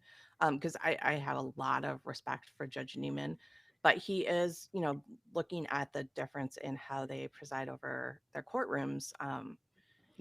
because I have a lot of respect for Judge Newman, but he is, looking at the difference in how they preside over their courtrooms.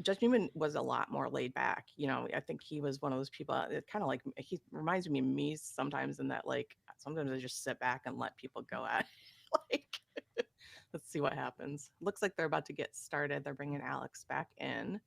Judge Newman was a lot more laid back. I think he was one of those people, kind of like, he reminds me of me sometimes, in that, like, sometimes I just sit back and let people go at it. Like, let's see what happens. Looks like they're about to get started. They're bringing Alex back in.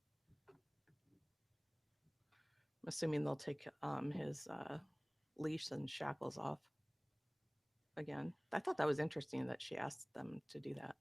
I'm assuming they'll take his leash and shackles off again. I thought that was interesting that she asked them to do that.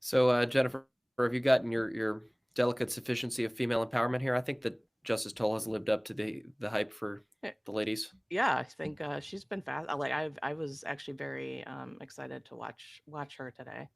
So, Jennifer, have you gotten your delicate sufficiency of female empowerment here? I think that Justice Toll has lived up to the hype for the ladies. Yeah, I think she's been fast. Like I was actually very excited to watch her today.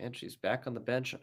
And she's back on the bench.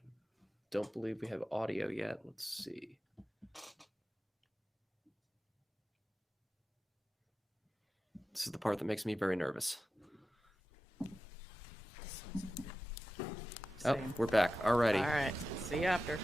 Don't believe we have audio yet. Let's see. This is the part that makes me very nervous. Oh, Same. we're back. Alrighty. All right. See you after.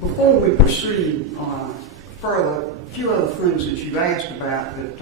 Before we proceed further, a few other things that you've asked about that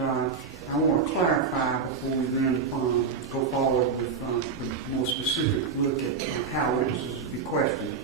I want to clarify before we then go forward with a more specific look at how witnesses will be questioned.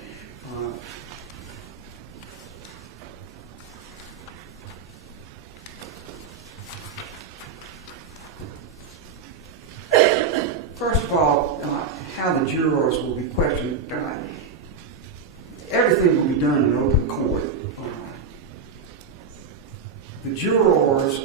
First of all, how the jurors will be questioned. Everything will be done in open court. The jurors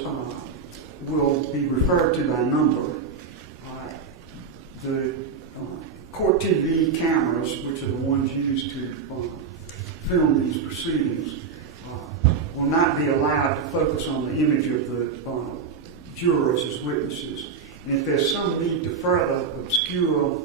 will be referred to by number. The court TV cameras, which are the ones used to film these proceedings, will not be allowed to focus on the image of the jurors as witnesses. And if there's some need to further obscure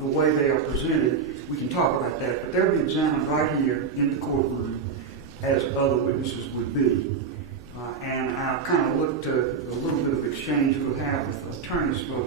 the way they are presented, we can talk about that. But they'll be examined right here in the courtroom as other witnesses would be. And I'll kind of look to a little bit of exchange we'll have with attorneys for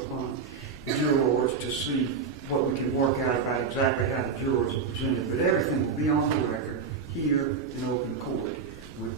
the jurors to see what we can work out about exactly how the jurors are presented. But everything will be on the record here in open court with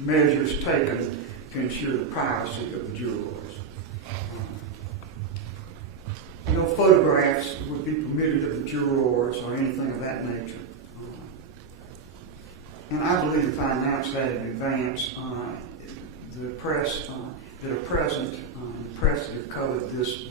measures taken to ensure the privacy of the jurors. No photographs would be permitted of the jurors or anything of that nature. And I believe if I announce that in advance, the press that are present, the press that have covered this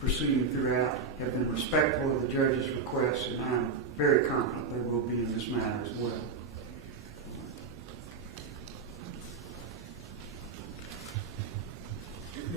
proceeding throughout, have been respectful of the judge's request, and I'm very confident they will be in this matter as well.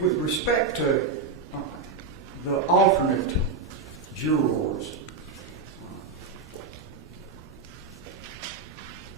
With respect to the alternate jurors,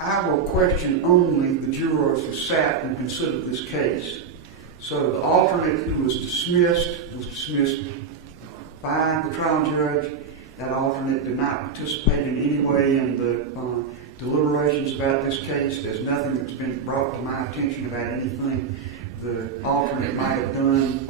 I will question only the jurors who sat and considered this case. So the alternate who was dismissed by the trial judge. That alternate did not participate in any way in the deliberations about this case. There's nothing that's been brought to my attention about anything the alternate might have done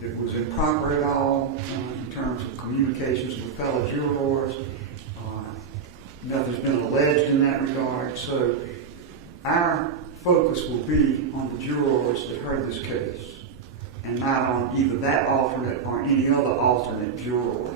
that was improper at all in terms of communications with fellow jurors. Nothing's been alleged in that regard. So our focus will be on the jurors that heard this case and not on either that alternate or any other alternate juror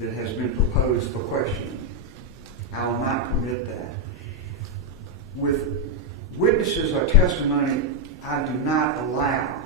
that has been proposed for questioning. I will not permit that. With witnesses or testimony, I do not allow.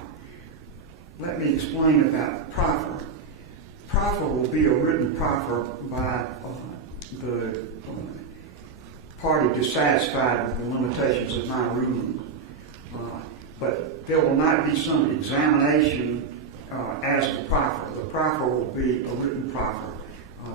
Let me explain about proffer. Proffer will be a written proffer by the party dissatisfied with the limitations of my ruling. But there will not be some examination as to proffer. The proffer will be a written proffer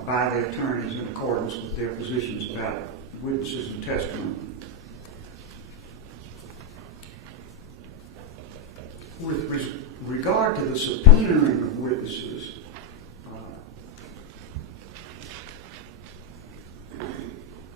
by the attorneys in accordance with their positions about witnesses and testimony. With regard to the subpoenaing of witnesses,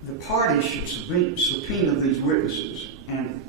the parties should subpoena these witnesses, and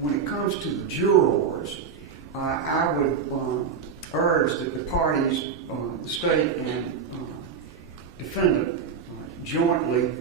when it comes to the jurors, I would urge that the parties, the state and defendant, jointly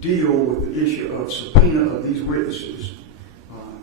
deal with the issue of subpoena of these witnesses.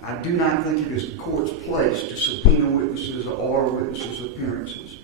I do not think it is the court's place to subpoena witnesses or order witnesses' appearances.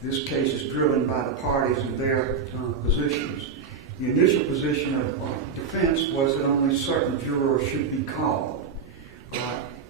This case is driven by the parties and their positions. The initial position of defense was that only certain jurors should be called.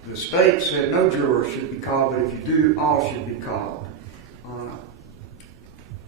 The state said no jurors should be called, but if you do, all should be called.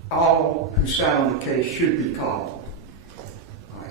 All who sat on the case should be called.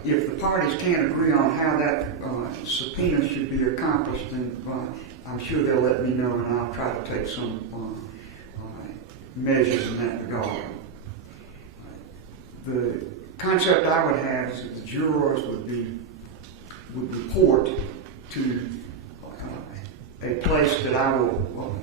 If the parties can't agree on how that subpoena should be accomplished, then I'm sure they'll let me know, and I'll try to take some measures in that regard. The concept I would have is that the jurors would report to a place that I will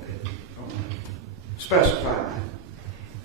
specify,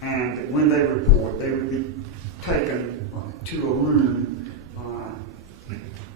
and that when they report, they would be taken to a room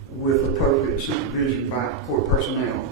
with appropriate supervision by court personnel,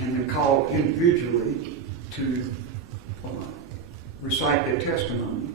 and then called individually to recite their testimony.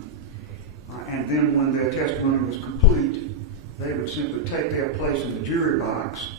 And then when their testimony was complete, they would simply take their place in the jury box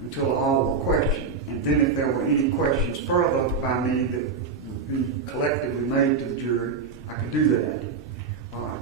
until all were questioned. And then if there were any questions further by me that would be collectively made to the jury, I could do that.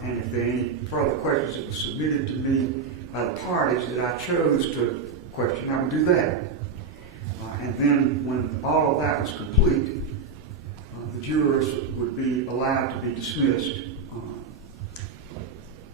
And if there are any further questions that were submitted to me by the parties that I chose to question, I would do that. And then when all of that was complete, the jurors would be allowed to be dismissed.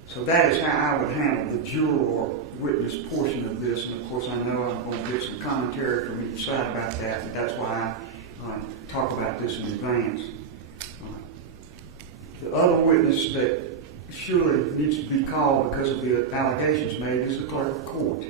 So that is how I would handle the witness portion of this, and of course I know I'm going to get some commentary from each side about that, and that's why I talk about this in advance. The other witness that surely needs to be called because of the allegations made is the clerk of court.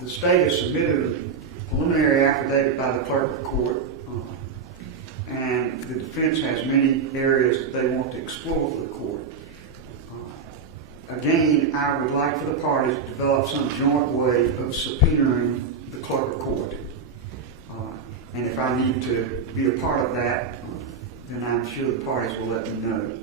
The state has submitted a preliminary affidavit by the clerk of court, and the defense has many areas that they want to explore for the court. Again, I would like for the parties to develop some joint way of subpoenaing the clerk of court. And if I need to be a part of that, then I'm sure the parties will let me know.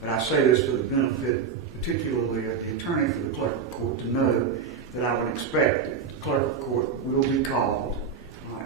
But I say this for the benefit, particularly of the attorney for the clerk of court, to know that I would expect that the clerk of court will be called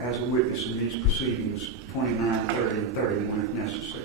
as a witness in these proceedings, 29, 30, and 31 if necessary.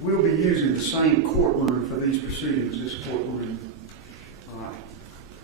We'll be using the same courtroom for these proceedings, this courtroom.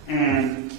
And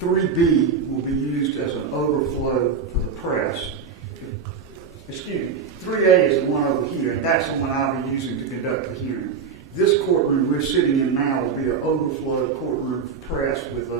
3B will be used as an overflow for the press. Excuse me, 3A is the one over here, and that's the one I'll be using to conduct the hearing. This courtroom we're sitting in now will be an overflow courtroom for press with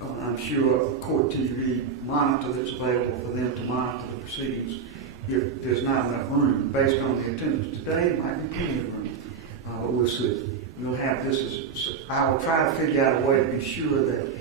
I'm sure, a court TV monitor that's available for them to monitor the proceedings if there's not enough room. Based on the attendance today, it might be plenty of room, but we'll see. We'll have this as, I will try to figure out a way to be sure that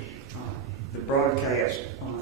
the broadcast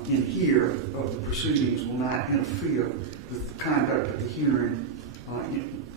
in here of the proceedings will not interfere with the conduct of the hearing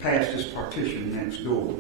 past this partition next door.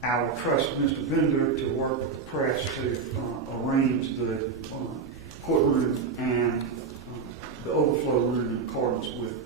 I will trust Mr. Bender to work with the press to arrange the courtroom and the overflow room in accordance with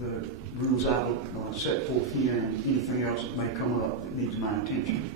the rules I will set forth here and anything else that may come up that needs my attention.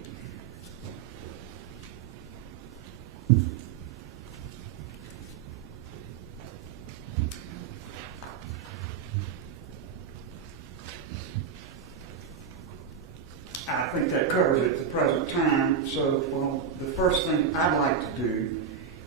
I think that covers it at the present time. So the first thing I'd like to do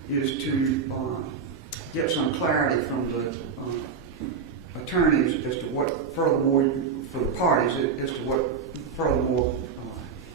is to get some clarity from the attorneys as to what furthermore, for the parties, as to what furthermore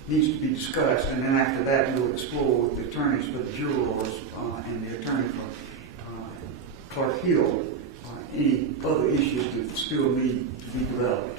needs to be discussed. And then after that, we'll explore with the attorneys for the jurors and the attorney for Clark Hill any other issues that still need to be developed.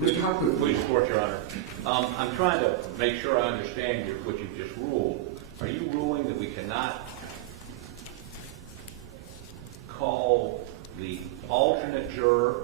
Mr. Hopwood. Please support, Your Honor. I'm trying to make sure I understand what you just ruled. Are you ruling that we cannot call the alternate juror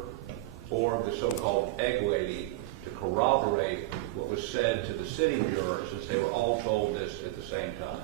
or the so-called egg lady to corroborate what was said to the sitting jurors since they were all told this at the same time?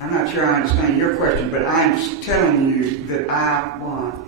I'm not sure I understand your question, but I'm telling you that I want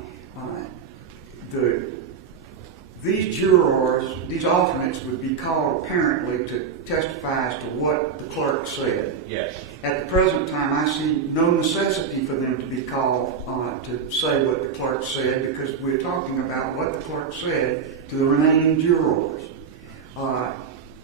these jurors, these alternates would be called apparently to testify as to what the clerk said. Yes. At the present time, I see no necessity for them to be called to say what the clerk said because we're talking about what the clerk said to the remaining jurors,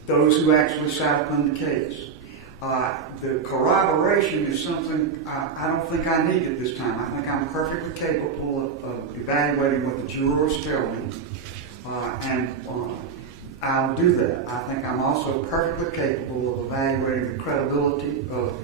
those who actually sat on the case. The corroboration is something I don't think I need at this time. I think I'm perfectly capable of evaluating what the jurors tell me, and I'll do that. I think I'm also perfectly capable of evaluating the credibility of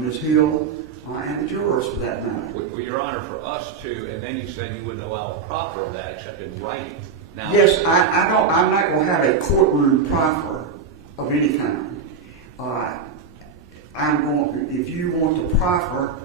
Ms. Hill and the jurors for that matter. Well, Your Honor, for us to, and then you said you wouldn't allow a proffer of that except in writing. Now, yes, I'm not going to have a courtroom proffer of any kind. If you want to proffer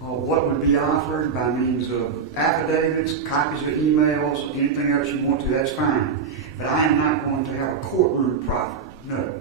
what would be offered by means of affidavits, copies of emails, anything else you want to, that's fine. But I am not going to have a courtroom proffer, no.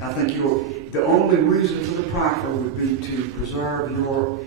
I think the only reason for the proffer would be to preserve your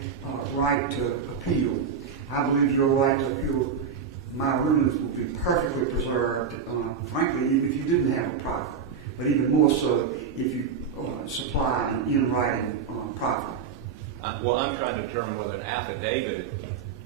right to appeal. I believe your right to appeal, my rulings will be perfectly preserved, frankly, even if you didn't have a proffer, but even more so if you supply an in-writing proffer. Well, I'm trying to determine whether an affidavit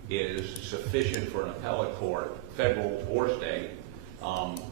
is sufficient for an appellate court, federal or state,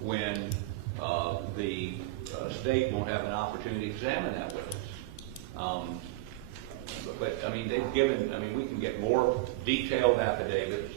when the state won't have an opportunity to examine that witness. but, I mean, they've given, I mean, we can get more detailed affidavits.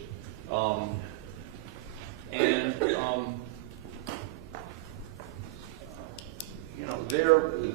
You know,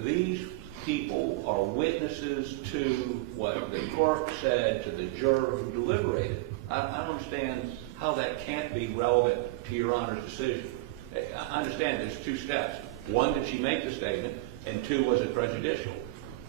these people are witnesses to what the clerk said to the juror who deliberated. I don't understand how that can't be relevant to Your Honor's decision. I understand there's two steps. One, did she make the statement? And two, was it prejudicial?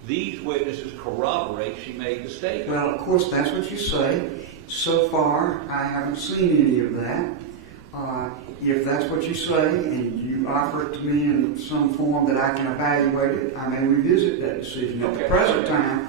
These witnesses corroborate she made the statement. Well, of course, that's what you say. So far, I haven't seen any of that. If that's what you say and you offer it to me in some form that I can evaluate it, I may revisit that decision. At the present time,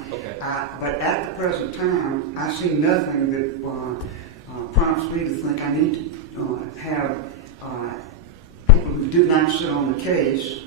but at the present time, I see nothing that prompts me to think I need to have people who did not sit on the case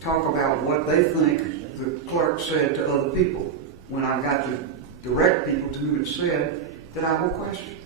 talk about what they think the clerk said to other people when I got to direct people to who had said that I will question.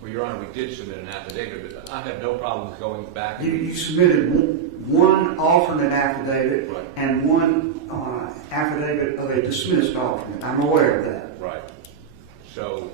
Well, Your Honor, we did submit an affidavit, but I have no problem going back. You submitted one alternate affidavit, right, and one affidavit of a dismissed alternate. I'm aware of that. Right. So.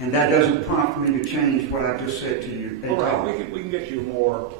And that doesn't prompt me to change what I just said to you. All right, we can get you more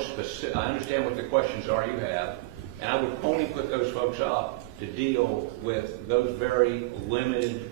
specific. I understand what the questions are you have, and I would only put those folks up to deal with those very limited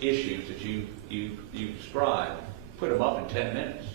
issues that you described. Put them up in 10 minutes.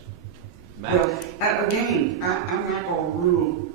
Well, again, I'm not going to rule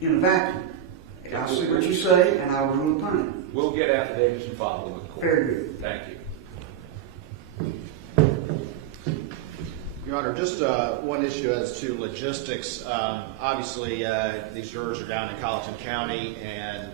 in a vacuum. I'll see what you say, and I'll rule upon it. We'll get affidavits and file them with the court. Very good. Thank you. Your Honor, just one issue as to logistics. Obviously, these jurors are down in Colleton County, and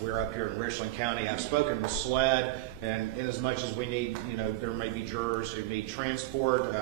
we're up here in Richland County. I've spoken with SLED, and in as much as we need, there may be jurors who need transport.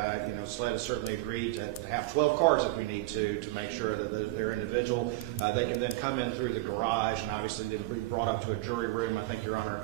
SLED has certainly agreed to have 12 cars if we need to make sure that they're individual. They can then come in through the garage, and obviously they'll be brought up to a jury room. I think Your Honor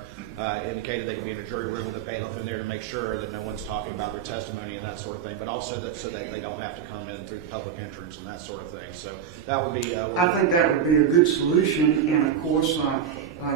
indicated they can be in a jury room with a bailiff in there to make sure that no one's talking about their testimony and that sort of thing, but also so that they don't have to come in through the public entrance and that sort of thing. So that would be. I think that would be a good solution, and of course,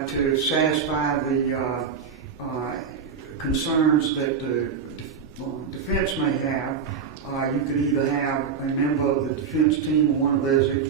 to satisfy the concerns that the defense may have, you could either have a member of the defense team or one of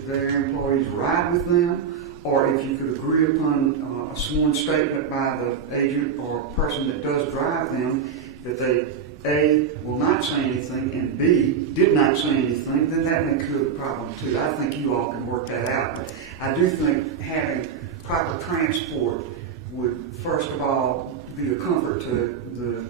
their employees ride with them, or if you could agree upon a sworn statement by the agent or person that does drive them that they A, will not say anything, and B, did not say anything, then that may clear the problem too. I think you all can work that out. But I do think having proper transport would, first of all, be a comfort to the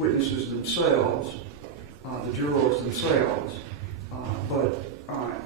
witnesses themselves, the jurors themselves. But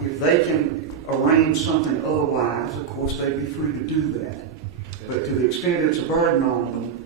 if they can arrange something otherwise, of course, they'd be free to do that. But to the extent it's a burden on them,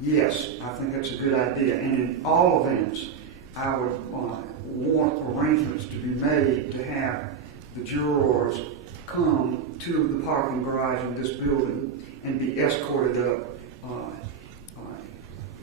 yes, I think that's a good idea. And in all events, I would want arrangements to be made to have the jurors come to the parking garage in this building and be escorted up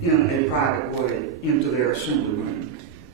in a private way into their assembly room.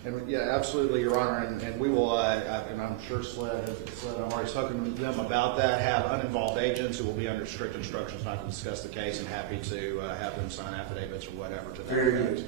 And yeah, absolutely, Your Honor, and we will, and I'm sure SLED, I've already spoken with them about that, have uninvolved agents who will be under strict instructions not to discuss the case, and happy to have them sign affidavits or whatever to that Very effect.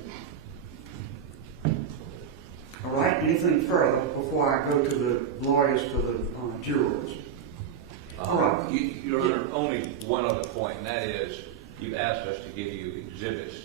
good. All right, anything further before I go to the lawyers for the jurors? All right. Your Honor, only one other point, and that is you asked us to give you exhibits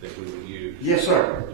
that we would use. Yes, sir.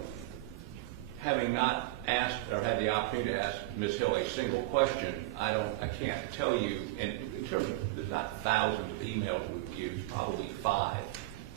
Having not asked or had the opportunity to ask Ms. Hill a single question, I can't tell you, in terms of, there's not thousands of emails we've used, probably 5.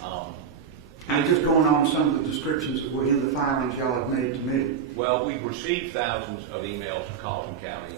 I'm just going on some of the descriptions that were in the filings y'all have made to me. Well, we've received thousands of emails from Colleton County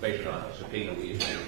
based on a subpoena we issued.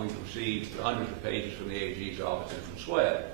We've received hundreds of pages from the AG's office and from SLED.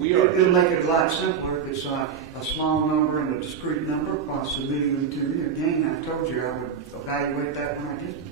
It'll make it a lot simpler if it's a small number and a discrete number by submitting them to me. Again, I told you I would evaluate that when I did it.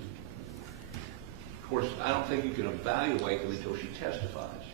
Of course, I don't think you can evaluate them until she testifies.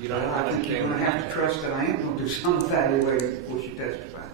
You don't I think you're going to have to trust that I am going to do some evaluating before she testifies.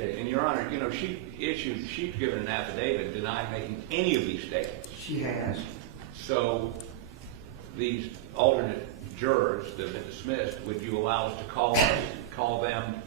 Okay, and Your Honor, you know, she's given an affidavit denying making any of these statements. She has. So these alternate jurors that have been dismissed, would you allow us to call them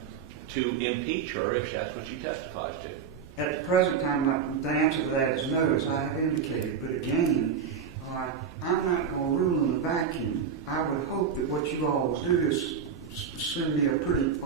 to impeach her if that's what she testifies to? At the present time, the answer to that is no, as I have indicated. But again, I'm not going to rule in the vacuum. I would hope that what you all will do is send me a pretty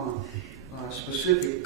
specific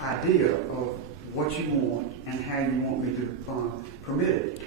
idea of what you want and how you want me to permit it.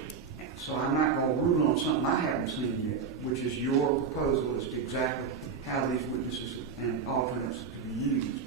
So I'm not going to rule on something I haven't seen yet, which is your proposal as to exactly how these witnesses and alternates to be used.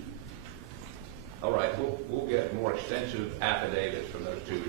All right, we'll get more extensive affidavits from those two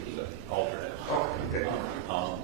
alternates. Okay.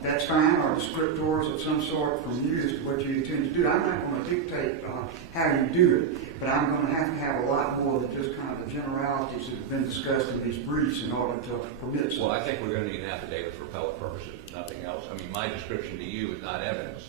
That's fine, or descriptors of some sort from you as to what you intend to do. I'm not going to dictate how you do it, but I'm going to have a lot more than just kind of the generalities that have been discussed in these briefs in order to permit something. Well, I think we're going to need an affidavit for appellate purposes, nothing else. I mean, my description to you is not evidence.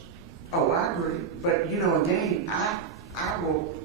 Oh, I agree. But, you know, again, I will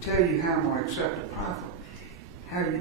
tell you how I'm going to accept the proffer.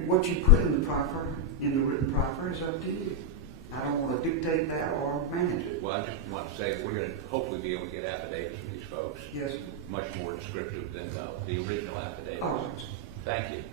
What you put in the written proffer, is up to you. I don't want to dictate that or manage it. Well, I just want to say we're going to hopefully be able to get affidavits from these folks. Yes. Much more descriptive than the original affidavits. All right. Thank you.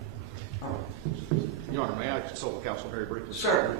All right. Your Honor, may I consult the counsel very briefly? Certainly.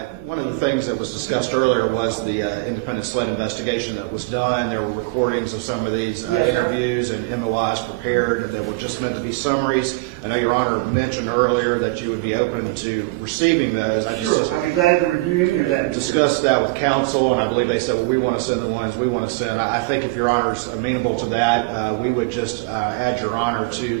One of the things that was discussed earlier was the independent SLED investigation that was done. There were recordings of some of these interviews and MOIs prepared that were just meant to be summaries. I know Your Honor mentioned earlier that you would be open to receiving those. Sure, I'd be glad to review any of that. Discussed that with counsel, and I believe they said, well, we want to send the ones we want to send. I think if Your Honor's amenable to that, we would just add Your Honor to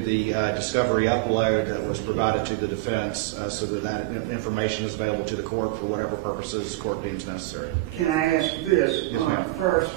the discovery upload that was provided to the defense so that information is available to the court for whatever purposes the court deems necessary. Can I ask this? Yes, ma'am. First,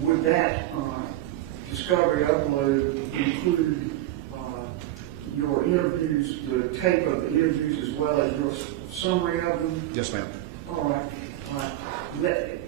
would that discovery upload include your interviews, the tape of the interviews, as well as your summary of them? Yes, ma'am. All right.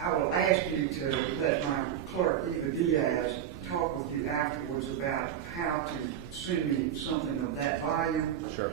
I will ask you to let my clerk, Eva Diaz, talk with you afterwards about how to send me something of that volume. Sure.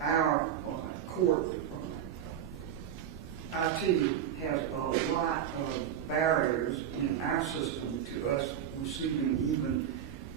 Our court IT has a lot of barriers in our system to us receiving even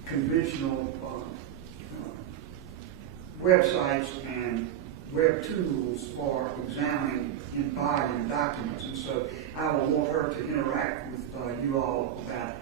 conventional websites and web tools for examining in volume documents. And so I will want her to interact with you all about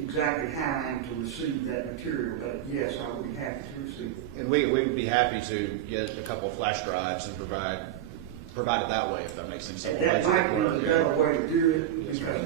exactly how I am to receive that material. But yes, I would be happy to receive it. And we would be happy to get a couple of flash drives and provide it that way, if that makes sense. That might be the better way to do it, Yes, because,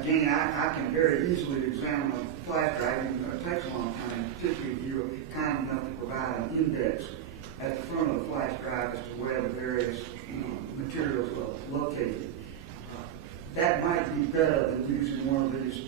again, I can very easily examine a flash drive, even though it takes a long time, and typically you are kind enough to provide an index at the front of the flash drive as to where the various materials are located. That might be better than using one of these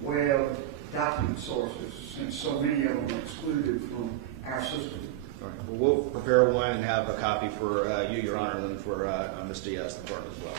web document sources, since so many of them are excluded from our system. All right. Well, we'll prepare one and have a copy for you, Your Honor, and then for Ms. Diaz, the clerk, as well.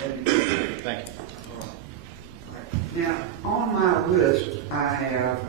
Thank you. All right. Now, on my list, I have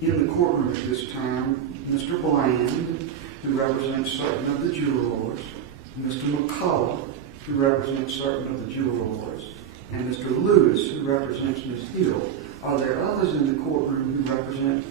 in the courtroom at this time Mr. Bland, who represents certain of the jurors, Mr. McCullough, who represents certain of the jurors, and Mr. Lewis, who represents Ms. Hill. Are there others in the courtroom who represent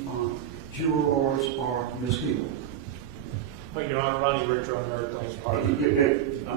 jurors or Ms. Hill? But Your Honor, Ronnie Richter on Merit Claims partner.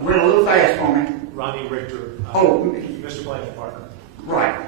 Went a little fast for me. Ronnie Richter, Oh. Mr. Bland's partner. Right.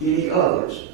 Any others?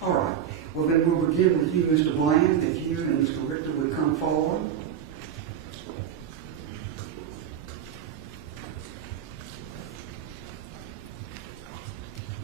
All right. Well, then we'll begin with you, Mr. Bland, if you and Mr. Richter would come forward.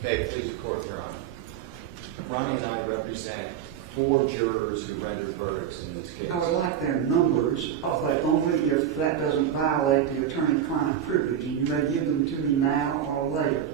May it please the court, Your Honor. Ronnie and I represent 4 jurors who rendered verdicts in this case. I would like their numbers, but only if that doesn't violate the attorney-client privilege. And you may give them to me now or later.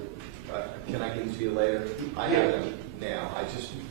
Can I give them to you later? I have them now.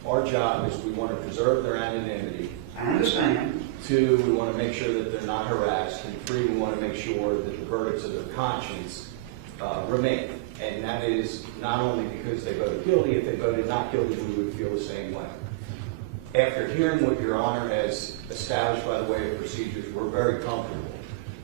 Our job is we want to preserve their anonymity. I understand. 2, we want to make sure that they're not harassed. And 3, we want to make sure that the verdicts of their conscience remain. And that is not only because they voted guilty. If they voted not guilty, we would feel the same way. After hearing what Your Honor has established by the way of procedures, we're very comfortable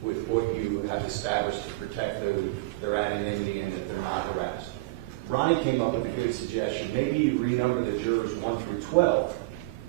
with what you have established to protect their anonymity and that they're not harassed. Ronnie came up with a good suggestion. Maybe you renumber the jurors 1 through 12,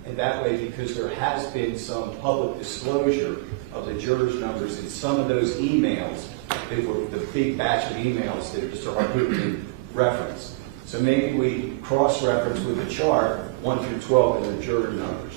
and that way, because there has been some public disclosure of the jurors' numbers in some of those emails, they were the big batch of emails that Mr. Harpoon referenced. So maybe we cross-reference with the chart 1 through 12 and the juror numbers.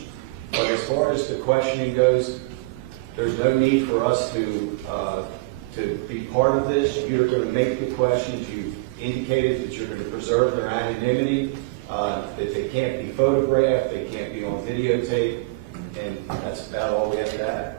But as far as the questioning goes, there's no need for us to be part of this. You're going to make the questions. You indicated that you're going to preserve their anonymity, that they can't be photographed, they can't be on videotape, and that's about all we have to add.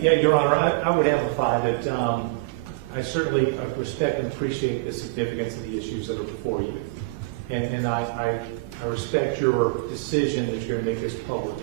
Yeah, Your Honor, I would amplify that I certainly respect and appreciate the significance of the issues that are before you. And I respect your decision that you're going to make this public.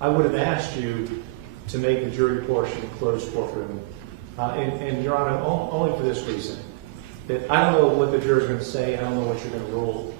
I would have asked you to make the jury portion closed courtroom. And Your Honor, only for this reason. That I don't know what the jurors are going to say, I don't know what you're going to rule,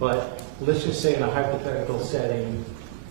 but let's just say in a hypothetical setting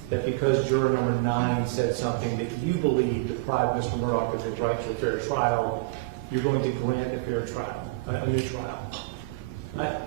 that because juror number 9 said something that you believe deprived Mr. Murdaugh of his right to a fair trial, you're going to grant a fair trial, a new trial.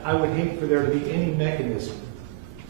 I would hate for there to be any mechanism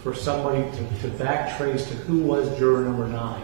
for somebody to backtrace to who was juror number 9.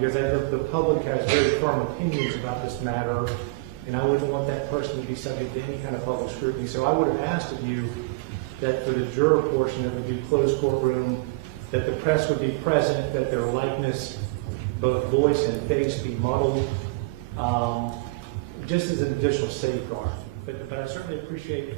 Because I know the public has very firm opinions about this matter, and I wouldn't want that person to be subject to any kind of public scrutiny. So I would have asked of you that for the juror portion that would be closed courtroom, that the press would be present, that their likeness, both voice and face, be muddled, just as an additional safeguard. But I certainly appreciate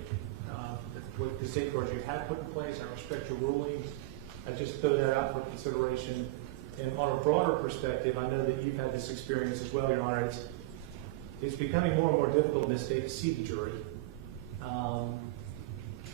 the safeguards you have put in place. I respect your ruling. I just throw that out for consideration. And on a broader perspective, I know that you've had this experience as well, Your Honor. It's becoming more and more difficult in this state to see the jury.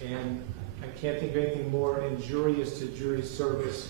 And I can't think of anything more injurious to jury service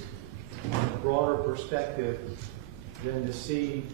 on a broader perspective than to see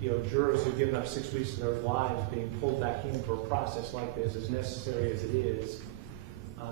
jurors who've given up 6 weeks of their lives being pulled back in for a process like this, as necessary as it is.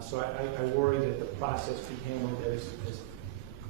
So I worry that the process be handled as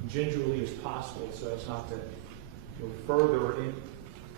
gingerly as possible so as not to further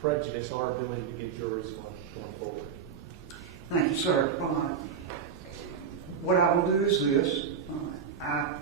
prejudice our ability to get juries going forward. Thank you, sir. What I will do is this. I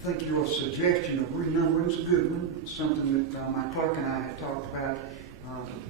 think your suggestion of renumbering is a good one. It's something that my clerk and I have talked about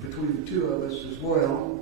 between the two of us as well.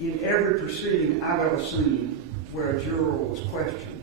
In every proceeding I've ever seen where a juror was questioned,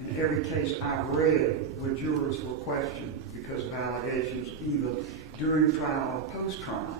in every case I've read where jurors were questioned because of allegations either during trial or post-trial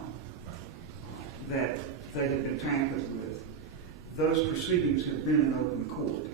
that they had been tampered with, those proceedings have been in open court.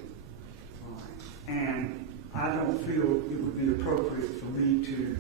And I don't feel it would be appropriate for me to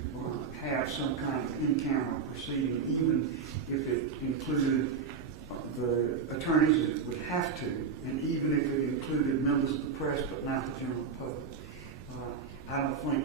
have some kind of in-camera proceeding, even if it included the attorneys that would have to, and even if it included members of the press but not the general public. I don't think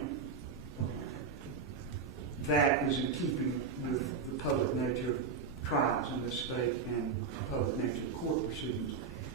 that is in keeping with the public nature of trials in this state and the public nature of court proceedings.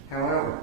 However,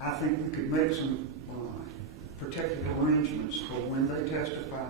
I think we could make some protective arrangements for when they testify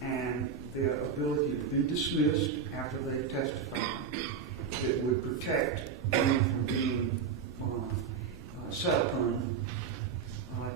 and their ability to be dismissed after they've testified that would protect them from being set upon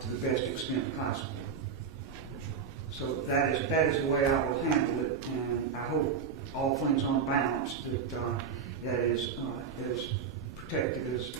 to the best extent possible. So that is the way I will handle it, and I hope all things on balance that is as protected as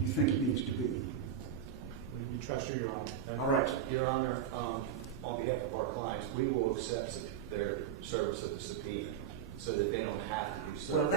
you think it needs to be. We trust you, Your Honor. All right. Your Honor, on behalf of our clients, we will accept their service of the subpoena. so that they don't have to do so. Well,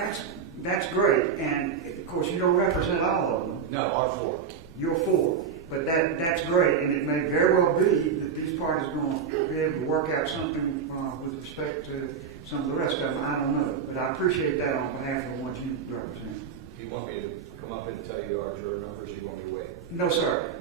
that's great, and of course you don't represent all of them. No, our 4. You're 4, but that's great, and it may very well be that these parties are going to be able to work out something with respect to some of the rest of them. I don't know, but I appreciate that on behalf of the ones you represent. Do you want me to come up and tell you our juror numbers, or you want me to wait? No, sir.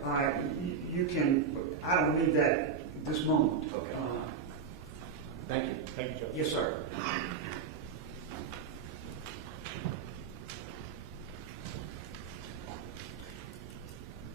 You can. I don't need that at this moment. Okay. Thank you. Thank you, Judge. Yes, sir.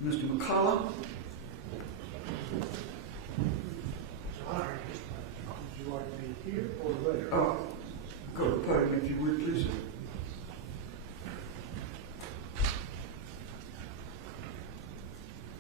Mr. McCullough? Would you like me here or later? Go to the podium if you would, please.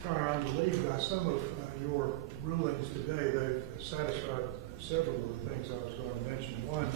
Your Honor, I believe by some of your rulings today, they've satisfied several of the things I was going to mention. One,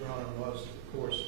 Your Honor, was, of course...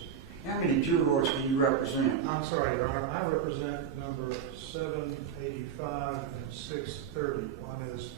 How many jurors do you represent? I'm sorry, Your Honor. I represent number 785 and 630. One is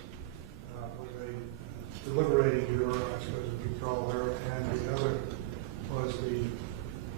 was a deliberating juror, I suppose we could call her, and the other was the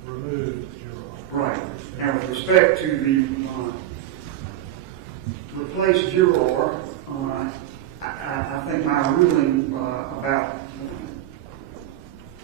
removed juror. Right. Now, with respect to the replaced juror, I think my ruling about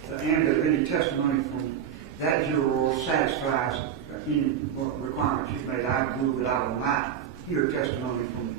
the end of any testimony from that juror satisfies any requirements you've made. I believe that I will not hear testimony from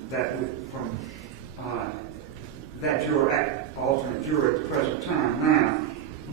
that juror, alternate juror at the present time. Now,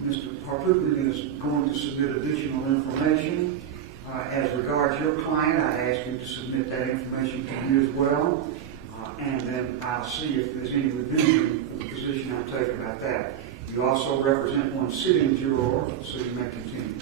Mr. Harpootlian is going to submit additional information. As regards your client, I ask you to submit that information to you as well, and then I'll see if there's any revision of the position I take about that. You also represent one sitting juror, so you may continue.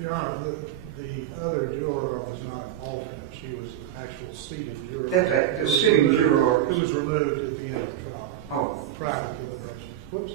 Your Honor, the other juror was not an alternate. She was an actual seated juror. That's right. The sitting juror. Who was removed at the end of the trial. Oh. Prior to deliberations. Whoops.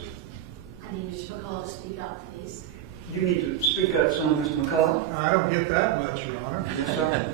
I need Mr. McCullough to speak up, please. You need to speak up some, Mr. McCullough. I don't get that much, Your Honor. Yes, sir.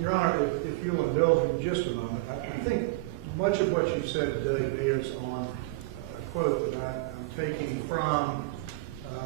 Your Honor, if you'll indulge me just a moment, I think much of what you've said today bears on a quote that I'm taking from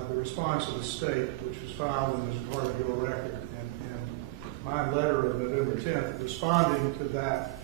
the response of the state, which was filed and is part of your record, and my letter of November 10th responding to that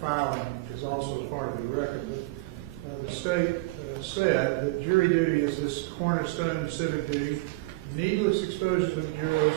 filing is also part of your record. But the state said that jury duty is this cornerstone of civic duty. Needless exposure of jurors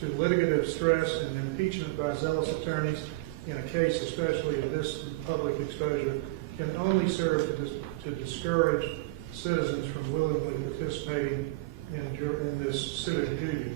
to litigative stress and impeachment by zealous attorneys in a case especially of this public exposure can only serve to discourage citizens from willingly participating in this civic duty.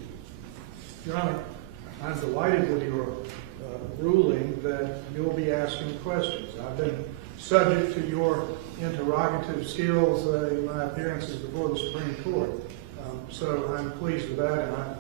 Your Honor, I'm delighted with your ruling that you'll be asking questions. I've been subject to your interrogative skills in my appearances before the Supreme Court. So I'm pleased with that, and I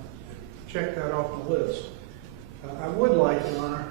checked that off the list. I would like, Your Honor,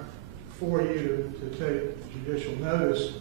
for you to take judicial notice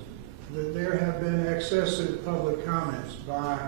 that there have been excessive public comments by,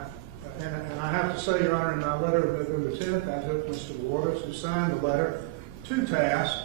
and I have to say, Your Honor, in my letter of November 10th, I took Mr. Waters, who signed the letter, to task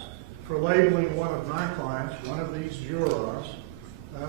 for labeling one of my clients, one of these jurors,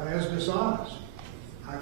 as dishonest. I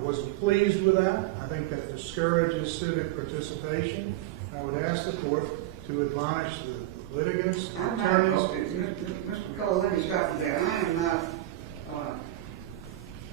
wasn't pleased with that. I think that discourages civic participation. I would ask the court to admonish the litigants, the attorneys. Mr. McCullough, let me stop you there. I am not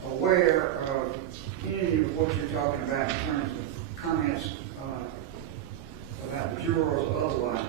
aware of any of what you're talking about in terms of comments about the jurors or otherwise.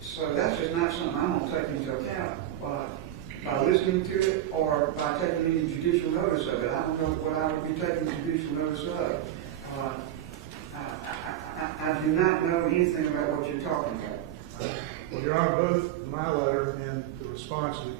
So that's just not something I'm going to take into account by listening to it or by taking any judicial notice of it. I don't know what I would be taking judicial notice of. I do not know anything about what you're talking about. Well, Your Honor, both my letter and the response of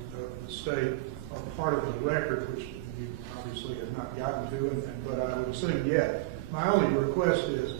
the state are part of the record, which you obviously have not gotten to, but I would assume yet. My only request is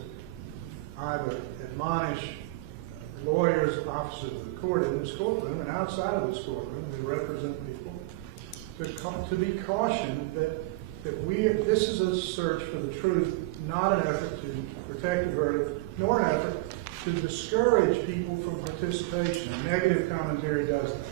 I would admonish lawyers, officers of the court in this courtroom and outside of this courtroom who represent people to be cautioned that this is a search for the truth, not an effort to protect the verdict, nor an effort to discourage people from participation. A negative commentary does that,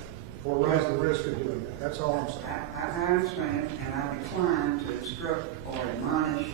or runs the risk of doing that. That's all I'm saying. I understand, and I decline to instruct or admonish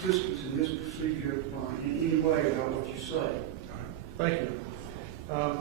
participants in this procedure in any way about what you say. Thank you.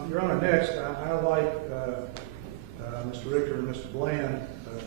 Your Honor, next, I like Mr. Richter and Mr. Bland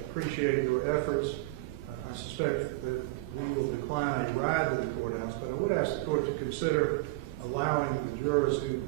appreciate your efforts. I suspect that we will decline a ride to the courthouse, but I would ask the court to consider allowing the jurors who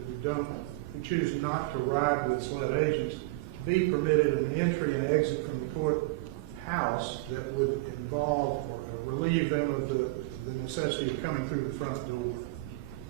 choose not to ride with SLED agents to be permitted an entry and exit from the courthouse that would involve or relieve them of the necessity of coming through the front door.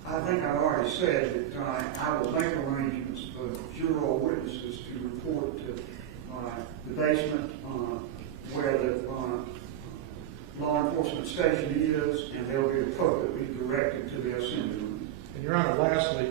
I think I've already said that I will make arrangements for juror witnesses to report to the basement where the law enforcement station is, and they'll be appropriately directed to the assembly room. And Your Honor, lastly,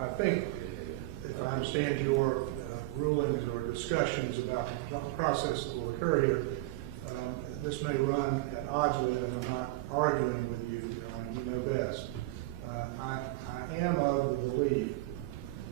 I think, if I understand your rulings or discussions about the process that will occur here, this may run at odds with it, and I'm not arguing with you, Your Honor, you know best. I am of the belief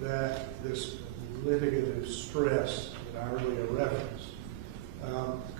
that this litigative stress that I earlier referenced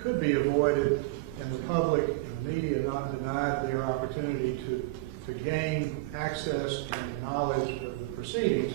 could be avoided, and the public and the media not denied their opportunity to gain access and knowledge of the proceedings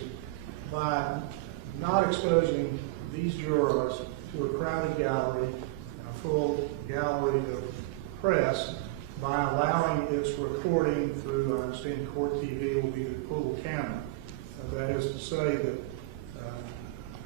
by not exposing these jurors to a crowded gallery, a full gallery of press, by allowing its recording through, I understand, Court TV will be the pool camera. That is to say that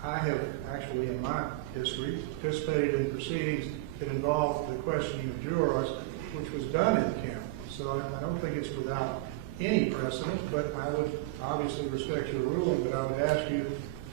I have actually, in my history, participated in proceedings that involved the questioning of jurors, which was done in camera. So I don't think it's without any precedent, but I would obviously respect your ruling, but I would ask you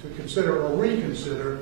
to consider or reconsider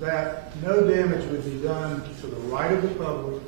that no damage would be done to the right of the public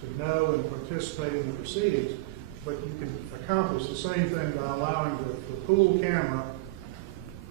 to know and participate in the proceedings, but you can accomplish the same thing by allowing the pool camera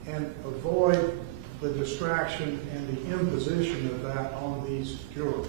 and avoid the distraction and the imposition of that on these jurors.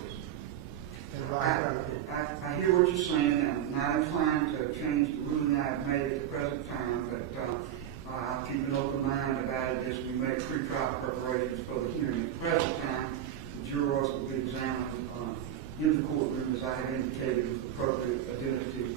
And I hear what you're saying, and I'm not inclined to change the ruling I've made at the present time, but I'll keep an open mind about it as we make pre-trial preparations for the hearing. At the present time, the jurors will be examined in the courtroom, as I have indicated, with appropriate identity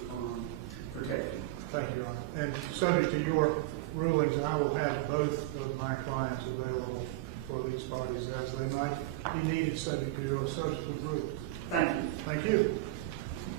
protection. thank you, Your Honor. And subject to your rulings, I will have both of my clients available for these parties as they might be needed, subject to your subsequent rulings. Thank you. Thank you.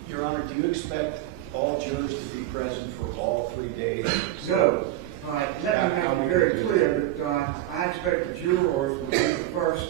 Your Honor, do you expect all jurors to be present for all 3 days? So, let me make it very clear that I expect the jurors will be the first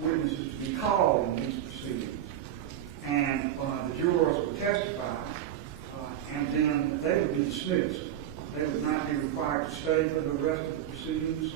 witnesses to be called in these proceedings. And the jurors will testify, and then they would be dismissed. They would not be required to stay for the rest of the proceedings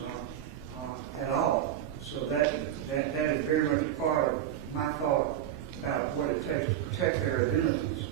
at all. So that is very much part of my thought about what it takes to protect their identities.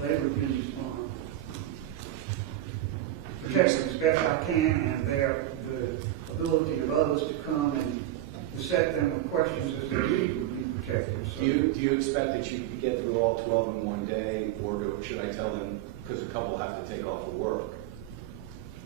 They would be protected as best I can, and the ability of others to come and beset them with questions as they leave would be protected. So, Do you expect that you could get through all 12 in one day, or should I tell them, because a couple have to take off for work?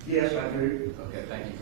yes, I do. Okay, thank you.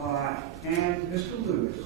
All right. And Mr. Lewis.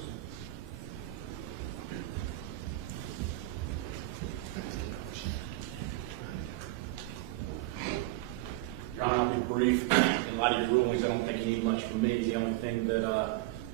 Your Honor, I'll be brief. In light of your rulings, I don't think you need much from me. The only thing that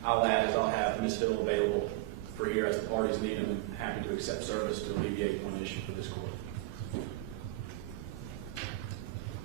I'll add is I'll have Ms. Hill available for here as the parties need them, and happy to accept service to alleviate one issue for this court.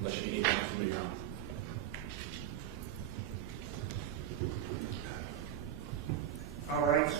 Unless you need anything from me, Your Honor. All right.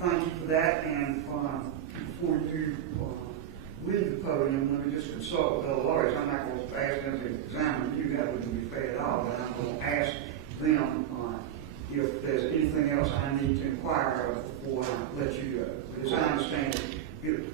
Thank you for that. And before you leave the podium, let me just consult with other lawyers. I'm not going to ask them to examine you. That wouldn't be fair at all. But I'm going to ask them if there's anything else I need to inquire of before I let you go. But as I understand it,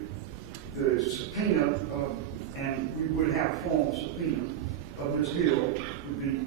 the subpoena, and we would have a formal subpoena of Ms. Hill, would be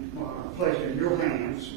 placed in your hands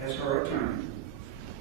as her attorney.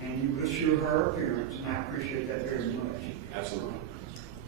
And you would assure her appearance, and I appreciate that very much. Absolutely.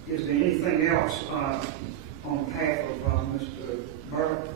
Is there anything else on behalf of Mr. Murdaugh?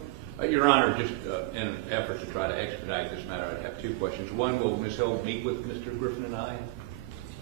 Your Honor, just in an effort to try to expedite this matter, I'd have two questions. One, will Ms. Hill meet with Mr. Griffin and I?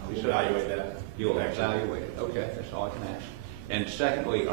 We'll evaluate that. You'll evaluate it. Okay, that's all I can ask. And secondly,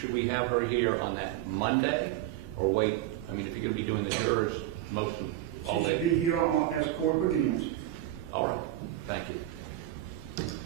should we have her here on that Monday, or wait? I mean, if you're going to be doing the jurors most of all She should day. be here as court begins. All right, thank you.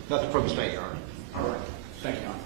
Nothing from the state, Your Honor. All right. Thank you, Your Honor.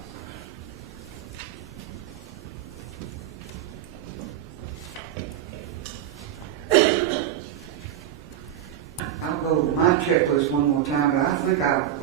I'll go over my checklist one more time, but I think I've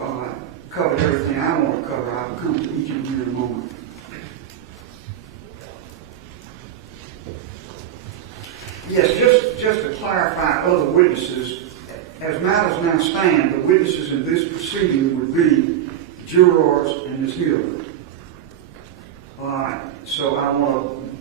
covered everything I want to cover. I'll come to each of you in a moment. Yes, just to clarify other witnesses, as matters now stand, the witnesses in this proceeding would be jurors and Ms. Hill. So I want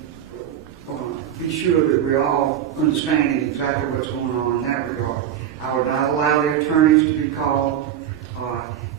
to be sure that we're all understanding exactly what's going on in that regard. I would not allow the attorneys to be called.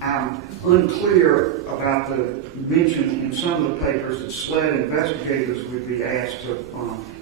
I'm unclear about the mention in some of the papers that SLED investigators would be asked to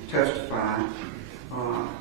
testify,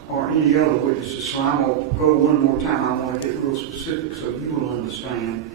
or any other witnesses. So I'm going to go one more time. I want to get real specific so you will understand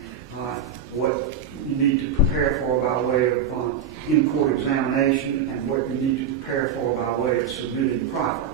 what you need to prepare for by way of in-court examination and what you need to prepare for by way of submitting proffer.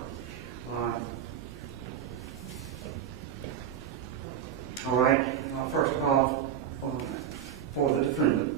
All right. First of all, for the defendant.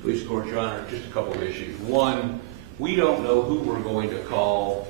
Police Court, Your Honor, just a couple of issues. One, we don't know who we're going to call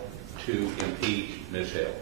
to impeach Ms. Hill,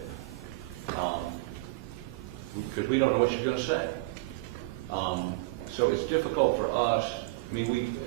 because we don't know what she's going to say. So it's difficult for us. I mean,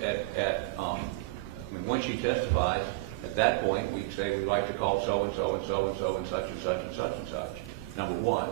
once she testifies, at that point we say we'd like to call so and so and so and so and such and such and such and such. Number one.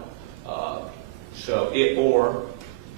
Or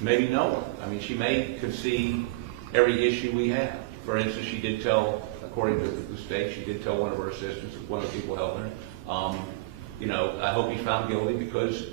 maybe no one. I mean, she may concede every issue we have. For instance, she did tell, according to the state, she did tell one of her assistants, one of the people helping her, I hope he's found guilty because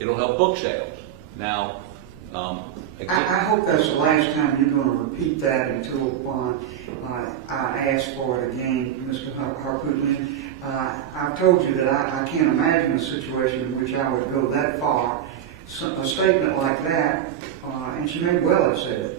it'll help book sales. Now, I hope that's the last time you're going to repeat that until I ask for it again, Mr. Harpootlian. I've told you that I can't imagine a situation in which I would go that far. So, a statement like that, and she may well have said it,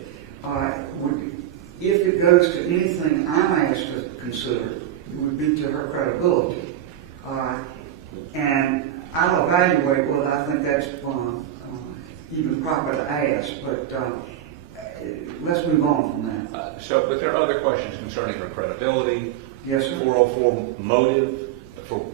if it goes to anything I'm asked to consider, it would be to her credibility. And I'll evaluate whether I think that's even proper to ask, but let's move on from that. But there are other questions concerning her credibility. Yes, sir. 404 motive.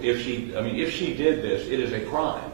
If she did this, it is a crime.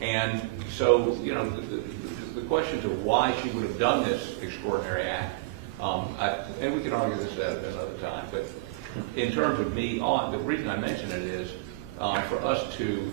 And so, the questions of why she would have done this extraordinary act, and we can argue this at another time, but in terms of me, the reason I mention it is for us to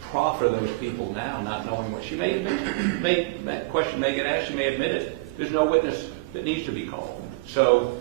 proffer those people now, not knowing what she may admit. That question may get asked, she may admit it. There's no witness that needs to be called. So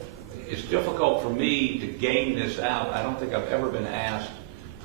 it's difficult for me to game this out. I don't think I've ever been asked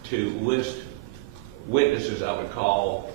to list witnesses I would call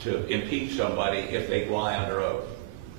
to impeach somebody if they lie under oath.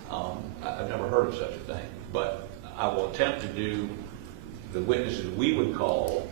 I've never heard of such a thing, but I will attempt to do the witnesses we would call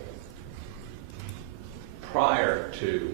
prior to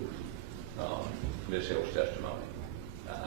Ms. Hill's testimony.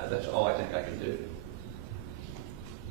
That's all I think I can do,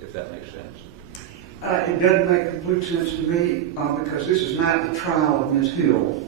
if that makes sense. It doesn't make complete sense to me because this is not the trial of Ms. Hill.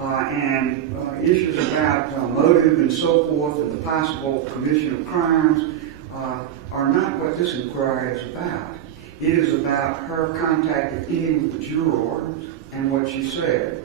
And issues about motive and so forth and the possible commission of crimes are not what this inquiry is about. It is about her contacting any of the jurors and what she said.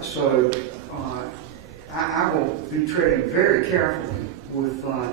So I will be treading very carefully with a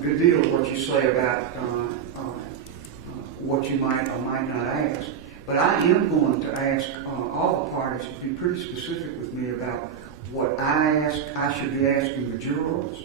good deal of what you say about what you might or might not ask. But I am going to ask all the parties to be pretty specific with me about what I should be asking the jurors,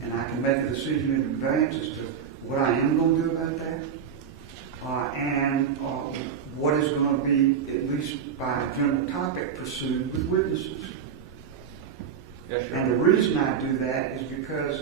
and I can make a decision in advance as to what I am going to do about that, and what is going to be, at least by general topic, pursued with witnesses. Yes, sure. And the reason I do that is because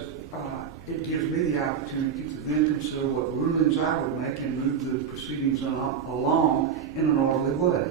it gives me the opportunity to then consider what rulings I would make and move the proceedings along in an orderly way.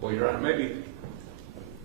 Well, Your Honor, it may be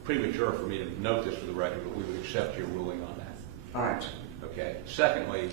premature for me to note this for the record, but we would accept your ruling on that. All right. Okay. Secondly,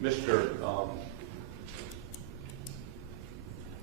Mr.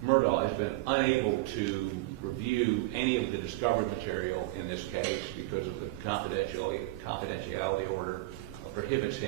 Murdaugh has been unable to review any of the discovered material in this case because of the confidentiality order prohibits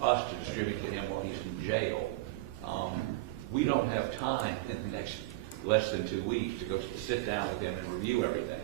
us to distribute to him while he's in jail. We don't have time in the next less than 2 weeks to go sit down with him and review everything.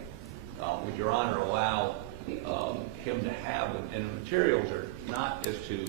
Would Your Honor allow him to have them? And the materials are not as to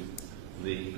the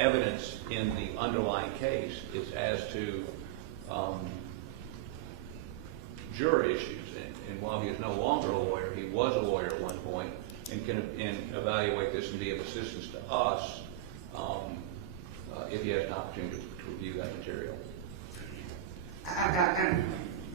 evidence in the underlying case, it's as to juror issues. And while he is no longer a lawyer, he was a lawyer at one point and can evaluate this and be of assistance to us if he has an opportunity to review that material.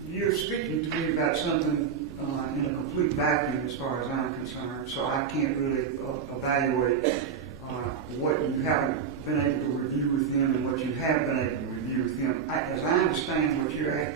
You're speaking to me about something in a complete vacuum as far as I'm concerned, so I can't really evaluate what you haven't been able to review with him and what you have been able to review with him. As I understand what you're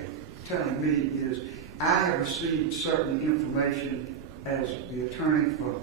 telling me is I have received certain information as the attorney for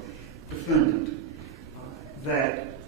defendant that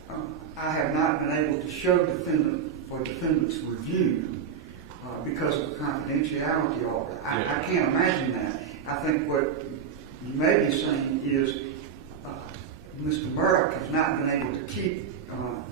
I have not been able to show defendant for defendant's review because of the confidentiality order. I can't imagine that. I think what you may be saying is Mr. Murdaugh has not been able to keep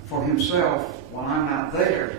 for himself while I'm not there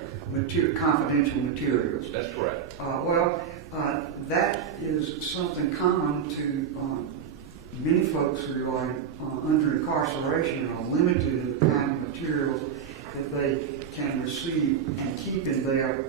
confidential materials. That's correct. That is something common to many folks who are under incarceration or limited in the kind of materials that they can receive and keep in their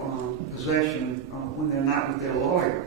possession when they're not with their lawyer.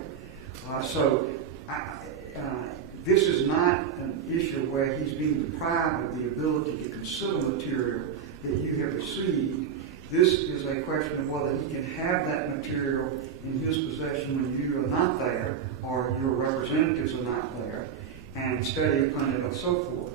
This is not an issue where he's being deprived of the ability to consider material that you have received. This is a question of whether he can have that material in his possession when you are not there or your representatives are not there and study upon it and so forth.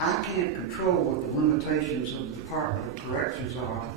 I can't control what the limitations of the Department of Corrections are,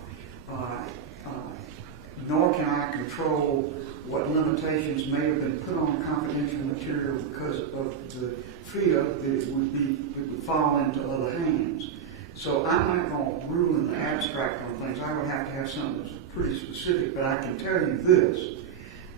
nor can I control what limitations may have been put on confidential material because of the fear that it would fall into other hands. So I'm not going to rule in the abstract on things. I would have to have something that's pretty specific, but I can tell you this.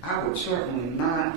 I would certainly not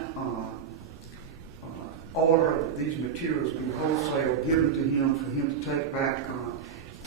order these materials be wholesale given to him for him to take back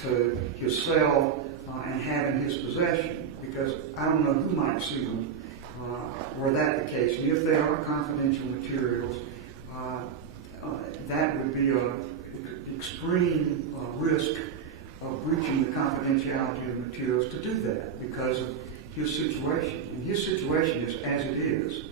to his cell and have in his possession, because I don't know who might see them were that the case. And if they are confidential materials, that would be an extreme risk of breaching the confidentiality of the materials to do that because of his situation. And his situation is as it is,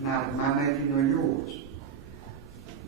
not my making or yours.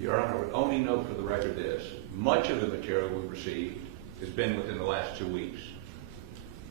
Your Honor, I would only note for the record this. Much of the material we've received has been within the last 2 weeks.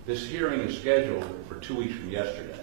This hearing is scheduled for 2 weeks from yesterday.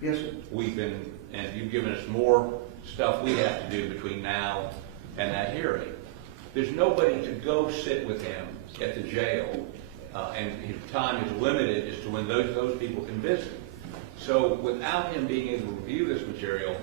Yes, sir. And you've given us more stuff we have to do between now and that hearing. There's nobody to go sit with him at the jail, and his time is limited as to when those people can visit. So without him being able to review this material,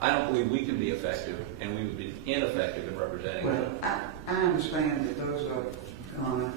I don't believe we can be effective, and we would be ineffective in representing him. Well, I understand that those are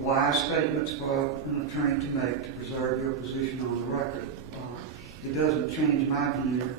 wise statements for an attorney to make to preserve your position on the record. It doesn't change my view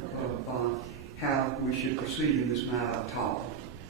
of how we should proceed in this matter at all.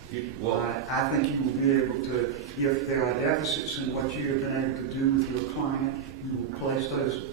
I think you will be able to, if there are deficits in what you have been able to do with your client, you will place those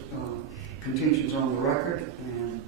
contentions on the record, and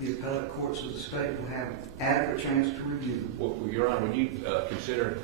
the appellate courts of the state will have an adequate chance to review them. Well, Your Honor, would you consider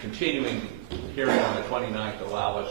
continuing hearing on the 29th to allow us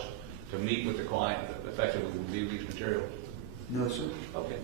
to meet with the client and effectively review these materials? No, sir. Okay.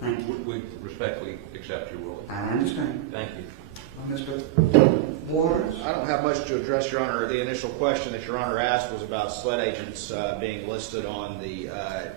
Thank you. We respectfully accept your ruling. I understand. Thank you. Mr. Waters? I don't have much to address, Your Honor. The initial question that Your Honor asked was about SLED agents being listed on the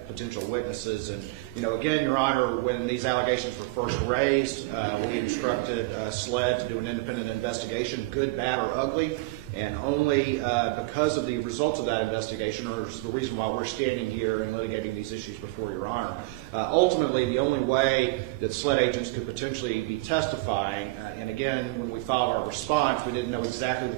potential witnesses. And, again, Your Honor, when these allegations were first raised, we instructed SLED to do an independent investigation, good, bad, or ugly. And only because of the results of that investigation, or is the reason why we're standing here and litigating these issues before Your Honor. Ultimately, the only way that SLED agents could potentially be testifying, and again, when we filed our response, we didn't know exactly the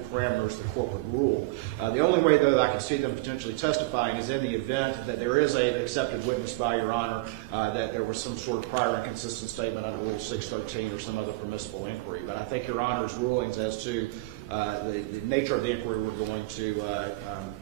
parameters of the corporate rule. The only way, though, that I could see them potentially testifying is in the event that there is an accepted witness by Your Honor, that there was some sort of prior inconsistent statement under Rule 613 or some other permissible inquiry. But I think Your Honor's rulings as to the nature of the inquiry we're going to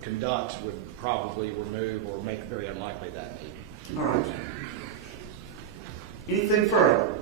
conduct would probably remove or make it very unlikely that need. All right. Anything further?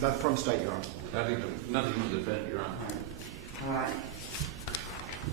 Nothing from the state, Your Honor. Nothing from the defendant, Your Honor. All right.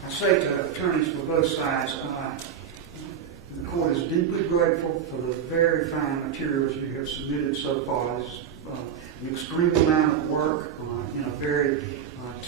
I say to attorneys for both sides, the court is deeply grateful for the very fine materials you have submitted so far. This is an extreme amount of work in a very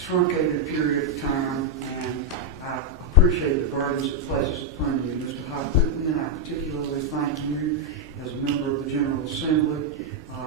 truncated period of time, and I appreciate the burdens it places upon you. Mr. Hopkins, I particularly thank you as a member of the General Assembly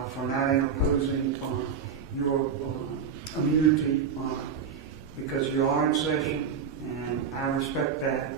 for not interposing your immunity because you are in session, and I respect that.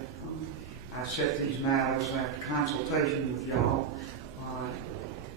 I set these matters after consultation with y'all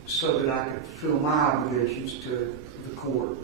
so that I could fulfill my obligations to the court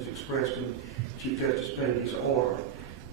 as expressed in Chief Justice Beatty's order.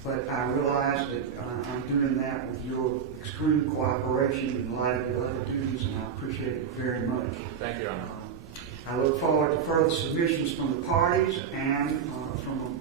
But I realize that I'm doing that with your extreme cooperation in light of your other duties, and I appreciate it very much. Thank you, Your Honor. I look forward to further submissions from the parties and from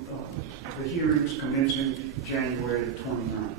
the hearings commencing January the 29th.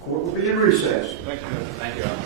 Court will be in recess. Thank you. Thank you, Your Honor.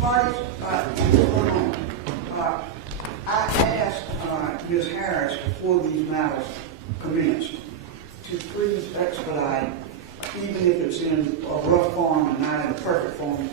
Parties, what's going on? I asked Ms. Harris before these matters commenced to please expedite, even if it's in a rough form and not in a perfect form,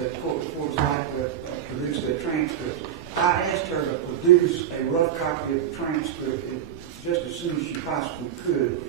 the court would like to produce their transcript. I asked her to produce a rough copy of the transcript just as soon as she possibly could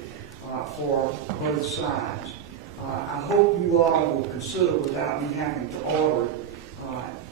for both sides. I hope you all will consider, without me having to order,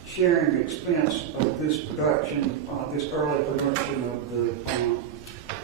sharing the expense of this production, this early production of the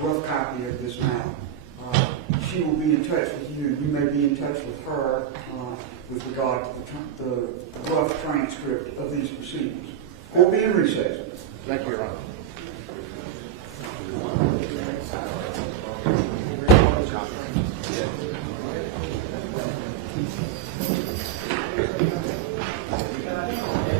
rough copy of this matter. She will be in touch with you, and you may be in touch with her with regard to the rough transcript of these proceedings. We'll be in recess. Thank you, Your Honor.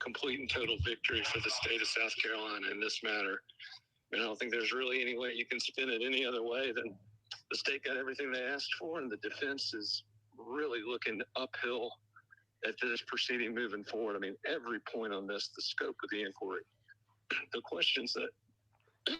Complete and total victory for the state of South Carolina in this matter. And I don't think there's really any way you can spin it any other way than the state got everything they asked for, and the defense is really looking uphill at this proceeding moving forward. I mean, every point on this, the scope of the inquiry, the questions that,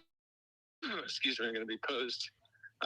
excuse me, are going to be posed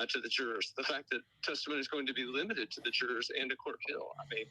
to the jurors, the fact that testimony is going to be limited to the jurors and to Court Hill. I mean,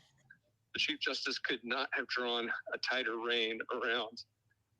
the Chief Justice could not have drawn a tighter rein around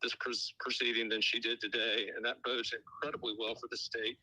this proceeding than she did today, and that bodes incredibly well for the state,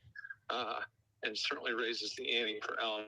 and certainly raises the ante for Alan.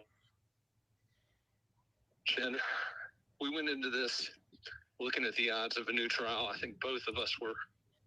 And we went into this looking at the odds of a new trial. I think both of us were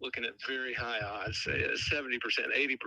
looking at very high odds, 70%, 80%.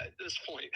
At this point,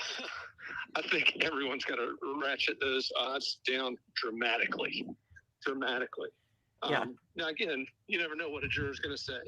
I think everyone's got to ratchet those odds down dramatically. Yeah. Now, again, you never know what a juror is going to say,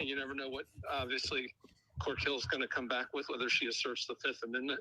and you never know what, obviously, Court Hill is going to come back with, whether she asserts the Fifth Amendment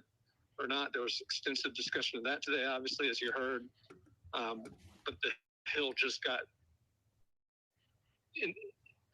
or not. There was extensive discussion of that today, obviously, as you heard. But the hill just got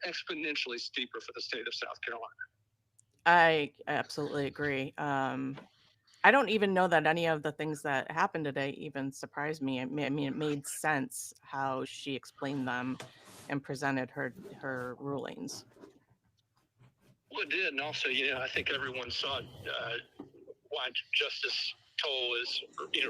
exponentially steeper for the state of South Carolina. I absolutely agree. I don't even know that any of the things that happened today even surprised me. I mean, it made sense how she explained them and presented her rulings. Well, it did, and also, I think everyone saw why Justice Toll is,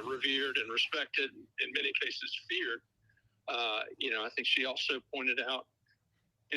revered and respected, in many cases feared. I think she also pointed out,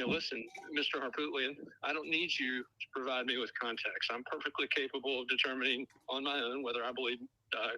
listen, Mr. Harpootlian, I don't need you to provide me with context. I'm perfectly capable of determining on my own whether I believe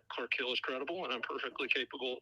Clark Hill is credible, and I'm perfectly capable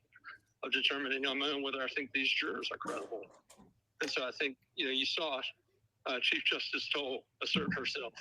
of determining on my own whether I think these jurors are credible. And so I think, you saw Chief Justice Toll assert herself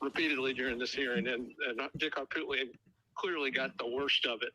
repeatedly during this hearing, and Dick Harpootlian clearly got the worst of it,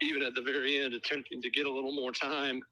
even at the very end, attempting to get a little more time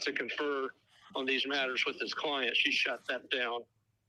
to confer on these matters with his client. She shut that down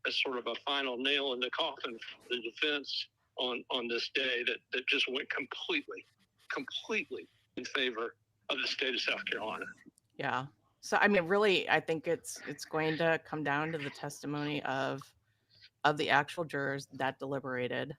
as sort of a final nail in the coffin for the defense on this day that just went completely in favor of the state of South Carolina. Yeah. So, I mean, really, I think it's going to come down to the testimony of the actual jurors that deliberated,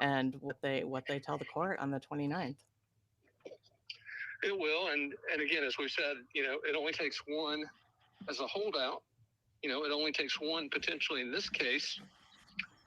and what they tell the court on the 29th. It will, and again, as we've said, it only takes one as a holdout. It only takes one potentially in this case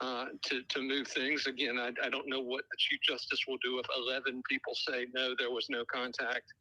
to move things. Again, I don't know what the Chief Justice will do if 11 people say no, there was no contact,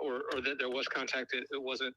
or that there was contact, it wasn't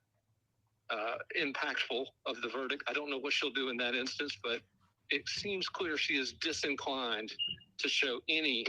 impactful of the verdict. I don't know what she'll do in that instance, but it seems clear she is disinclined to show any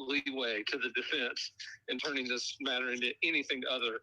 leeway to the defense in turning this matter into anything other,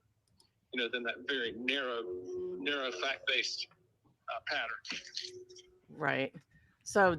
than that very narrow fact-based pattern. Right. So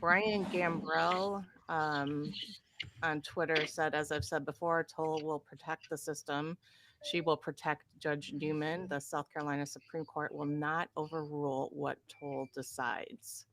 Brian Gambrell on Twitter said, as I've said before, Toll will protect the system. She will protect Judge Newman. The South Carolina Supreme Court will not overrule what Toll decides.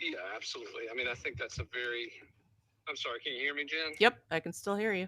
Yeah, absolutely. I mean, I think that's I'm sorry, can you hear me, Jen? Yep, I can still hear you.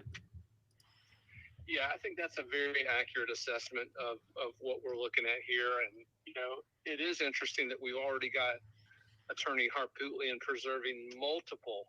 Yeah, I think that's a very accurate assessment of what we're looking at here. And, it is interesting that we've already got Attorney Harpootlian preserving multiple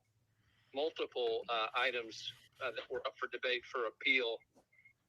items that were up for debate for appeal.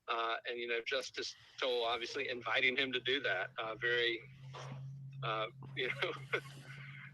And, Justice Toll obviously inviting him to do that, very,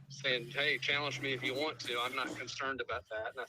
saying, hey, challenge me if you want to. I'm not concerned about that. And I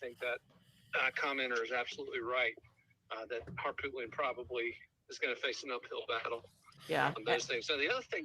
think that commenter is absolutely right, that Harpootlian probably is going to face an uphill battle. Yeah. On those things. So the other thing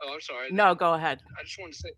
I'm sorry. No, go ahead. I just wanted to say,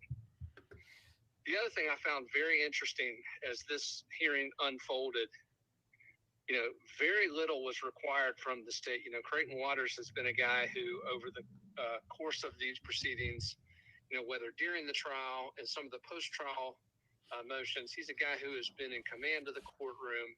the other thing I found very interesting as this hearing unfolded, very little was required from the state. Creighton Waters has been a guy who, over the course of these proceedings, whether during the trial and some of the post-trial motions, he's a guy who has been in command of the courtroom,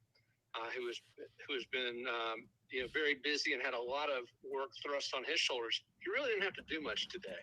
who has been very busy and had a lot of work thrust on his shoulders. He really didn't have to do much today.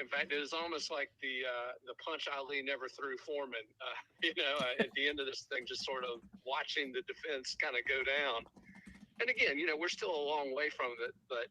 In fact, it was almost like the punch Ali never threw Foreman. At the end of this thing, just sort of watching the defense kind of go down. And again, we're still a long way from it, but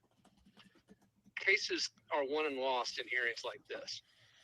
cases are won and lost in hearings like this.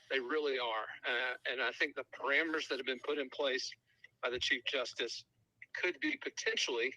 They really are. And I think the parameters that have been put in place by the Chief Justice could be potentially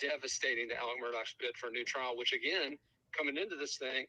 devastating to Alec Murdaugh's bid for a new trial, which again, coming into this thing,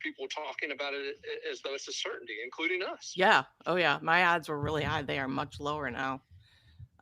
people talking about it as though it's a certainty, including us. Yeah. Oh yeah. My odds were really high. They are much lower now.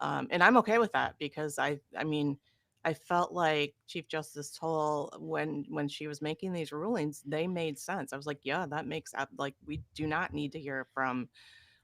And I'm okay with that because I mean, I felt like Chief Justice Toll, when she was making these rulings, they made sense. I was like, yeah, that makes like, we do not need to hear from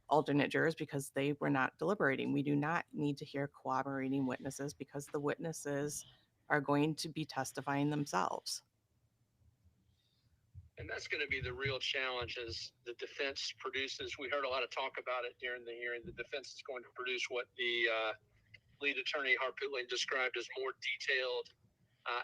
alternate jurors because they were not deliberating. We do not need to hear corroborating witnesses because the witnesses are going to be testifying themselves. And that's going to be the real challenge as the defense produces. We heard a lot of talk about it during the hearing. The defense is going to produce what the lead attorney Harpootlian described as more detailed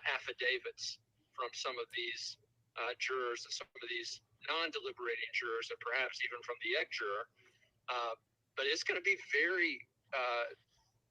affidavits from some of these jurors and some of these non-deliberating jurors and perhaps even from the egg juror. But it's going to be very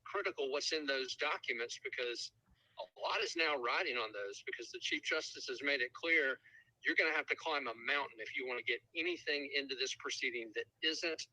critical what's in those documents because a lot is now riding on those because the Chief Justice has made it clear you're going to have to climb a mountain if you want to get anything into this proceeding that isn't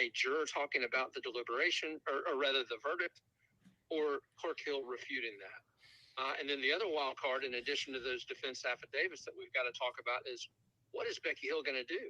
a juror talking about the deliberation or rather the verdict or Clerk Hill refuting that. And then the other wild card, in addition to those defense affidavits that we've got to talk about, is what is Becky Hill going to do?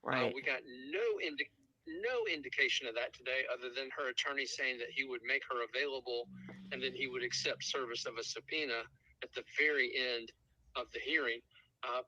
Right. We got no indication of that today other than her attorney saying that he would make her available and then he would accept service of a subpoena at the very end of the hearing.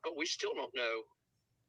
But we still don't know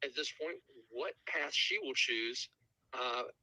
at this point what path she will choose.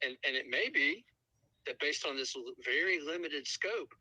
And it may be that based on this very limited scope,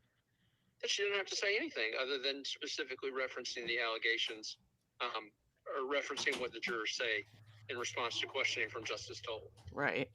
that she didn't have to say anything other than specifically referencing the allegations or referencing what the jurors say in response to questioning from Justice Toll. Right.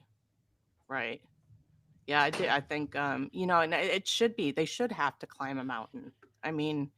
Right. Yeah, I did. I think, you know, and it should be, they should have to climb a mountain. I mean,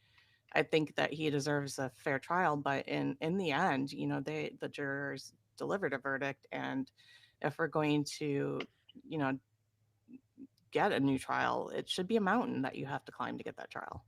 I think that he deserves a fair trial, but in the end, you know, the jurors delivered a verdict. And if we're going to, you know, get a new trial, it should be a mountain that you have to climb to get that trial.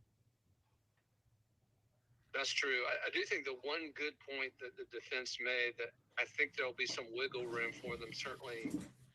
That's true. I do think the one good point that the defense made that I think there'll be some wiggle room for them certainly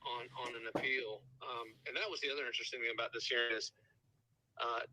on an appeal. And that was the other interesting thing about this hearing is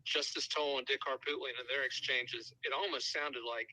Justice Toll and Dick Harpootlian in their exchanges, it almost sounded like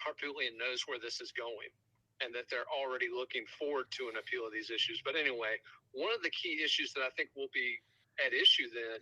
Harpootlian knows where this is going and that they're already looking forward to an appeal of these issues. But anyway, one of the key issues that I think will be at issue then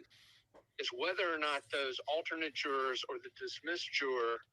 is whether or not those alternate jurors or the dismissed juror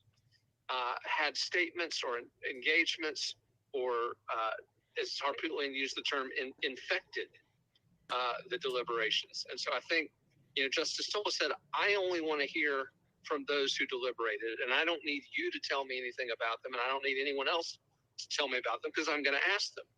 had statements or engagements or, as Harpootlian used the term, infected the deliberations. And so I think, you know, Justice Toll said, I only want to hear from those who deliberated, and I don't need you to tell me anything about them, and I don't need anyone else to tell me about them because I'm going to ask them.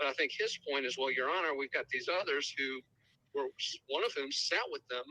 But I think his point is, well, Your Honor, we've got these others who were, one of whom sat with them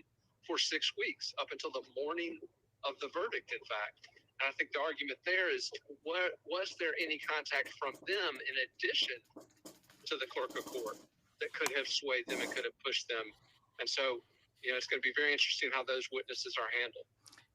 for 6 weeks up until the morning of the verdict, in fact. And I think the argument there is, was there any contact from them in addition to the clerk of court that could have swayed them and could have pushed them? And so, you know, it's going to be very interesting how those witnesses are handled.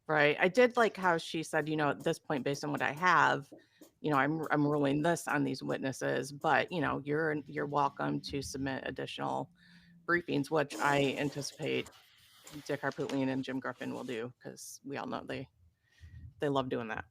Right. I did like how she said, you know, at this point, based on what I have, you know, I'm ruling this on these witnesses, but you know, you're welcome to submit additional briefings, which I anticipate Dick Harpootlian and Jim Griffin will do because we all know they love doing that.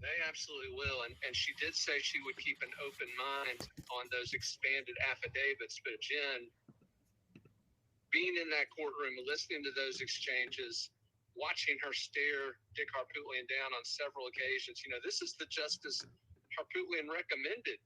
They absolutely will. And she did say she would keep an open mind on those expanded affidavits. But Jen, being in that courtroom, listening to those exchanges, watching her stare Dick Harpootlian down on several occasions, you know, this is the justice Harpootlian recommended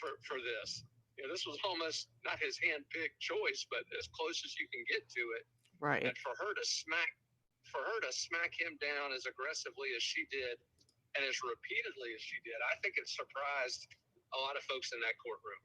for this. You know, this was almost not his hand-picked choice, but as close as you can get to it. Right. And for her to smack him down as aggressively as she did and as repeatedly as she did, I think it surprised a lot of folks in that courtroom.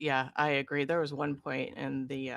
Yeah, I agree. There was one point in the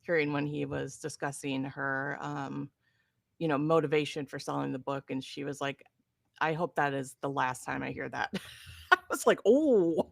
hearing when he was discussing her, you know, motivation for selling the book, and she was like, "I hope that is the last time I hear that." I was like, "Oh."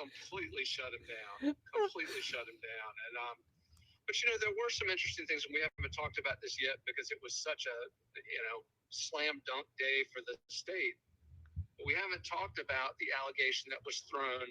Completely shut him down. Completely shut him down. And but you know, there were some interesting things, and we haven't talked about this yet because it was such a, you know, slam dunk day for the state. But we haven't talked about the allegation that was thrown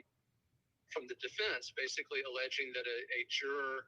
from the defense, basically alleging that a juror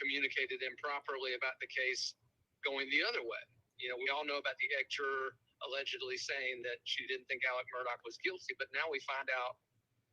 communicated improperly about the case going the other way. You know, we all know about the egg juror allegedly saying that she didn't think Alec Murdaugh was guilty, but now we find out,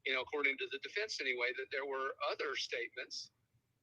you know, according to the defense anyway, that there were other statements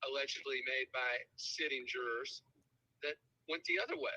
allegedly made by sitting jurors that went the other way.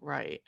Right.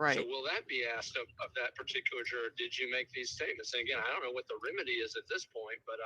So will that be asked of that particular juror? Did you make these statements? And again, I don't know what the remedy is at this point, but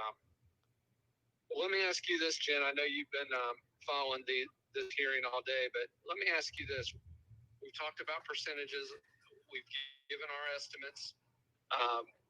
well, let me ask you this, Jen. I know you've been following this hearing all day, but let me ask you this. We've talked about percentages. We've given our estimates.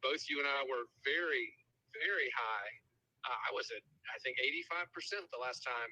Both you and I were very, very high. I was at, I think, 85% the last time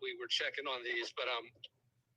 we were checking on these. But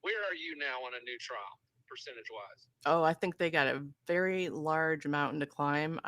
where are you now on a new trial, percentage-wise? Oh, I think they got a very large mountain to climb.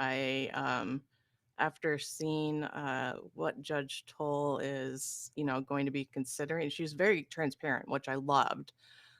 After seeing what Judge Toll is, going to be considering, she's very transparent, which I loved.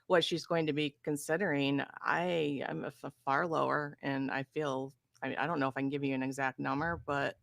What she's going to be considering, I am far lower, and I feel, I don't know if I can give you an exact number, but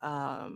I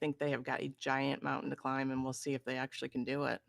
think they have got a giant mountain to climb, and we'll see if they actually can do it.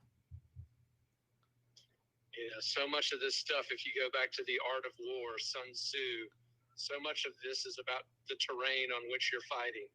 Yeah, so much of this stuff, if you go back to the Art of War, Sun Tzu, so much of this is about the terrain on which you're fighting.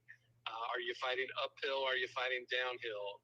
Are you fighting uphill? Are you fighting downhill?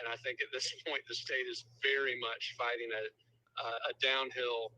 And I think at this point, the state is very much fighting a downhill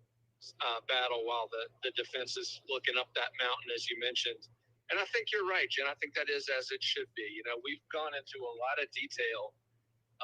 battle while the defense is looking up that mountain, as you mentioned. And I think you're right, Jen. I think that is as it should be. You know, we've gone into a lot of detail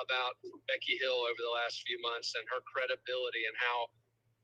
about Becky Hill over the last few months and her credibility and how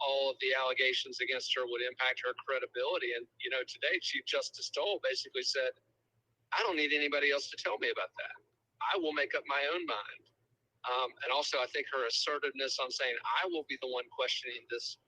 all of the allegations against her would impact her credibility. And, you know, today Chief Justice Toll basically said, I don't need anybody else to tell me about that. I will make up my own mind. And also, I think her assertiveness on saying, I will be the one questioning this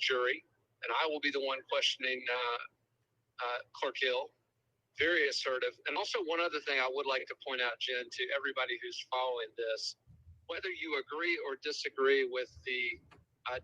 jury, and I will be the one questioning Clerk Hill, very assertive. And also one other thing I would like to point out, Jen, to everybody who's following this, whether you agree or disagree with the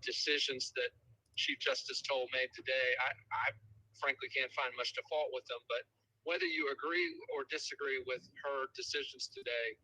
decisions that Chief Justice Toll made today, I frankly can't find much to fault with them. But whether you agree or disagree with her decisions today,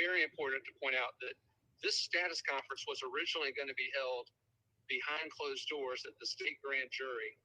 very important to point out that this status conference was originally going to be held behind closed doors at the state grand jury.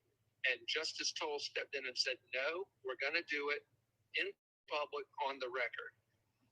And Justice Toll stepped in and said, no, we're going to do it in public on the record.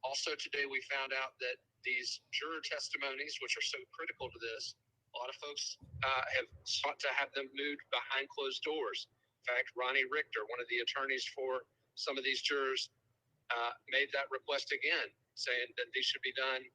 Also today, we found out that these juror testimonies, which are so critical to this, a lot of folks have sought to have them moved behind closed doors. In fact, Ronnie Richter, one of the attorneys for some of these jurors, made that request again, saying that these should be done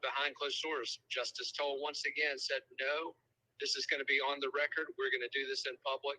behind closed doors. Justice Toll once again said, no, this is going to be on the record. We're going to do this in public.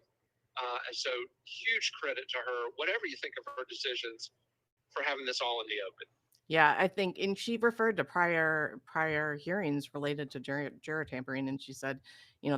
And so huge credit to her, whatever you think of her decisions, for having this all in the open. Yeah, I think, and she referred to prior hearings related to juror tampering, and she said,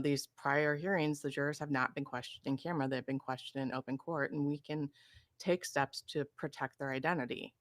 these prior hearings, the jurors have not been questioned in camera; they've been questioned in open court, and we can take steps to protect their identity.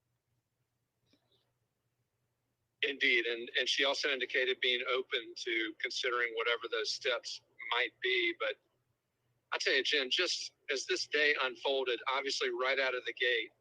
Indeed, and she also indicated being open to considering whatever those steps might be. But I tell you, Jen, just as this day unfolded, obviously right out of the gate,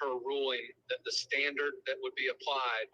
her ruling that the standard that would be applied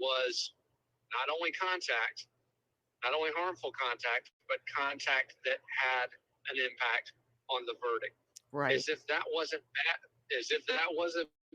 was not only contact, not only harmful contact, but contact that had an impact on the verdict. Right. As if that wasn't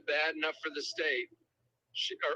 bad enough for the state,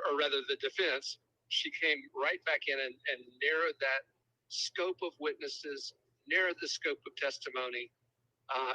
or rather the defense, she came right back in and narrowed that scope of witnesses, narrowed the scope of testimony.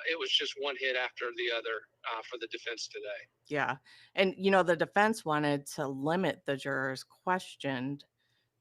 It was just one hit after the other for the defense today. Yeah. And, the defense wanted to limit the jurors questioned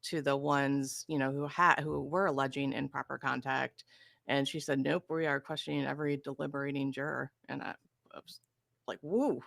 to the ones, who were alleging improper contact. And she said, nope, we are questioning every deliberating juror. And I was like, woo,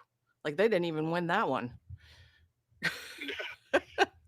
like they didn't even win that one.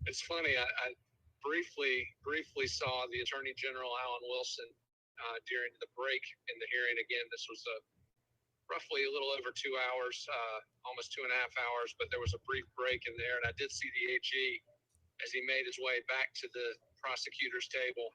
It's funny. I briefly saw the Attorney General, Alan Wilson, during the break in the hearing. Again, this was roughly a little over 2 hours, almost 2.5 hours, but there was a brief break in there, and I did see the AG as he made his way back to the prosecutor's table.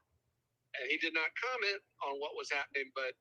And he did not comment on what was happening, but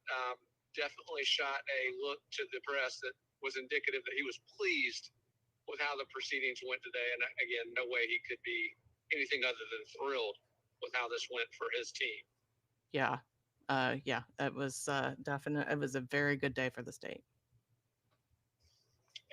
definitely shot a look to the press that was indicative that he was pleased with how the proceedings went today. And again, no way he could be anything other than thrilled with how this went for his team. Yeah. Yeah, it was definite. It was a very good day for the state.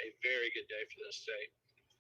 A very good day for this state.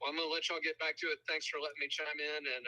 Well, I'm going to let y'all get back to it. Thanks for letting me chime in, and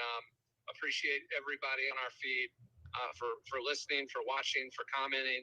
appreciate everybody on our feed for listening, for watching, for commenting,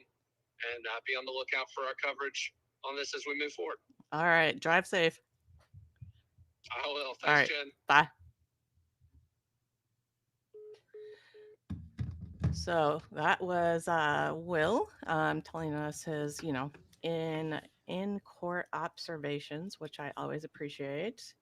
and be on the lookout for our coverage on this as we move forward. All right. Drive safe. I will. Thanks, All right. Jen. Bye. So that was Will telling us his, in court observations, which I always appreciate.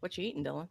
What you eating, Dylan?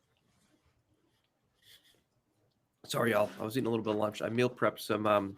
Sorry, y'all. I was eating a little bit of lunch. I meal prepped some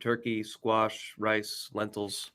turkey, squash, rice, lentils.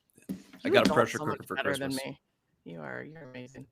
I got a pressure cooker for better Christmas. than me. You're amazing.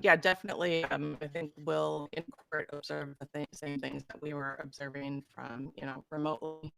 Yeah, definitely. I think Will in court observed the same things that we were observing from, remotely.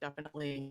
Definitely,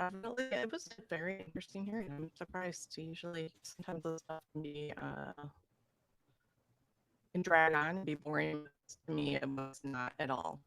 it was a very interesting hearing. I'm surprised. Usually, sometimes this stuff can drag on and be boring. To me, it was not at all.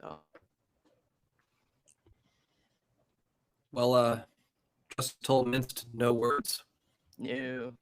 So, Well, just told minced no words. no.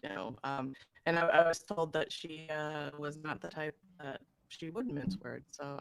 And I was told that she was not the type that she would mince words. So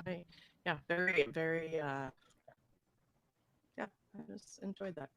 very, very, I just enjoyed that.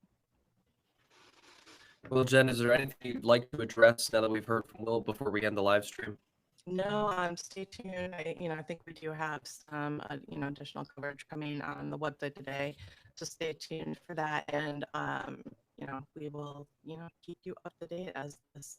Well, Jen, is there anything you'd like to address now that we've heard from Will before we end the live stream? No, stay tuned. I think we do have some, additional coverage coming on the website today. So stay tuned for that. And, we will, keep you up to date as this,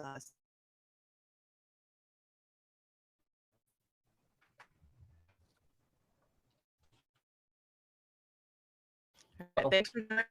thanks for joining.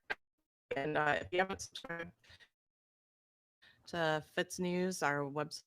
And if you haven't subscribed to FITSNews, our website,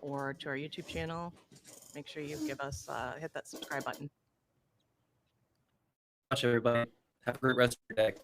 or to our YouTube channel, make sure you give us hit that subscribe button. Much, everybody. Have a great rest of your day.